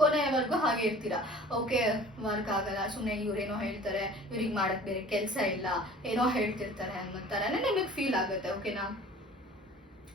ಕೊನೆಯವರೆಗೂ ಹಾಗೆ ಇರ್ತೀರಾ. ಓಕೆ ವರ್ಕ್ ಆಗಲ್ಲ, ಸುಮ್ಮನೆ ಇವ್ರೇನೋ ಹೇಳ್ತಾರೆ, ಇವ್ರಿಗೆ ಮಾಡೋಕ್ಕೆ ಬೇರೆ ಕೆಲಸ ಇಲ್ಲ, ಏನೋ ಹೇಳ್ತಿರ್ತಾರೆ ಅನ್ನೋ ಥರನೇ ನಿಮಗೆ ಫೀಲ್ ಆಗುತ್ತೆ. ಓಕೆನಾ?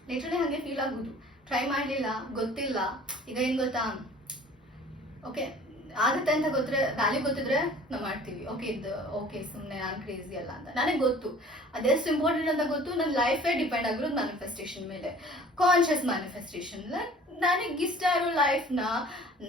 ಲಿಟ್ರಲಿ ಹಾಗೆ ಫೀಲ್ ಆಗೋದು. ಟ್ರೈ ಮಾಡಲಿಲ್ಲ, ಗೊತ್ತಿಲ್ಲ. ಈಗ ಏನು ಗೊತ್ತಾ, ಓಕೆ ಆಗುತ್ತೆ ಅಂತ ಗೊತ್ತಿದ್ರೆ, ವ್ಯಾಲ್ಯೂ ಗೊತ್ತಿದ್ರೆ ನಾವು ಮಾಡ್ತೀವಿ. ಓಕೆ ಇದು ಓಕೆ ಸುಮ್ಮನೆ ನಾನು ಕ್ರೇಜಿ ಅಲ್ಲ ಅಂತ ನನಗೆ ಗೊತ್ತು, ಅದೆಷ್ಟು ಇಂಪಾರ್ಟೆಂಟ್ ಅಂತ ಗೊತ್ತು. ನನ್ನ ಲೈಫೇ ಡಿಪೆಂಡ್ ಆಗಿರೋದು ಮ್ಯಾನಿಫೆಸ್ಟೇಷನ್ ಮೇಲೆ, ಕಾನ್ಷಿಯಸ್ ಮ್ಯಾನಿಫೆಸ್ಟೇಷನ್. ನನಗೆ ಇಷ್ಟ ಇರೋ ಲೈಫ್ನ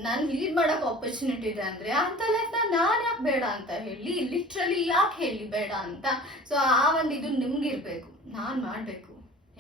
ನಾನು ಲೀಡ್ ಮಾಡೋಕೆ ಆಪರ್ಚುನಿಟಿ ಇದೆ ಅಂದರೆ ಅಂಥ ಲೈಫ್ನ ನಾನು ಯಾಕೆ ಬೇಡ ಅಂತ ಹೇಳಿ, ಲಿಟ್ರಲಿ ಯಾಕೆ ಹೇಳಿ ಬೇಡ ಅಂತ. ಸೊ ಆ ಒಂದು ಇದು ನಿಮ್ಗಿರ್ಬೇಕು, ನಾನು ಮಾಡಬೇಕು,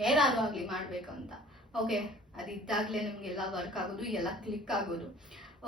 ಏನಾದರೂ ಆಗಲಿ ಮಾಡಬೇಕು ಅಂತ. ಓಕೆ, ಅದಿದ್ದಾಗಲೇ ನಿಮಗೆಲ್ಲ ವರ್ಕ್ ಆಗೋದು, ಎಲ್ಲ ಕ್ಲಿಕ್ ಆಗೋದು.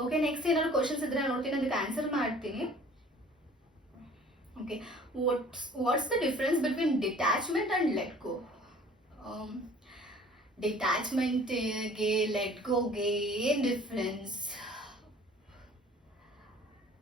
ಓಕೆ, ನೆಕ್ಸ್ಟ್ ಏನಾದ್ರು ಕ್ವಶನ್ಸ್ ಇದ್ರೆ ನೋಡ್ತೀನಿ, ಅದಕ್ಕೆ ಆನ್ಸರ್ ಮಾಡ್ತೀನಿ. Okay, what's the difference between detachment and let go? ಡಿಟ್ಯಾಚ್ಮೆಂಟ್ಗೆ ಲೆಟ್ ಗೋಗೆ ಏನು ಡಿಫ್ರೆನ್ಸ್?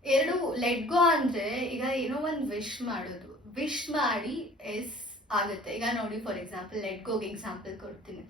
ಎರಡು ಲೆಟ್ ಗೋ ಅಂದರೆ ಈಗ ಏನೋ ಒಂದು ವಿಶ್ ಮಾಡೋದು, ವಿಶ್ ಮಾಡಿ ಎಸ್ ಆಗುತ್ತೆ. ಈಗ ನೋಡಿ ಫಾರ್ ಎಕ್ಸಾಂಪಲ್ ಲೆಟ್ ಗೋಗೆ ಎಕ್ಸಾಂಪಲ್ ಕೊಡ್ತೀನಿ.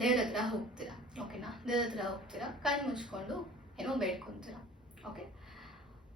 ದೇವ್ರ ಹತ್ರ ಹೋಗ್ತೀರಾ, ಓಕೆನಾ? ದೇವ್ರ ಹತ್ರ ಹೋಗ್ತೀರಾ, ಕಣ್ಣು ಮುಚ್ಕೊಂಡು ಏನೋ ಬೇಡ್ಕೊತೀರಾ. ಓಕೆ,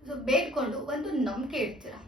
ಸೊ ಬೇಡ್ಕೊಂಡು ಒಂದು ನಂಬಿಕೆ ಇಡ್ತೀರಾ,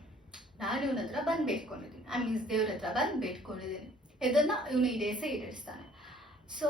ನಾನು ಇವನ ಹತ್ರ ಬಂದು ಬೇಡ್ಕೊಂಡಿದ್ದೀನಿ, ದೇವ್ರ ಹತ್ರ ಬಂದು ಬೇಡ್ಕೊಂಡಿದ್ದೀನಿ, ಇದನ್ನು ಇವನು ಈಡೇರಿಸ್ತಾನೆ. ಸೊ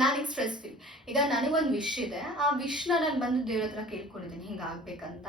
ನಾನೀಗ ಸ್ಟ್ರೆಸ್ ಫೀಲ್, ಈಗ ನನಗೊಂದು ವಿಶ್ ಇದೆ, ಆ ವಿಶ್ನ ನಾನು ಬಂದು ದೇವ್ರ ಹತ್ರ ಕೇಳ್ಕೊಂಡಿದ್ದೀನಿ ಹಿಂಗಾಗಬೇಕಂತ.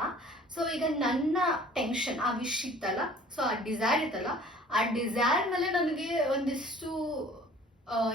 ಸೊ ಈಗ ನನ್ನ ಟೆನ್ಷನ್ ಆ ವಿಶ್ ಇತ್ತಲ್ಲ, ಸೊ ಆ ಡಿಸೈರ್ ಇತ್ತಲ್ಲ, ಆ ಡಿಸೈರ್ ಮೇಲೆ ನನಗೆ ಒಂದಿಷ್ಟು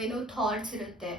ಏನೋ ಥಾಟ್ಸ್ ಇರುತ್ತೆ,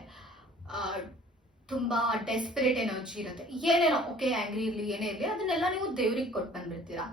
ತುಂಬ ಡೆಸ್ಪರೇಟ್ ಎನರ್ಜಿ ಇರುತ್ತೆ, ಏನೇನೋ ಓಕೆ ಆ್ಯಂಗ್ರಿ ಇರಲಿ ಏನೇ ಇರಲಿ ಅದನ್ನೆಲ್ಲ ನೀವು ದೇವ್ರಿಗೆ ಕೊಟ್ಟು ಬಂದುಬಿಡ್ತೀರಾ.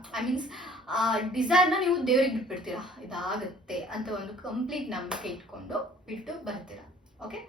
ಆ ಡಿಸೈರ್ನ ನೀವು ದೇವ್ರಿಗೆ ಬಿಟ್ಬಿಡ್ತೀರಾ, ಇದಾಗುತ್ತೆ ಅಂತ ಒಂದು ಕಂಪ್ಲೀಟ್ ನಂಬಿಕೆ ಇಟ್ಕೊಂಡು ಬಿಟ್ಟು ಬರ್ತೀರಾ. ಓಕೆ,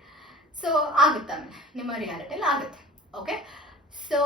ಸೊ ಆಗುತ್ತೆ, ಆಮೇಲೆ ನಿಮ್ಮ ರಿಯಾಲಿಟಿಯಲ್ಲಿ ಆಗುತ್ತೆ. Okay, so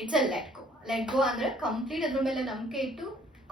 it's a let go. Let go ಅಂದರೆ ಕಂಪ್ಲೀಟ್ ಅದ್ರ ಮೇಲೆ ನಂಬಿಕೆ ಇಟ್ಟು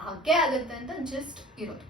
ಹಾಗೆ ಆಗುತ್ತೆ ಅಂತ ಜಸ್ಟ್ ಇರೋದು.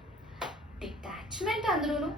ಡಿಟ್ಯಾಚ್ಮೆಂಟ್ ಅಂದ್ರೂ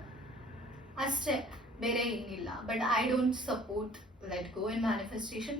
ಅಷ್ಟೇ, ಬೇರೆ ಏನಿಲ್ಲ. But I don't support let go in manifestation,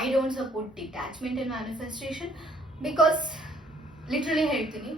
I don't support detachment in manifestation. Because literally ಹೇಳ್ತೀನಿ,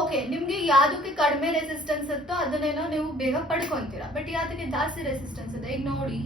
ಓಕೆ ನಿಮಗೆ ಯಾವುದಕ್ಕೆ ಕಡಿಮೆ ರೆಸಿಸ್ಟೆನ್ಸ್ ಇತ್ತೋ ಅದನ್ನೇನೋ ನೀವು ಬೇಗ ಪಡ್ಕೊತೀರಾ. ಬಟ್ ಯಾವುದಕ್ಕೆ ಜಾಸ್ತಿ ರೆಸಿಸ್ಟೆನ್ಸ್ ಇದೆ, ಈಗ ನೋಡಿ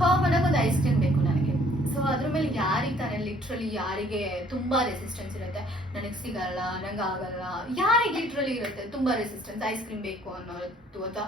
ಕಾಮನ್ ಆಗಿ ಒಂದು ಐಸ್ ಕ್ರೀಮ್ ಬೇಕು ನನಗೆ, ಸೊ ಅದ್ರ ಮೇಲೆ ಯಾರಿಗೆ ತಾನೆ ಲಿಟ್ರಲಿ ಯಾರಿಗೆ ತುಂಬ ರೆಸಿಸ್ಟೆನ್ಸ್ ಇರುತ್ತೆ, ನನಗೆ ಸಿಗಲ್ಲ, ನಂಗೆ ಆಗಲ್ಲ, ಯಾರಿಗೆ ಲಿಟ್ರಲಿ ಇರುತ್ತೆ ತುಂಬ ರೆಸಿಸ್ಟೆನ್ಸ್, ಐಸ್ ಕ್ರೀಮ್ ಬೇಕು ಅನ್ನೋದು ಅಥವಾ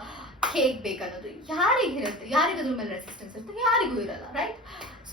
ಕೇಕ್ ಬೇಕನ್ನೋದು ಯಾರಿಗಿರುತ್ತೆ, ಯಾರಿಗೆ ಅದ್ರ ಮೇಲೆ ರೆಸಿಸ್ಟೆನ್ಸ್ ಇರುತ್ತೆ, ಯಾರಿಗೂ ಇರಲ್ಲ, ರೈಟ್?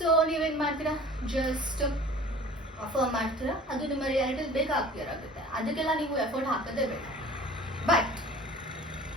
ಸೊ ನೀವೇನು ಮಾಡ್ತೀರಾ, ಜಸ್ಟ್ ಅಫರ್ಮ್ ಮಾಡ್ತೀರಾ, ಅದು ನಿಮ್ಮ ರಿಯಾಲಿಟಿಲಿ ಬೇಗ ಕ್ಲಿಯರ್ ಆಗುತ್ತೆ. ಅದಕ್ಕೆಲ್ಲ ನೀವು ಎಫರ್ಟ್ ಹಾಕೋದೇ ಬೇಕು. But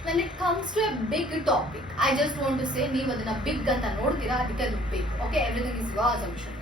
when it comes to a big topic, I just want to say, ನೀವು ಅದನ್ನ ಬಿಗ್ ಅಂತ ನೋಡ್ತೀರಾ, ಅದಕ್ಕೆ ಅದು big. Okay, everything is your assumption.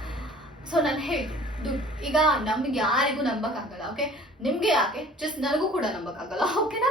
So ನಾನು ಹೇಳ್ತೀನಿ, ದುಡ್ಡು ಈಗ ನಮ್ಗೆ ಯಾರಿಗೂ ನಂಬಕ್ಕಾಗಲ್ಲ. ಓಕೆ, ನಿಮಗೆ ಯಾಕೆ, ಜಸ್ಟ್ ನನಗೂ ಕೂಡ ನಂಬಕ್ಕಾಗಲ್ಲ. ಓಕೆನಾ?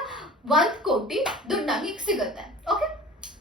1 ಕೋಟಿ ದುಡ್ಡು ನಮಗೆ ಸಿಗುತ್ತೆ. ಓಕೆ,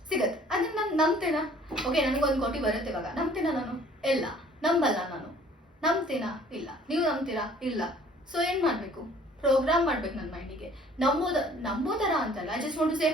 ಸಿಗುತ್ತೆ, ಅದನ್ನ ನಾನು ನಂಬ್ತೇನಾ? ಓಕೆ, ನನಗೆ 1 ಕೋಟಿ ಬರುತ್ತೆ ಇವಾಗ, ನಂಬ್ತೇನಾ ನಾನು? ಇಲ್ಲ, ನಂಬಲ್ಲ ನಾನು. ನಂಬ್ತೀನಾ? ಇಲ್ಲ. ನೀವು ನಂಬ್ತೀರಾ? ಇಲ್ಲ. ಸೊ ಏನು ಮಾಡಬೇಕು, ಪ್ರೋಗ್ರಾಮ್ ಮಾಡ್ಬೇಕು ನನ್ನ ಮೈಂಡಿಗೆ. ನಂಬೋ ಥರ ಅಂತಲ್ಲ, I just want to say.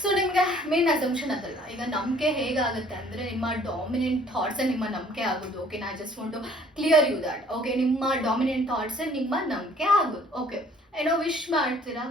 So ನಿಮಗೆ ಮೇನ್ ಅಸಂಪ್ಷನ್ ಅದಲ್ಲ. ಈಗ ನಂಬಿಕೆ ಹೇಗಾಗುತ್ತೆ ಅಂದರೆ, ನಿಮ್ಮ ಡಾಮಿನೆಂಟ್ ಥಾಟ್ಸೇ ನಿಮ್ಮ ನಂಬಿಕೆ ಆಗೋದು. ಓಕೆ, ನಾ just want to clear you that. Okay, ನಿಮ್ಮ ಡಾಮಿನೆಂಟ್ ಥಾಟ್ಸೇ ನಿಮ್ಮ ನಂಬಿಕೆ ಆಗೋದು. ಓಕೆ, ಏನೋ ವಿಶ್ ಮಾಡ್ತೀರಾ,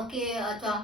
ಓಕೆ, ಅಥವಾ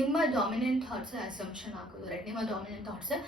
ನಿಮ್ಮ ಡಾಮಿನೆಂಟ್ ಥಾಟ್ಸೇ ಅಸಂಪ್ಷನ್ ಆಗೋದು, ರೈಟ್? ನಿಮ್ಮ ಡಾಮಿನೆಂಟ್ ಥಾಟ್ಸೇ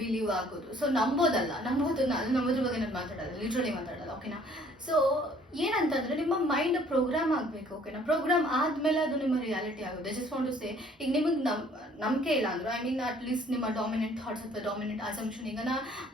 ಬಿಲೀವ್ ಆಗೋದು. ಸೊ ನಂಬೋದಲ್ಲ, ನಂಬೋದ್ರ ಬಗ್ಗೆ ನಾನು ಮಾತಾಡೋಲ್ಲ, ಲಿಟ್ರಲಿ ಮಾತಾಡೋಲ್ಲ. ಓಕೆನಾ? ಸೊ ಏನಂತಂದರೆ ನಿಮ್ಮ ಮೈಂಡ್ ಪ್ರೋಗ್ರಾಮ್ ಆಗಬೇಕು. ಓಕೆನಾ? ಪ್ರೋಗ್ರಾಮ್ ಆದಮೇಲೆ ಅದು ನಿಮ್ಮ ರಿಯಾಲಿಟಿ ಆಗುತ್ತೆ. ಜಸ್ಟ್ ವಾಂಟ್ ಟು ಸೇ, ಈಗ ನಿಮಗೆ ನಂಬಿಕೆ ಇಲ್ಲ ಅಂದರು, ಐ ಮೀನ್ ಅಟ್ ಲೀಸ್ಟ್ ನಿಮ್ಮ ಡಾಮಿನೆಂಟ್ ಥಾಟ್ಸ್ ಅಥವಾ ಡಾಮಿನೆಂಟ್ ಅಸಂಪ್ಷನ್. ಈಗ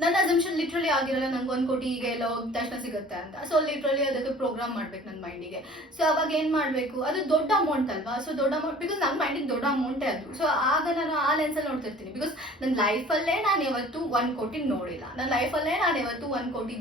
ನನ್ನ ಅಸಂಪ್ಷನ್ ಲಿಟ್ರಲಿ ಆಗಿರಲ್ಲ, ನಂಗೆ 1 ಕೋಟಿ ಈಗ ಎಲ್ಲ ಹೋಗಿದ ತಕ್ಷಣ ಸಿಗುತ್ತೆ ಅಂತ. ಸೊ ಲಿಟ್ರಲಿ ಅದಕ್ಕೆ ಪ್ರೋಗ್ರಾಮ್ ಮಾಡ್ಬೇಕು ನನ್ನ ಮೈಂಡಿಗೆ. ಸೊ ಅವಾಗ ಏನು ಮಾಡಬೇಕು, ಅದು ದೊಡ್ಡ ಅಮೌಂಟ್ ಅಲ್ವಾ? ಸೊ ದೊಡ್ಡ ಅಮೌಂಟ್, ಬಿಕಾಸ್ ನನ್ನ ಮೈಂಡಿಗೆ ದೊಡ್ಡ ಅಮೌಂಟೇ ಅದು. ಸೊ ಆಗ ನಾನು ಆ ಲೆನ್ಸಲ್ಲಿ ನೋಡ್ತಿರ್ತೀನಿ. ಬಿಕಾಸ್ ನನ್ನ ಲೈಫಲ್ಲೇ ನಾನು ಯಾವತ್ತು 1 ಕೋಟಿ ನೋಡಿಲ್ಲ, ನನ್ನ ಲೈಫಲ್ಲೇ ನಾನು ಯಾವತ್ತು 1 ಕೋಟಿ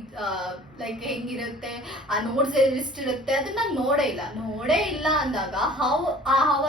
ಲೈಕ್ ಹೆಂಗಿರುತ್ತೆ, ಆ ನೋಟ್ಸ್ ಎಷ್ಟಿರುತ್ತೆ ಅದನ್ನ ನಾನು ನೋಡೇ ಇಲ್ಲ ಅಂದಾಗ how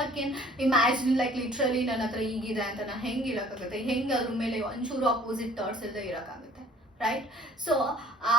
I can imagine like literally ನನ್ನ ಹತ್ರ ಈಗಿದೆ ಅಂತ ನಾನು ಹೆಂಗೆ ಇರೋಕ್ಕಾಗುತ್ತೆ, ಹೆಂಗೆ ಅದ್ರ ಮೇಲೆ ಒಂಚೂರು ಅಪೋಸಿಟ್ ಥಾಟ್ಸ್ ಇಲ್ಲದೆ ಇರೋಕ್ಕಾಗುತ್ತೆ, ರೈಟ್? ಸೊ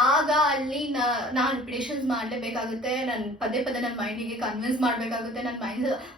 ಆಗ ಅಲ್ಲಿ ನಾನು ರಿಪಿಟೇಷನ್ಸ್ ಮಾಡಲೇಬೇಕಾಗುತ್ತೆ, ನಾನು ಪದೇ ನನ್ನ ಮೈಂಡಿಗೆ ಕನ್ವಿನ್ಸ್ ಮಾಡಬೇಕಾಗುತ್ತೆ. ನನ್ನ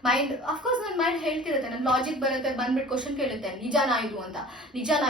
ಮೈಂಡ್ ಅಫ್ಕೋರ್ಸ್ ನನ್ನ ಮೈಂಡ್ ಹೇಳ್ತಿರುತ್ತೆ, ನನ್ನ ಲಾಜಿಕ್ ಬರುತ್ತೆ, ಬಂದ್ಬಿಟ್ಟು ಕ್ವಶನ್ ಕೇಳುತ್ತೆ, ನಿಜಾನಾ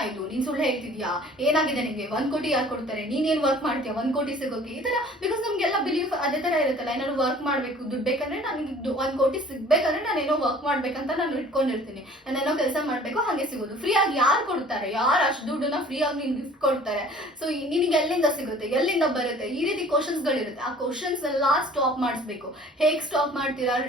ಇದು ನೀನು ಸುಳ್ಳು ಹೇಳ್ತಿದ್ಯಾ, ಏನಾಗಿದೆ ನಿಮಗೆ, 1 ಕೋಟಿ ಯಾರು ಕೊಡ್ತಾರೆ, ನೀನೇನು ವರ್ಕ್ ಮಾಡ್ತೀಯಾ 1 ಕೋಟಿ ಸಿಗೋಕೆ, ಈ ಥರ. ಬಿಕಾಸ್ ನಮಗೆಲ್ಲ ಬಿಲೀಫ್ ಅದೇ ಥರ ಇರುತ್ತಲ್ಲ, ಏನಾದ್ರು ವರ್ಕ್ ಮಾಡಬೇಕು, ದುಡ್ಡು ಬೇಕಂದ್ರೆ ನನಗೆ 1 ಕೋಟಿ ಸಿಗ್ಬೇಕಂದ್ರೆ ನಾನೇನೋ ವರ್ಕ್ ಮಾಡ್ಬೇಕಂತ ನಾನು ಇಟ್ಕೊಂಡಿರ್ತೀನಿ, ನಾನೇನೋ ಕೆಲಸ ಮಾಡಬೇಕು, ಹಾಗೆ ಸಿಗೋದು. ಫ್ರೀ ಆಗಿ ಯಾರು ಕೊಡ್ತಾರೆ, ಯಾರು ಅಷ್ಟು ದುಡ್ಡನ್ನ ಫ್ರೀ ಆಗಿ ನೀನು ಗಿಫ್ಟ್ ಕೊಡ್ತಾರೆ? ಸೊ ನಿನಗೆ ಎಲ್ಲಿಂದ ಸಿಗುತ್ತೆ, ಎಲ್ಲಿಂದ ಬರುತ್ತೆ, ಈ ರೀತಿ ಕ್ವಶನ್ಸ್ಗಳಿರುತ್ತೆ. ಆ ಕ್ವಶನ್ಸ್ ಎಲ್ಲ ಸ್ಟಾಪ್ ಮಾಡಿಸ್ಬೇಕು. ಹೇಗೆ ಸ್ಟಾಪ್ ಮಾಡ್ತೀರಾ?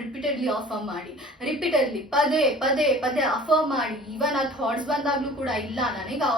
ರಿಪೀಟೆಡ್ಲಿ ಅಫರ್ಮ್ ಮಾಡಿ, ರಿಪೀಟೆಡ್ಲಿ ಪದೇ ಅಫರ್ಮ್ ಮಾಡಿ. ಈವನ್ ಆ ಥಾಟ್ಸ್ ಬಂದಾಗ್ಲೂ ಕೂಡ ಇಲ್ಲ ನನಗೆ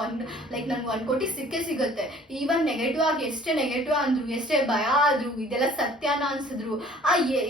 ಲೈಕ್ ನನ್ಗೆ 1 ಕೋಟಿ ಸಿಗುತ್ತೆ, ಈವನ್ ನೆಗೆಟಿವ್ ಆಗಿ ಎಷ್ಟೇ ನೆಗೆಟಿವ್ ಅಂದ್ರು, ಎಷ್ಟೇ ಭಯ ಆದ್ರು, ಇದೆಲ್ಲ ಸತ್ಯನ ಅನ್ಸಿದ್ರು,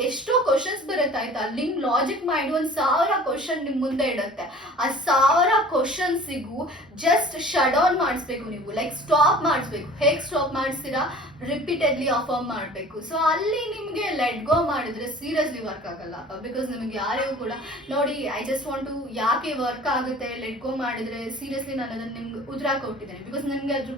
ಎಷ್ಟೋ ಕ್ವಶನ್ಸ್ ಬರುತ್ತೆ, ಆಯ್ತಾ? ನಿಮ್ ಲಾಜಿಕ್ ಮೈಂಡ್ 1000 ಕ್ವಶನ್ ನಿಮ್ ಮುಂದೆ ಇಡುತ್ತೆ. ಆ 1000 ಕ್ವಶನ್ಸಿಗೂ ಜಸ್ಟ್ ಶಟ್ ಡೌನ್ ಮಾಡಿಸ್ಬೇಕು ನೀವು, ಲೈಕ್ ಸ್ಟಾಪ್ ಮಾಡಿಸ್ಬೇಕು. ಹೇಗೆ ಸ್ಟಾಪ್ ಮಾಡಿಸ್ತೀರಾ? ರಿಪೀಟೆಡ್ಲಿ ಅಫರ್ಮ್ ಮಾಡಬೇಕು. ಸೊ ಅಲ್ಲಿ ನಿಮಗೆ ಲೆಟ್ ಗೋ ಮಾಡಿದ್ರೆ ಸೀರಿಯಸ್ಲಿ ವರ್ಕ್ ಆಗಲ್ಲ. ಬಿಕಾಸ್ ನಿಮಗೆ ಯಾರಿಗೂ ಕೂಡ ನೋಡಿ, ಐ ಜಸ್ಟ್ ವಾಂಟ್ ಟು ಯಾಕೆ ವರ್ಕ್ ಆಗುತ್ತೆ ಲೆಟ್ ಗೋ ಮಾಡಿದ್ರೆ, ಸೀರಿಯಸ್ಲಿ ನಾನು ಅದನ್ನು ನಿಮ್ಗೆ ಉತ್ತರ ಕೊಟ್ಟಿದ್ದೇನೆ. ಬಿಕಾಸ್ ನನಗೆ ಅದ್ರ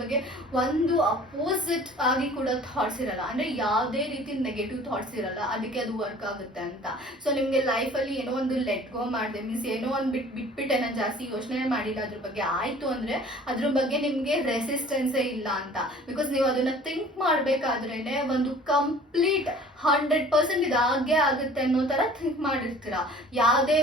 ಬಗ್ಗೆ ಒಂದು ಅಪೋಸಿಟ್ ಆಗಿ ಕೂಡ ಥಾಟ್ಸ್ ಇರಲ್ಲ, ಅಂದರೆ ಯಾವುದೇ ರೀತಿ ನೆಗೆಟಿವ್ ಥಾಟ್ಸ್ ಇರಲ್ಲ, ಅದಕ್ಕೆ ಅದು ವರ್ಕ್ ಆಗುತ್ತೆ ಅಂತ. ಸೊ ನಿಮಗೆ ಲೈಫಲ್ಲಿ ಏನೋ ಒಂದು ಲೆಟ್ ಗೋ ಮಾಡಿದೆ ಮೀನ್ಸ್ ಏನೋ ಒಂದು ಬಿಟ್ಬಿಟ್ಟೆ, ನಾನು ಜಾಸ್ತಿ ಯೋಚನೆ ಮಾಡಿಲ್ಲ ಅದ್ರ ಬಗ್ಗೆ, ಆಯಿತು ಅಂದರೆ ಅದ್ರ ಬಗ್ಗೆ ನಿಮಗೆ ರೆಸಿಸ್ಟೆನ್ಸೇ ಇಲ್ಲ ಅಂತ. ಬಿಕಾಸ್ ನೀವು ಅದನ್ನು ಥಿಂಕ್ ಮಾಡಬೇಕಾದ್ರೇನೆ ಒಂದು ಕಂಪ್ಲೀಟ್ 100% ಇದಾಗೆ ಆಗುತ್ತೆ ಅನ್ನೋ ಥರ ಥಿಂಕ್ ಮಾಡಿರ್ತೀರ. ಯಾವುದೇ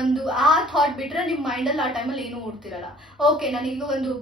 ಒಂದು ಆ ಥಾಟ್ ಬಿಟ್ಟರೆ ನಿಮ್ಮ ಮೈಂಡಲ್ಲಿ ಆ ಟೈಮಲ್ಲಿ ಏನೂ ಓಡ್ತಿರಲ್ಲ. ಓಕೆ, ನನಗೀಗ ಒಂದು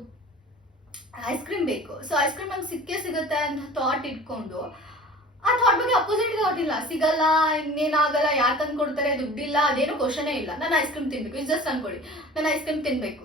ಐಸ್ ಕ್ರೀಮ್ ಬೇಕು, ಸೊ ಐಸ್ ಕ್ರೀಮ್ ನಂಗೆ ಸಿಗುತ್ತೆ ಅಂತ ಥಾಟ್ ಇಟ್ಕೊಂಡು ಆ ಥಾಟ್ ಬಗ್ಗೆ ಅಪೋಸಿಟ್ ಥಾಟ್ ಇಲ್ಲ, ಸಿಗಲ್ಲ, ಇನ್ನೇನಾಗಲ್ಲ, ಯಾರು ತಂದು ಕೊಡ್ತಾರೆ, ದುಡ್ಡಿಲ್ಲ, ಅದೇನು ಕ್ವಶನೇ ಇಲ್ಲ, ನಾನು ಐಸ್ ಕ್ರೀಮ್ ತಿನ್ಬೇಕು. ಇದು ಜಸ್ಟ್ ಅನ್ಕೊಳ್ಳಿ, ನಾನು ಐಸ್ ಕ್ರೀಮ್ ತಿನ್ಬೇಕು,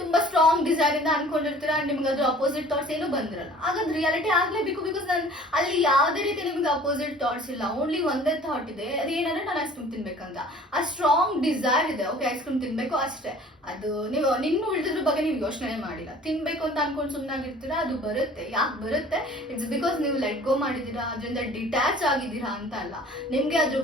ತುಂಬಾ ಸ್ಟ್ರಾಂಗ್ ಡಿಸೈರ್ ಇಂದ ಅನ್ಕೊಂಡಿರ್ತೀರಾ, ನಿಮ್ಗೆ ಅದ್ರ ಅಪೋಸಿಟ್ ಥಾಟ್ಸ್ ಏನು ಬಂದಿರಲ್ಲ. ಆಗ ಅದು ರಿಯಾಲಿಟಿ ಆಗಲೇಬೇಕು. ಬಿಕಾಸ್ ನಾನು ಅಲ್ಲಿ ಯಾವುದೇ ರೀತಿ ನಿಮ್ಗೆ ಅಪೋಸಿಟ್ ಥಾಟ್ಸ್ ಇಲ್ಲ, ಓನ್ಲಿ ಒಂದೇ ಥಾಟ್ ಇದೆ, ಅದೇನಂದ್ರೆ ನಾನು ಐಸ್ ಕ್ರೀಮ್ ತಿನ್ಬೇಕಂತ. ಆ ಸ್ಟ್ರಾಂಗ್ ಡಿಸೈರ್ ಇದೆ, ಓಕೆ ಐಸ್ ಕ್ರೀಮ್ ತಿನ್ಬೇಕು ಅಷ್ಟೇ. ಅದು ನೀವು ನಿನ್ನ ಉಳಿದ್ರ ಬಗ್ಗೆ ನೀವು ಯೋಚನೆ ಮಾಡಿಲ್ಲ, ತಿನ್ಬೇಕು ಅಂತ ಅನ್ಕೊಂಡು ಸುಮ್ಮನಾಗಿರ್ತೀರಾ, ಅದು ಬರುತ್ತೆ. ಯಾಕೆ ಬರುತ್ತೆ? ಇಟ್ಸ್ ಬಿಕಾಸ್ ನೀವು ಲೆಟ್ ಗೋ ಮಾಡಿದ್ದೀರಾ, ಅದರಿಂದ ಡಿಟ್ಯಾಚ್ ಆಗಿದ್ದೀರಾ ಅಂತ ಅಲ್ಲ, ನಿಮಗೆ ಅದ್ರ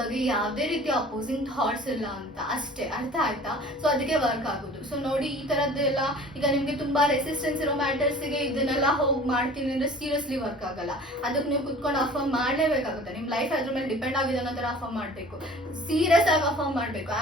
ಬಗ್ಗೆ ಯಾವುದೇ ರೀತಿ ಅಪೋಸಿಂಗ್ ಥಾಟ್ಸ್ ಇಲ್ಲ ಅಂತ ಅಷ್ಟೇ. ಅರ್ಥ ಆಯ್ತಾ? ಸೊ ಅದಕ್ಕೆ ವರ್ಕ್ ಆಗೋದು. ಸೊ ನೋಡಿ, ಈ ಥರದ್ದೆಲ್ಲ ಈಗ ನಿಮಗೆ ತುಂಬಾ ರೆಸಿಸ್ಟೆನ್ಸ್ ಇರೋ ಮ್ಯಾಟರ್ಸ್ಗೆ ಇದನ್ನೆಲ್ಲ ಹೋಗಿ ಮಾಡ್ತೀನಿ ಅಂದ್ರೆ ಸೀರಿಯಸ್ಲಿ ವರ್ಕ್ ಆಗಲ್ಲ. ಅದಕ್ಕೆ ನೀವು ಕುತ್ಕೊಂಡು ಅಫರ್ಮ್ ಮಾಡಲೇಬೇಕಾಗುತ್ತೆ. ನಿಮ್ಮ ಲೈಫ್ ಅದ್ರ ಮೇಲೆ ಡಿಪೆಂಡ್ ಆಗಿದೆ ಅನ್ನೋ ಥರ ಅಫರ್ಮ್ ಮಾಡಬೇಕು, ಸೀರಿಯಸ್ ಆಗಿ ಅಫರ್ಮ್ ಮಾಡಬೇಕು.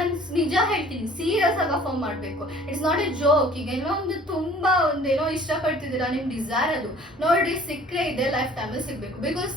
ನಾನು ನಿಜ ಹೇಳ್ತೀನಿ, ಸೀರಿಯಸ್ ಆಗಿ ಅಫರ್ಮ್ ಮಾಡಬೇಕು. It's not A joke. ಈಗ ಏನೋ ತುಂಬಾ ಒಂದೇನೋ ಇಷ್ಟಪಡ್ತಿದ್ದೀರಾ, ನಿಮ್ ಡಿಸೈರ್ ಅದು ನೋಡಿ ಸಿಕ್ಕರೆ ಇದೆ ಲೈಫ್ ಟೈಮಲ್ಲಿ ಸಿಗ್ಬೇಕು. ಬಿಕಾಸ್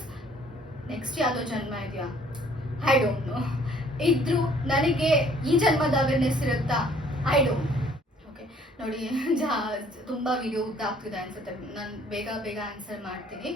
ನೆಕ್ಸ್ಟ್ ಯಾವುದೋ ಜನ್ಮ ಇದೆಯಾ ಐ ಡೋಂಟ್ ನೋ, ಇದ್ರೂ ನನಗೆ ಈ ಜನ್ಮದ ಅವೇರ್ನೆಸ್ ಇರುತ್ತಾ ಐ ಡೋಂಟ್. ಓಕೆ ನೋಡಿ, ತುಂಬಾ ವಿಡಿಯೋ ಉದ್ದ ಆಗ್ತಿದೆ ಅನ್ಸುತ್ತೆ, ನಾನು ಬೇಗ ಆನ್ಸರ್ ಮಾಡ್ತೀನಿ.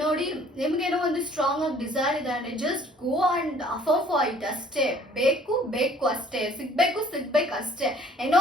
ನೋಡಿ, ನಿಮ್ಗೇನೋ ಒಂದು ಸ್ಟ್ರಾಂಗ್ ಆಗಿ ಡಿಸೈರ್ ಇದೆ ಅಂದ್ರೆ just go and affirm for it ಅಷ್ಟೇ. ಬೇಕು ಅಷ್ಟೇ, ಸಿಗ್ಬೇಕು ಅಷ್ಟೇ, ಏನೋ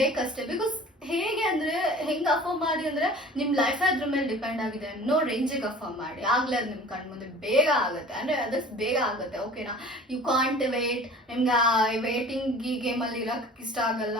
ಬೇಕಷ್ಟೇ. ಬಿಕಾಸ್ ಹೇಗೆ ಅಂದ್ರೆ ಹೆಂಗೆ ಅಫರ್ಮ್ ಮಾಡಿ ಅಂದ್ರೆ ನಿಮ್ಮ ಲೈಫ್ ಅದ್ರ ಮೇಲೆ ಡಿಪೆಂಡ್ ಆಗಿದೆ ಅನ್ನೋ ರೇಂಜಿಗೆ ಅಫರ್ಮ್ ಮಾಡಿ, ಆಗ್ಲೇ ಅದು ನಿಮ್ಮ ಕಣ್ಣು ಮುಂದೆ ಬೇಗ ಆಗುತ್ತೆ, ಅಂದ್ರೆ ಅದಷ್ಟು ಬೇಗ ಆಗುತ್ತೆ. ಓಕೆನಾ? You can't wait. ನಿಮ್ಗೆ ವೇಟಿಂಗ್ ಗೇಮಲ್ಲಿ ಇರೋಕ್ಕೆ ಇಷ್ಟ ಆಗಲ್ಲ,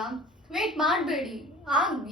ವೇಟ್ ಮಾಡಬೇಡಿ.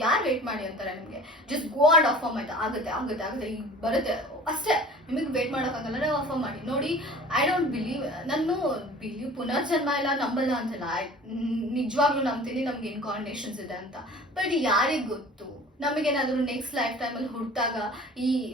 ಯಾರು ವೇಟ್ ಮಾಡಿ ಅಂತಾರೆ ನಿಮಗೆ? Just go and affirm. ಆಗುತ್ತೆ ಈಗ ಬರುತ್ತೆ ಅಷ್ಟೇ. ನಿಮಗೆ ವೇಟ್ ಮಾಡೋಕ್ಕಾಗಲ್ಲ, ನಾವು ಅಫರ್ಮ್ ಮಾಡಿ ನೋಡಿ. ಐ ಡೋಂಟ್ ಬಿಲೀವ್, ನಾನು ಪುನರ್ಜನ್ಮ ಎಲ್ಲ ನಂಬಲ್ಲ ಅಂತಲ್ಲ, ನಿಜವಾಗ್ಲೂ ನಂಬ್ತೀನಿ ನಮ್ಗೆ ಇನ್ಕಾರ್ನೇಷನ್ಸ್ ಇದೆ ಅಂತ. ಬಟ್ ಯಾರಿಗೆ ಗೊತ್ತು, ನಮಗೇನಾದರೂ ನೆಕ್ಸ್ಟ್ ಲೈಫ್ ಟೈಮಲ್ಲಿ ಹುಟ್ಟಿದಾಗ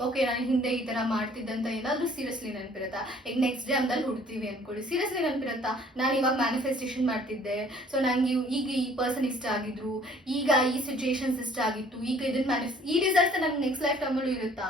ಓಕೆ ನಾನು ಹಿಂದೆ ಈ ಥರ ಮಾಡ್ತಿದ್ದೆ ಅಂತ ಏನಾದರೂ ಸೀರಿಯಸ್ಲಿ ನೆನಪಿರುತ್ತಾ? ಈಗ ನೆಕ್ಸ್ಟ್ ಡೇ ಅಂದಲ್ಲಿ ಹುಡ್ತೀವಿ ಅಂದ್ಕೊಳ್ಳಿ, ಸೀರಿಯಸ್ಲಿ ನೆನಪಿರುತ್ತಾ? ನಾನು ಇವಾಗ ಮ್ಯಾನಿಫೆಸ್ಟೇಷನ್ ಮಾಡ್ತಿದ್ದೆ, ಸೊ ನನಗೆ ಈಗ ಈ ಪರ್ಸನ್ ಇಷ್ಟ ಆಗಿದ್ರು, ಈಗ ಈ ಸಿಚುಯೇಷನ್ಸ್ ಇಷ್ಟ ಆಗಿತ್ತು, ಈಗ ಇದನ್ನ ಈ ರಿಸಲ್ಟ್ಸ್ ನನಗೆ ನೆಕ್ಸ್ಟ್ ಲೈಫ್ ಟೈಮಲ್ಲೂ ಇರುತ್ತಾ?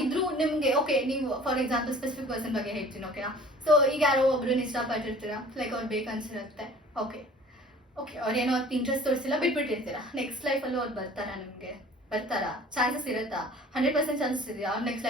ಇದ್ರೂ ನಿಮಗೆ ಓಕೆ, ನೀವು ಫಾರ್ ಎಕ್ಸಾಂಪಲ್ ಸ್ಪೆಸಿಫಿಕ್ ಪರ್ಸನ್ ಬಗ್ಗೆ ಹೇಳ್ತೀನಿ, ಓಕೆನಾ? ಸೊ ಈಗ ಯಾರೋ ಒಬ್ರನ್ನ ಇಷ್ಟಪಟ್ಟಿರ್ತೀರಾ, ಲೈಕ್ ಅವ್ರು ಬೇಕನ್ಸಿರುತ್ತೆ, ಓಕೆ ಅವ್ರೇನೋ ಇಂಟ್ರೆಸ್ಟ್ ತೋರಿಸಿಲ್ಲ, ಬಿಟ್ಬಿಟ್ಟಿರ್ತೀರಾ. ನೆಕ್ಸ್ಟ್ ಲೈಫಲ್ಲೂ ಅವ್ರು ಬರ್ತಾರಾ? ಚಾನ್ಸಸ್ ಇರುತ್ತಾ? 100% ಚಾನ್ಸಸ್ ಇದೆಯಾ ಅವ್ರು ನೆಕ್ಸ್ಟ್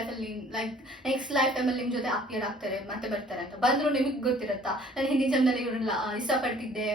ಲೈಫ್ ಟೈಮಲ್ಲಿ ನಿಮ್ಮ ಜೊತೆ ಅಪಿಯರ್ ಆಗ್ತಾರೆ, ಮತ್ತೆ ಬರ್ತಾರೆ ಅಂತ? ಬಂದರೂ ನಿಮಗೆ ಗೊತ್ತಿರುತ್ತಾ ನಾನು ಹಿಂದಿನ ಜನ್ಮದಲ್ಲಿ ಇವ್ರನ್ನ ಇಷ್ಟಪಟ್ಟಿದ್ದೆ,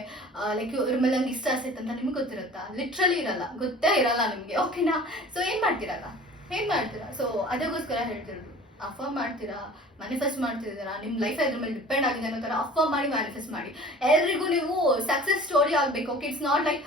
ಲೈಕ್ ಇವ್ರ ಮೇಲೆ ನಂಗೆ ಇಷ್ಟ ಆಸೈತೆ ಅಂತ ನಿಮ್ಗೆ ಗೊತ್ತಿರುತ್ತಾ? ಲಿಟ್ರಲಿ ಇರಲ್ಲ, ಗೊತ್ತೇ ಇರಲ್ಲ ನಿಮಗೆ, ಓಕೆನಾ? ಸೊ ಏನು ಮಾಡ್ತೀರಾ? ಸೊ ಅದಕ್ಕೋಸ್ಕರ ಹೇಳ್ತಿರೋದು, ಅಫರ್ಮ್ ಮಾಡ್ತೀರಾ, ಮ್ಯಾನಿಫೆಸ್ಟ್ ಮಾಡ್ತಿದ್ದೀರಾ, ನಿಮ್ಮ ಲೈಫ್ ಅದ್ರ ಮೇಲೆ ಡಿಪೆಂಡ್ ಆಗಿದೆ ಅನ್ನೋ ಥರ ಅಫರ್ಮ್ ಮಾಡಿ ಮ್ಯಾನಿಫೆಸ್ಟ್ ಮಾಡಿ. ಎಲ್ರಿಗೂ ನೀವು ಸಕ್ಸಸ್ ಸ್ಟೋರಿ ಆಗಬೇಕು. ಓಕೆ, ಇಟ್ಸ್ ನಾಟ್ ಲೈಕ್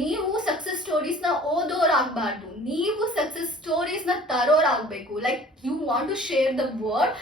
ನೀವು ಸಕ್ಸಸ್ ಸ್ಟೋರೀಸ್ನ ಓದೋರಾಗಬಾರ್ದು, ನೀವು ಸಕ್ಸಸ್ ಸ್ಟೋರೀಸ್ನ ತರೋರಾಗಬೇಕು. Like you want to share the word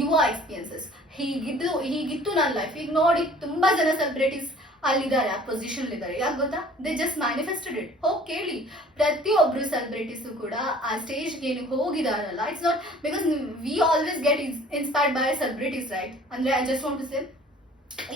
your experiences. ಹೀಗಿತ್ತು ನನ್ನ ಲೈಫ್. ಈಗ ನೋಡಿ ತುಂಬಾ ಜನ ಸೆಲೆಬ್ರಿಟೀಸ್ ಅಲ್ಲಿದ್ದಾರೆ, ಆ ಪೊಸಿಷನ್ ಇದ್ದಾರೆ. ಯಾಕೆ ಗೊತ್ತಾ? They just manifested it. ಹೋಗಿ ಕೇಳಿ, ಪ್ರತಿಯೊಬ್ರು ಸೆಲೆಬ್ರಿಟೀಸು ಕೂಡ ಆ ಸ್ಟೇಜ್ಗೆ ಏನಕ್ಕೆ ಹೋಗಿದಾರಲ್ಲ, it's not because we always get inspired by celebrities, right? ಅಂದ್ರೆ I just want to say,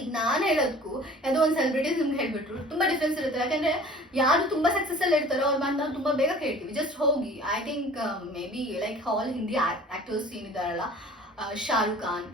ಈಗ ನಾನು ಹೇಳೋದಕ್ಕೂ ಯಾವುದೋ ಒಂದು ಸೆಲೆಬ್ರಿಟೀಸ್ ನಿಮ್ಗೆ ಹೇಳ್ಬಿಟ್ರು ತುಂಬಾ ಡಿಫ್ರೆನ್ಸ್ ಇರುತ್ತೆ. ಯಾಕಂದ್ರೆ ಯಾರು ತುಂಬಾ ಸಕ್ಸಸ್ ಅಲ್ಲಿ ಇರ್ತಾರೋ ಅವ್ರ ಮಾತು ನಾವು ತುಂಬಾ ಬೇಗ ಕೇಳ್ತೀವಿ. ಜಸ್ಟ್ ಹೋಗಿ, I think maybe like all Hindi actors ಏನಿದಾರಲ್ಲ, ಶಾರುಖ್ ಖಾನ್,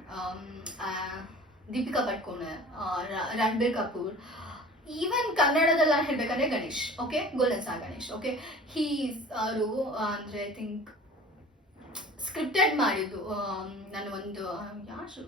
ದೀಪಿಕಾ ಪಡ್ಕೋಣೆ, ರಣಬೀರ್ ಕಪೂರ್, ಈವನ್ ಕನ್ನಡದಲ್ಲಿ ನಾನು ಹೇಳ್ಬೇಕಂದ್ರೆ Ganesh, okay, golden star Ganesh, okay, ಅವರು ಅಂದ್ರೆ ಐ ಥಿಂಕ್ ಸ್ಕ್ರಿಪ್ಟೆಡ್ ಮಾಡಿದ್ದು. ನಾನು ಒಂದು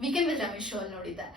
ವೀಕೆಂಡ್ ವಿತ್ ರಮೇಶ್ ಶೋ ಅಲ್ಲಿ ನೋಡಿದ್ದೆ.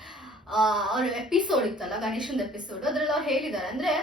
ಅವ್ರ ಎಪಿಸೋಡ್ ಇತ್ತಲ್ಲ, ಗಣೇಶನ್ ಎಪಿಸೋಡ್, ಅದ್ರಲ್ಲಿ ಅವ್ರು ಹೇಳಿದ್ದಾರೆ ಅಂದ್ರೆ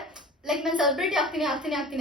ಲೈಕ್ ನಾನು ಸೆಲೆಬ್ರಿಟಿ ಆಗ್ತೀನಿ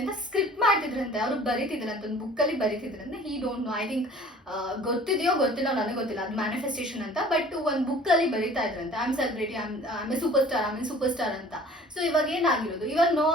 ಅಂತ ಸ್ಕ್ರಿಪ್ಟ್ ಮಾಡ್ತಿದ್ರಂತೆ, ಅವ್ರು ಬರೀತಿದ್ರಂತೆ, ಒಂದು ಬುಕ್ಕಲ್ಲಿ ಬರೀತಿದ್ರಂತೆ. He don't know, I think ಗೊತ್ತಿದೆಯೋ ಗೊತ್ತಿಲ್ಲ, ನನಗೆ ಗೊತ್ತಿಲ್ಲ ಅದು ಮ್ಯಾನಿಫೆಸ್ಟೇಷನ್ ಅಂತ, ಬಟ್ ಒಂದು ಬುಕ್ಕಲ್ಲಿ ಬರೀತಾ ಇದ್ರಂತೆ, I am celebrity, I am A super star ಅಂತ. ಸೊ ಇವಾಗ ಏನಾಗಿರೋದು, ಇವಾಗ ನೋ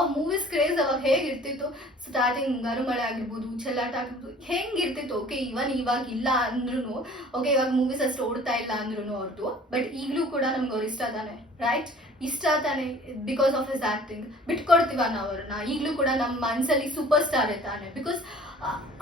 ಆ ಮೂವೀಸ್ ಕ್ರೇಜ್ ಅವಾಗ ಹೇಗಿರ್ತಿತ್ತು, ಸ್ಟಾರ್ಟಿಂಗ್ ಗರುಮಳೆ ಆಗಿರ್ಬೋದು, ಚೆಲ್ಲಾಟ ಆಗಿರ್ಬೋದು, ಹೆಂಗಿರ್ತಿತ್ತು. ಓಕೆ, ಇವಾಗ ಇಲ್ಲ ಅಂದ್ರೂ, ಓಕೆ, ಇವಾಗ ಮೂವೀಸ್ ಅಷ್ಟು ಓಡ್ತಾ ಇಲ್ಲ ಅಂದ್ರೂ ಅವ್ರದ್ದು, ಬಟ್ ಈಗಲೂ ಕೂಡ ನಮ್ಗೆ ಅವ್ರು ಇಷ್ಟ ತಾನೆ, ರೈಟ್? ಇಷ್ಟ ತಾನೆ, ಬಿಕಾಸ್ ಆಫ್ ಹಿಸ್ ಆಕ್ಟಿಂಗ್. ಬಿಟ್ಕೊಡ್ತೀವ ನಾವು ಅವ್ರನ್ನ? ಈಗಲೂ ಕೂಡ ನಮ್ಮ ಮನಸ್ಸಲ್ಲಿ ಸೂಪರ್ ಸ್ಟಾರ್ ತಾನೆ, ಬಿಕಾಸ್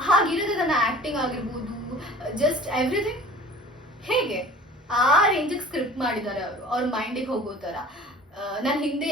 ಹಾಗಿರೋದು ನನ್ನ ಆಕ್ಟಿಂಗ್ ಆಗಿರ್ಬೋದು, ಜಸ್ಟ್ ಎವ್ರಿಥಿಂಗ್. ಹೇಗೆ ಆ ರೇಂಜಿಗೆ ಸ್ಕ್ರಿಪ್ಟ್ ಮಾಡಿದ್ದಾರೆ ಅವರು, ಅವ್ರ ಮೈಂಡಿಗೆ ಹೋಗೋ ಥರ. ನಾನು ಹಿಂದೆ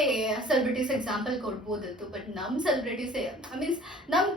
ಸೆಲೆಬ್ರಿಟೀಸ್ ಎಕ್ಸಾಂಪಲ್ ಕೊಡ್ಬೋದಿತ್ತು, ಬಟ್ ನಮ್ಮ ಸೆಲೆಬ್ರಿಟೀಸೇ ಮೀನ್ಸ್ ನಮ್ಮ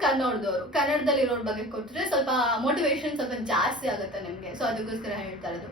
ಕನ್ನಡದಲ್ಲಿರೋರ ಬಗ್ಗೆ ಕೊಟ್ಟರೆ ಸ್ವಲ್ಪ ಮೋಟಿವೇಶನ್ ಸ್ವಲ್ಪ ಜಾಸ್ತಿ ಆಗುತ್ತೆ ನಿಮಗೆ. ಸೊ ಅದಕ್ಕೋಸ್ಕರ ಹೇಳ್ತಾ ಇರೋದು.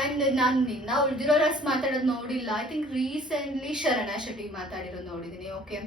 ಆ್ಯಂಡ್ ನಾನು ಉಳಿದಿರೋರು ಅಷ್ಟು ಮಾತಾಡೋದು ನೋಡಿಲ್ಲ. ಐ ಥಿಂಕ್ ರೀಸೆಂಟ್ಲಿ ಶರಣಾ ಶೆಟ್ಟಿ ಮಾತಾಡಿರೋದು ನೋಡಿದ್ದೀನಿ. ಓಕೆ,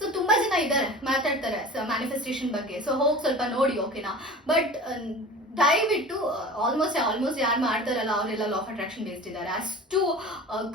ಸೊ ತುಂಬ ಜನ ಇದ್ದಾರೆ ಮಾತಾಡ್ತಾರೆ ಮ್ಯಾನಿಫೆಸ್ಟೇಷನ್ ಬಗ್ಗೆ. ಸೊ ಹೋಗಿ ಸ್ವಲ್ಪ ನೋಡಿ, ಓಕೆನಾ? ಬಟ್ ದಯವಿಟ್ಟು ಆಲ್ಮೋಸ್ಟ್ ಯಾರು ಮಾಡ್ತಾರಲ್ಲ ಅವರೆಲ್ಲ ಲಾ ಆಫ್ ಅಟ್ರಾಕ್ಷನ್ ಬೇಸ್ಡ್ ಇದ್ದಾರೆ. ಅಷ್ಟು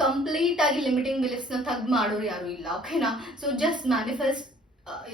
ಕಂಪ್ಲೀಟ್ ಆಗಿ ಲಿಮಿಟಿಂಗ್ ಬಿಲೀಫ್ಸ್ನ ತೆಗ್ದು ಮಾಡೋರು ಯಾರು ಇಲ್ಲ, ಓಕೆನಾ? So just manifest,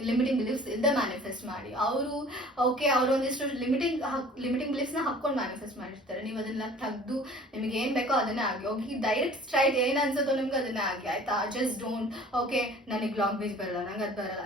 limiting beliefs ಇಲ್ಲದೆ ಮ್ಯಾನಿಫೆಸ್ಟ್ ಮಾಡಿ. ಅವರು ಒಂದಿಷ್ಟು ಲಿಮಿಟಿಂಗ್ ಬಿಲೀಫ್ಸ್ನ ಹಾಕ್ಕೊಂಡು ಮ್ಯಾನಿಫೆಸ್ಟ್ ಮಾಡಿರ್ತಾರೆ. ನೀವು ಅದನ್ನ ತೆಗೆದು ನಿಮಗೆ ಏನು ಬೇಕೋ ಅದನ್ನೇ ಆಗಿ ಹೋಗಿ, ಡೈರೆಕ್ಟ್ ಸ್ಟ್ರೈಟ್ ಏನು ಅನ್ಸುತ್ತೋ ನಿಮ್ಗೆ ಅದನ್ನೇ ಆಗಿ, ಆಯ್ತಾ? ಜಸ್ಟ್ ಡೋಂಟ್, ಓಕೆ ನನಗೆ ಲಾಂಗ್ವೇಜ್ ಬರಲ್ಲ, ನಂಗೆ ಅದು ಬರಲ್ಲ,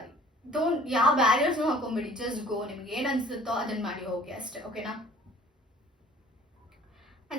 ಡೋಂಟ್ ಯಾವ ಬ್ಯಾರಿಯರ್ಸ್ನೂ ಹಾಕೊಂಬಿಡಿ. ಜಸ್ಟ್ ಗೋ, ನಿಮ್ಗೆ ಏನು ಅನ್ಸುತ್ತೋ ಅದನ್ನ ಮಾಡಿ ಹೋಗಿ ಅಷ್ಟೇ, ಓಕೆನಾ?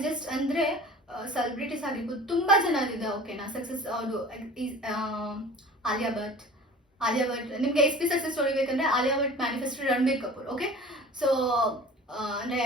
ಜಸ್ಟ್ ಅಂದರೆ ಸೆಲೆಬ್ರಿಟೀಸ್ ಆಗಿರ್ಬೋದು, ತುಂಬ ಜನರಿದೆ, ಓಕೆನಾ? ಸಕ್ಸಸ್ ಅವರು ಆಲಿಯಾ ಭಟ್ ನಿಮಗೆ SP ಸಕ್ಸಸ್ ಸ್ಟೋರಿ ಬೇಕಂದ್ರೆ Alia Bhatt manifested Ranbir Kapoor, okay? So ಅಂದರೆ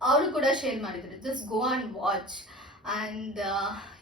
ಅವರು ಕೂಡ ಶೇರ್ ಮಾಡಿದ್ದಾರೆ. Just go and watch. And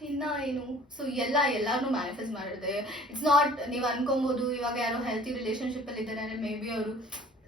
ಇನ್ನು ಏನು, ಸೊ ಎಲ್ಲರೂ ಮ್ಯಾನಿಫೆಸ್ಟ್ ಮಾಡಿದ್ದಾರೆ. ಇಟ್ಸ್ ನಾಟ್, ನೀವು ಅನ್ಕೊಬೋದು ಇವಾಗ ಯಾರೋ ಹೆಲ್ತಿ ರಿಲೇಷನ್ಶಿಪ್ಪಲ್ಲಿ ಇದ್ದಾರೆ ಅಂದರೆ ಮೇ ಬಿ ಅವರು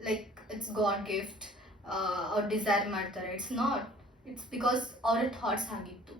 ಲೈಕ್ ಇಟ್ಸ್ ಗಾಡ್ ಗಿಫ್ಟ್, ಅವ್ರು ಡಿಸೈರ್ ಮಾಡ್ತಾರೆ. ಇಟ್ಸ್ ನಾಟ್, ಇಟ್ಸ್ ಬಿಕಾಸ್ ಅವರ ಥಾಟ್ಸ್ ಆಗಿತ್ತು,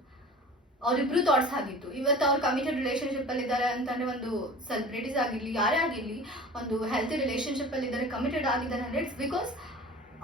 ಅವರಿಬ್ರು ಥಾಟ್ಸ್ ಆಗಿತ್ತು. ಇವತ್ತು ಅವ್ರು ಕಮಿಟೆಡ್ ರಿಲೇಷನ್ಶಿಪ್ಪಲ್ಲಿ ಇದ್ದಾರೆ ಅಂತಂದರೆ, ಒಂದು ಸೆಲೆಬ್ರಿಟೀಸ್ ಆಗಿರಲಿ ಯಾರೇ ಆಗಿರಲಿ, ಒಂದು ಹೆಲ್ತಿ ರಿಲೇಷನ್ಶಿಪ್ಪಲ್ಲಿ ಇದ್ದಾರೆ, ಕಮಿಟೆಡ್ ಆಗಿದ್ದಾರೆ ಅಂದರೆ ಇಟ್ಸ್ ಬಿಕಾಸ್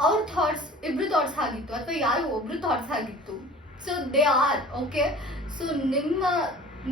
ಅವ್ರ ಥಾಟ್ಸ್, ಇಬ್ರು ಥಾಟ್ಸ್ ಆಗಿತ್ತು, ಅಥವಾ ಯಾರು ಒಬ್ರು ಥಾಟ್ಸ್ ಆಗಿತ್ತು. So they are okay. So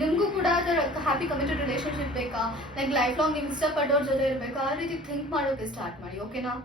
ನಿಮಗೂ ಕೂಡ ಹ್ಯಾಪಿ ಕಮಿಟೆಡ್ ರಿಲೇಷನ್ಶಿಪ್ ಬೇಕಾ, ಲೈಕ್ ಲೈಫ್ ಲಾಂಗ್ ನೀವು ಇಷ್ಟಪಟ್ಟವ್ರ ಜೊತೆ ಇರಬೇಕಾ, ಆ ರೀತಿ ಥಿಂಕ್ ಮಾಡೋಕೆ ಸ್ಟಾರ್ಟ್ ಮಾಡಿ, ಓಕೆನಾ?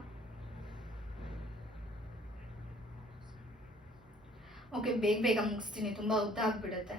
ಓಕೆ, ಬೇಗ ಮುಗಿಸ್ತೀನಿ, ತುಂಬ ಉದ್ದ ಆಗ್ಬಿಡುತ್ತೆ.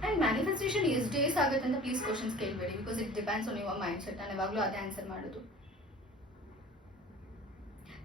ಆ್ಯಂಡ್ ಮ್ಯಾನಿಫೆಸ್ಟೇಷನ್ ಎಷ್ಟು ಡೇಸ್ ಆಗುತ್ತೆ ಅಂತ ಪ್ಲೀಸ್ ಕ್ವಶನ್ಸ್ ಕೇಳಬೇಡಿ, because it depends on your mindset. ನಾನು ಯಾವಾಗಲೂ ಅದೇ ಆನ್ಸರ್ ಮಾಡೋದು.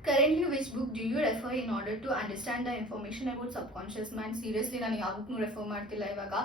Currently which book do you refer in order to understand the information about subconscious mind? Seriously ನಾನು ಯಾವ ಬುಕ್ನೂ ರೆಫರ್ ಮಾಡ್ತಿಲ್ಲ ಇವಾಗ.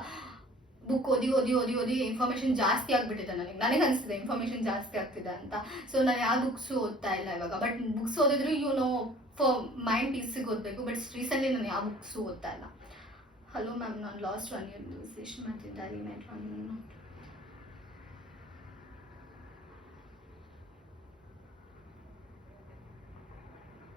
ಬುಕ್ ಓದಿ ಇನ್ಫಾರ್ಮೇಷನ್ ಜಾಸ್ತಿ ಆಗಿಬಿಟ್ಟಿದೆ. ನನಗೆ ಅನಿಸ್ತಿದೆ ಇನ್ಫಾರ್ಮೇಷನ್ ಜಾಸ್ತಿ ಆಗ್ತಿದೆ ಅಂತ. ಸೊ ನಾನು ಯಾವ ಬುಕ್ಸು ಓದ್ತಾ ಇಲ್ಲ ಇವಾಗ. ಬಟ್ ಬುಕ್ಸ್ ಓದಿದ್ರು ಫಾರ್ ಮೈಂಡ್ ಪೀಸಿಗೆ ಓದಬೇಕು. ಬಟ್ ರೀಸೆಂಟ್ಲಿ ನಾನು ಯಾವ ಬುಕ್ಸು ಓದ್ತಾ ಇಲ್ಲ. ಹಲೋ ಮ್ಯಾಮ್, ನಾನು ಲಾಸ್ಟ್ 1 year ವಿಶ್ಲೇಷಣೆ ಮಾಡ್ತಿದ್ದಾರೆ.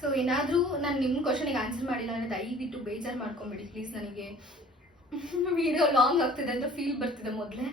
ಸೊ ಏನಾದರೂ ನಾನು ನಿಮ್ಮ ಕ್ವಶನಿಗೆ ಆನ್ಸರ್ ಮಾಡಿಲ್ಲ ಅಂದರೆ ದಯವಿಟ್ಟು ಬೇಜಾರು ಮಾಡ್ಕೊಂಬಿಡಿ ಪ್ಲೀಸ್. ನನಗೆ ವಿಡಿಯೋ ಲಾಂಗ್ ಆಗ್ತಿದೆ ಅಂತ ಫೀಲ್ ಬರ್ತಿದೆ ಮೊದಲೇ.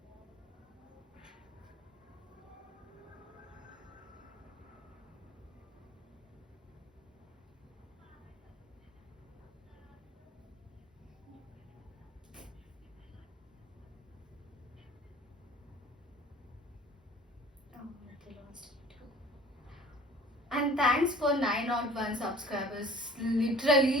And thanks for 901 subscribers. Literally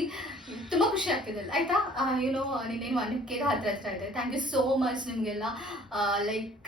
ತುಂಬ ಖುಷಿ ಆಗ್ತಿದೆ ಆಯಿತಾ. ಯುನೋ ನೀನೇನು 1K ಹತ್ರ ಇದೆ. ಥ್ಯಾಂಕ್ ಯು ಸೋ ಮಚ್ ನಿಮಗೆಲ್ಲ. ಲೈಕ್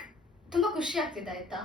ತುಂಬ ಖುಷಿ ಆಗ್ತಿದೆ ಆಯಿತಾ.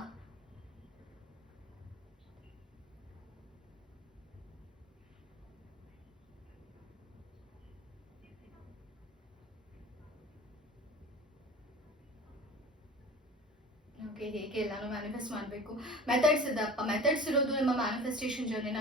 ಓಕೆ, ಹೇಗೆ ಎಲ್ಲಾನು ಮ್ಯಾನಿಫೆಸ್ಟ್ ಮಾಡಬೇಕು, ಮೆಥಡ್ಸ್ ಇದೆಪ್ಪ. ಮೆಥಡ್ಸ್ ಇರೋದು ನಿಮ್ಮ ಮ್ಯಾನಿಫೆಸ್ಟೇಷನ್ ಜರ್ನಿನ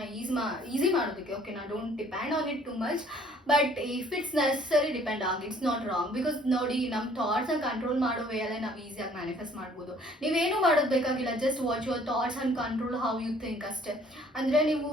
ಈಸಿ ಮಾಡೋದಕ್ಕೆ. ಓಕೆನಾ, don't depend on it too much, but if it's necessary depend ಆಗಿ, ಇಟ್ಸ್ ನಾಟ್ ರಾಂಗ್. ಬಿಕಾಸ್ ನೋಡಿ, ನಮ್ಮ ಥಾಟ್ಸ್ನ ಕಂಟ್ರೋಲ್ ಮಾಡೋ ವೇಳೆ ನಾವು ಈಸಿಯಾಗಿ ಮ್ಯಾನಿಫೆಸ್ಟ್ ಮಾಡ್ಬೋದು. ನೀವೇನು ಮಾಡೋದು ಬೇಕಾಗಿಲ್ಲ, just watch your thoughts and control how you think ಅಷ್ಟೇ. ಅಂದರೆ ನೀವು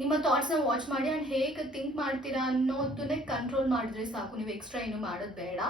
ನಿಮ್ಮ ಥಾಟ್ಸ್ನ ವಾಚ್ ಮಾಡಿ ಆ್ಯಂಡ್ ಹೇಗೆ ಥಿಂಕ್ ಮಾಡ್ತೀರಾ ಅನ್ನೋದನ್ನೇ ಕಂಟ್ರೋಲ್ ಮಾಡಿದ್ರೆ ಸಾಕು. ನೀವು ಎಕ್ಸ್ಟ್ರಾ ಏನು ಮಾಡೋದು ಬೇಡ.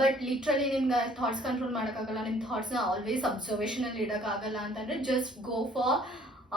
ಬಟ್ ಲಿಟ್ರಲಿ ನಿಮ್ಗೆ ಥಾಟ್ಸ್ ಕಂಟ್ರೋಲ್ ಮಾಡೋಕ್ಕಾಗಲ್ಲ, ನಿಮ್ಮ ಥಾಟ್ಸ್ನ ಆಲ್ವೇಸ್ ಅಬ್ಸರ್ವೇಷನಲ್ಲಿ ಇಡೋಕ್ಕಾಗಲ್ಲ ಅಂತಂದರೆ just go for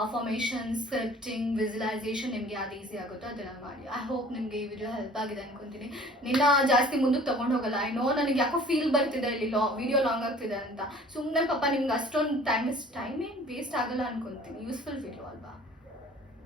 affirmation, scripting, visualisation. ನಿಮಗೆ ಅದು ಈಸಿ ಆಗುತ್ತೋ ಅದನ್ನು ಮಾಡಿ. ಐ ಹೋಪ್ ನಿಮಗೆ ಈ ವಿಡಿಯೋ ಹೆಲ್ಪ್ ಆಗಿದೆ ಅನ್ಕೊತೀನಿ. ನಿನ್ನ ಜಾಸ್ತಿ ಮುಂದಕ್ಕೆ ತೊಗೊಂಡು ಹೋಗಲ್ಲ. ಐ ನೋ, ನನಗೆ ಯಾಕೋ ಫೀಲ್ ಬರ್ತಿದೆ ಇಲ್ಲಿ ವಿಡಿಯೋ ಲಾಂಗ್ ಆಗ್ತಿದೆ ಅಂತ. ಸುಮ್ಮನೆ ಪಾಪ ನಿಮ್ಗೆ ಅಷ್ಟೊಂದು ಟೈಮ್ ಏನು ವೇಸ್ಟ್ ಆಗಲ್ಲ ಅನ್ಕೊತೀನಿ. ಯೂಸ್ಫುಲ್ ವಿಡಿಯೋ ಅಲ್ವಾ.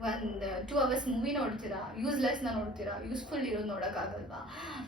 1-2 hours ಮೂವಿ ನೋಡ್ತೀರಾ, ಯೂಸ್ಲೆಸ್ನ ನೋಡ್ತೀರಾ, ಯೂಸ್ಫುಲ್ ಇರೋದು ನೋಡೋಕ್ಕಾಗಲ್ವಾ?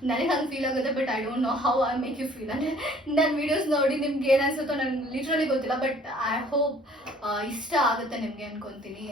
ನನಗೆ ಹಂಗೆ ಫೀಲ್ ಆಗುತ್ತೆ. But I don't know how I make you feel. ಅಂದರೆ ನನ್ನ ವೀಡಿಯೋಸ್ ನೋಡಿ ನಿಮ್ಗೆ ಏನು ಅನ್ಸುತ್ತೋ ನನಗೆ ಲಿಟ್ರಲಿ ಗೊತ್ತಿಲ್ಲ. ಬಟ್ ಐ ಹೋಪ್ ಇಷ್ಟ ಆಗುತ್ತೆ ನಿಮಗೆ ಅನ್ಕೊತೀನಿ.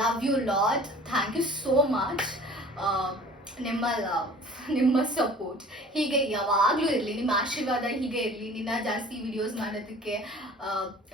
Love you lot. Thank you so much. ನಿಮ್ಮ ಲವ್, ನಿಮ್ಮ ಸಪೋರ್ಟ್ ಹೀಗೆ ಯಾವಾಗಲೂ ಇರಲಿ. ನಿಮ್ಮ ಆಶೀರ್ವಾದ ಹೀಗೆ ಇರಲಿ. ನಿನ್ನ ಜಾಸ್ತಿ ವಿಡಿಯೋಸ್ ಮಾಡೋದಕ್ಕೆ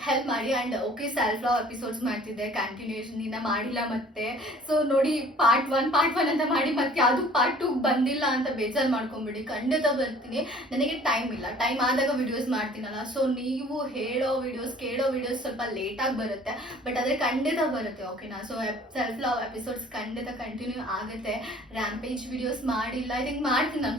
ಹೆಲ್ಪ್ ಮಾಡಿ. And okay, self love episodes ಮಾಡ್ತಿದ್ದೆ ಕಂಟಿನ್ಯೂಷನ್, ನಿನ್ನ ಮಾಡಿಲ್ಲ ಮತ್ತೆ. ಸೊ ನೋಡಿ, ಪಾರ್ಟ್ 1 ಅಂತ ಮಾಡಿ ಮತ್ತೆ ಯಾವುದು ಪಾರ್ಟ್ 2 ಬಂದಿಲ್ಲ ಅಂತ ಬೇಜಾರು ಮಾಡ್ಕೊಂಬಿಡಿ. ಖಂಡಿತ ಬರ್ತೀನಿ. ನನಗೆ ಟೈಮ್ ಇಲ್ಲ. ಟೈಮ್ ಆದಾಗ ವಿಡಿಯೋಸ್ ಮಾಡ್ತೀನಲ್ಲ. ಸೊ ನೀವು ಹೇಳೋ ವಿಡಿಯೋಸ್, ಕೇಳೋ ವಿಡಿಯೋಸ್ ಸ್ವಲ್ಪ ಲೇಟಾಗಿ ಬರುತ್ತೆ, ಬಟ್ ಆದರೆ ಖಂಡಿತ ಬರುತ್ತೆ. ಓಕೆನಾ. ಸೊ ಸೆಲ್ಫ್ ಲವ್ ಎಪಿಸೋಡ್ಸ್ ಖಂಡಿತ ಕಂಟಿನ್ಯೂ ಆಗುತ್ತೆ. ರ್ಯಾಂಪೇಜ್ ವಿಡಿಯೋಸ್ ಮಾಡಿಲ್ಲ, ಐ ಥಿಂಕ್ ಮಾಡ್ತೀನಿ ನಾನು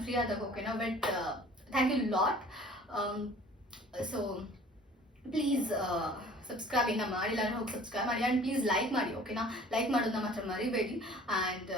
ಫ್ರೀ ಆದಾಗ. ಓಕೆನಾ. But thank you lot. So please subscribe ಇನ್ನೂ ಮಾಡಿಲ್ಲ ಅಂದರೆ ಹೋಗಿ ಸಬ್ಸ್ಕ್ರೈಬ್ ಮಾಡಿ. ಆ್ಯಂಡ್ ಪ್ಲೀಸ್ ಲೈಕ್ ಮಾಡಿ. ಓಕೆನಾ. ಲೈಕ್ ಮಾಡೋದನ್ನ ಮಾತ್ರ ಮರಿಬೇಡಿ. ಆ್ಯಂಡ್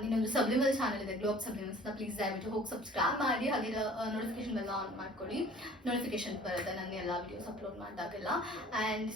ನಿನ್ನೊಂದು ಸಬ್ಲಿಮಲ್ ಚಾನಲ್ ಇದೆ, ಗ್ಲೋಬ್ ಸಬ್ಲಿಮಲ್ಸ್ ಅಂತ. ಪ್ಲೀಸ್ ದಯವಿಟ್ಟು ಹೋಗಿ ಸಬ್ಸ್ಕ್ರೈಬ್ ಮಾಡಿ. ಹಾಗೆ ನೋಟಿಫಿಕೇಶನ್ ಎಲ್ಲ ಆನ್ ಮಾಡ್ಕೊಳ್ಳಿ. ನೋಟಿಫಿಕೇಶನ್ ಬರುತ್ತೆ ನನ್ನ ಎಲ್ಲ ವಿಡಿಯೋಸ್ ಅಪ್ಲೋಡ್ ಮಾಡಿದಾಗೆಲ್ಲ. ಆ್ಯಂಡ್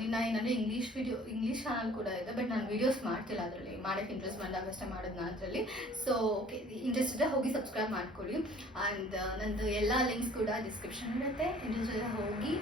ನಿನ್ನ ಏನಂದರೆ ಇಂಗ್ಲೀಷ್ ಚಾನಲ್ ಕೂಡ ಇದೆ, ಬಟ್ ನಾನು ವೀಡಿಯೋಸ್ ಮಾಡ್ತಿಲ್ಲ ಅದರಲ್ಲಿ. ಮಾಡೋಕ್ಕೆ ಇಂಟ್ರೆಸ್ಟ್ ಬಂದಾಗ ಅಷ್ಟೇ ಮಾಡೋದು ನಾನು ಅದರಲ್ಲಿ. ಸೊ ಓಕೆ, ಇಂಟ್ರೆಸ್ಟ್ ಇದ್ದರೆ ಹೋಗಿ ಸಬ್ಸ್ಕ್ರೈಬ್ ಮಾಡ್ಕೊಳ್ಳಿ. ಆ್ಯಂಡ್ ನಂದು ಎಲ್ಲ ಲಿಂಕ್ಸ್ ಕೂಡ ಡಿಸ್ಕ್ರಿಪ್ಷನ್ ಇರುತ್ತೆ. ಇಂಟ್ರೆಸ್ಟ್ ಇದ್ದರೆ ಹೋಗಿ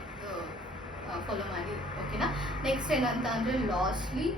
ಫಾಲೋ ಮಾಡಿ. ಓಕೆನಾ. ನೆಕ್ಸ್ಟ್ ಏನಂತ ಅಂದರೆ ಲಾಸ್ಟ್ಲಿ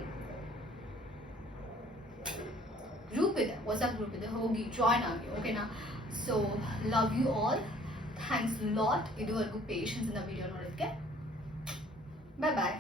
ಗ್ರೂಪ್ ಇದೆ, ವಾಟ್ಸಪ್ ಗ್ರೂಪ್ ಇದೆ, ಹೋಗಿ ಜಾಯ್ನ್ ಆಗಿ. ಓಕೆನಾ. So love you all. Thanks lot ಇದುವರೆಗೂ ಪೇಷನ್ಸ್ ಇಂದ ವಿಡಿಯೋ ನೋಡೋದಕ್ಕೆ. ಬಾಯ್ ಬಾಯ್.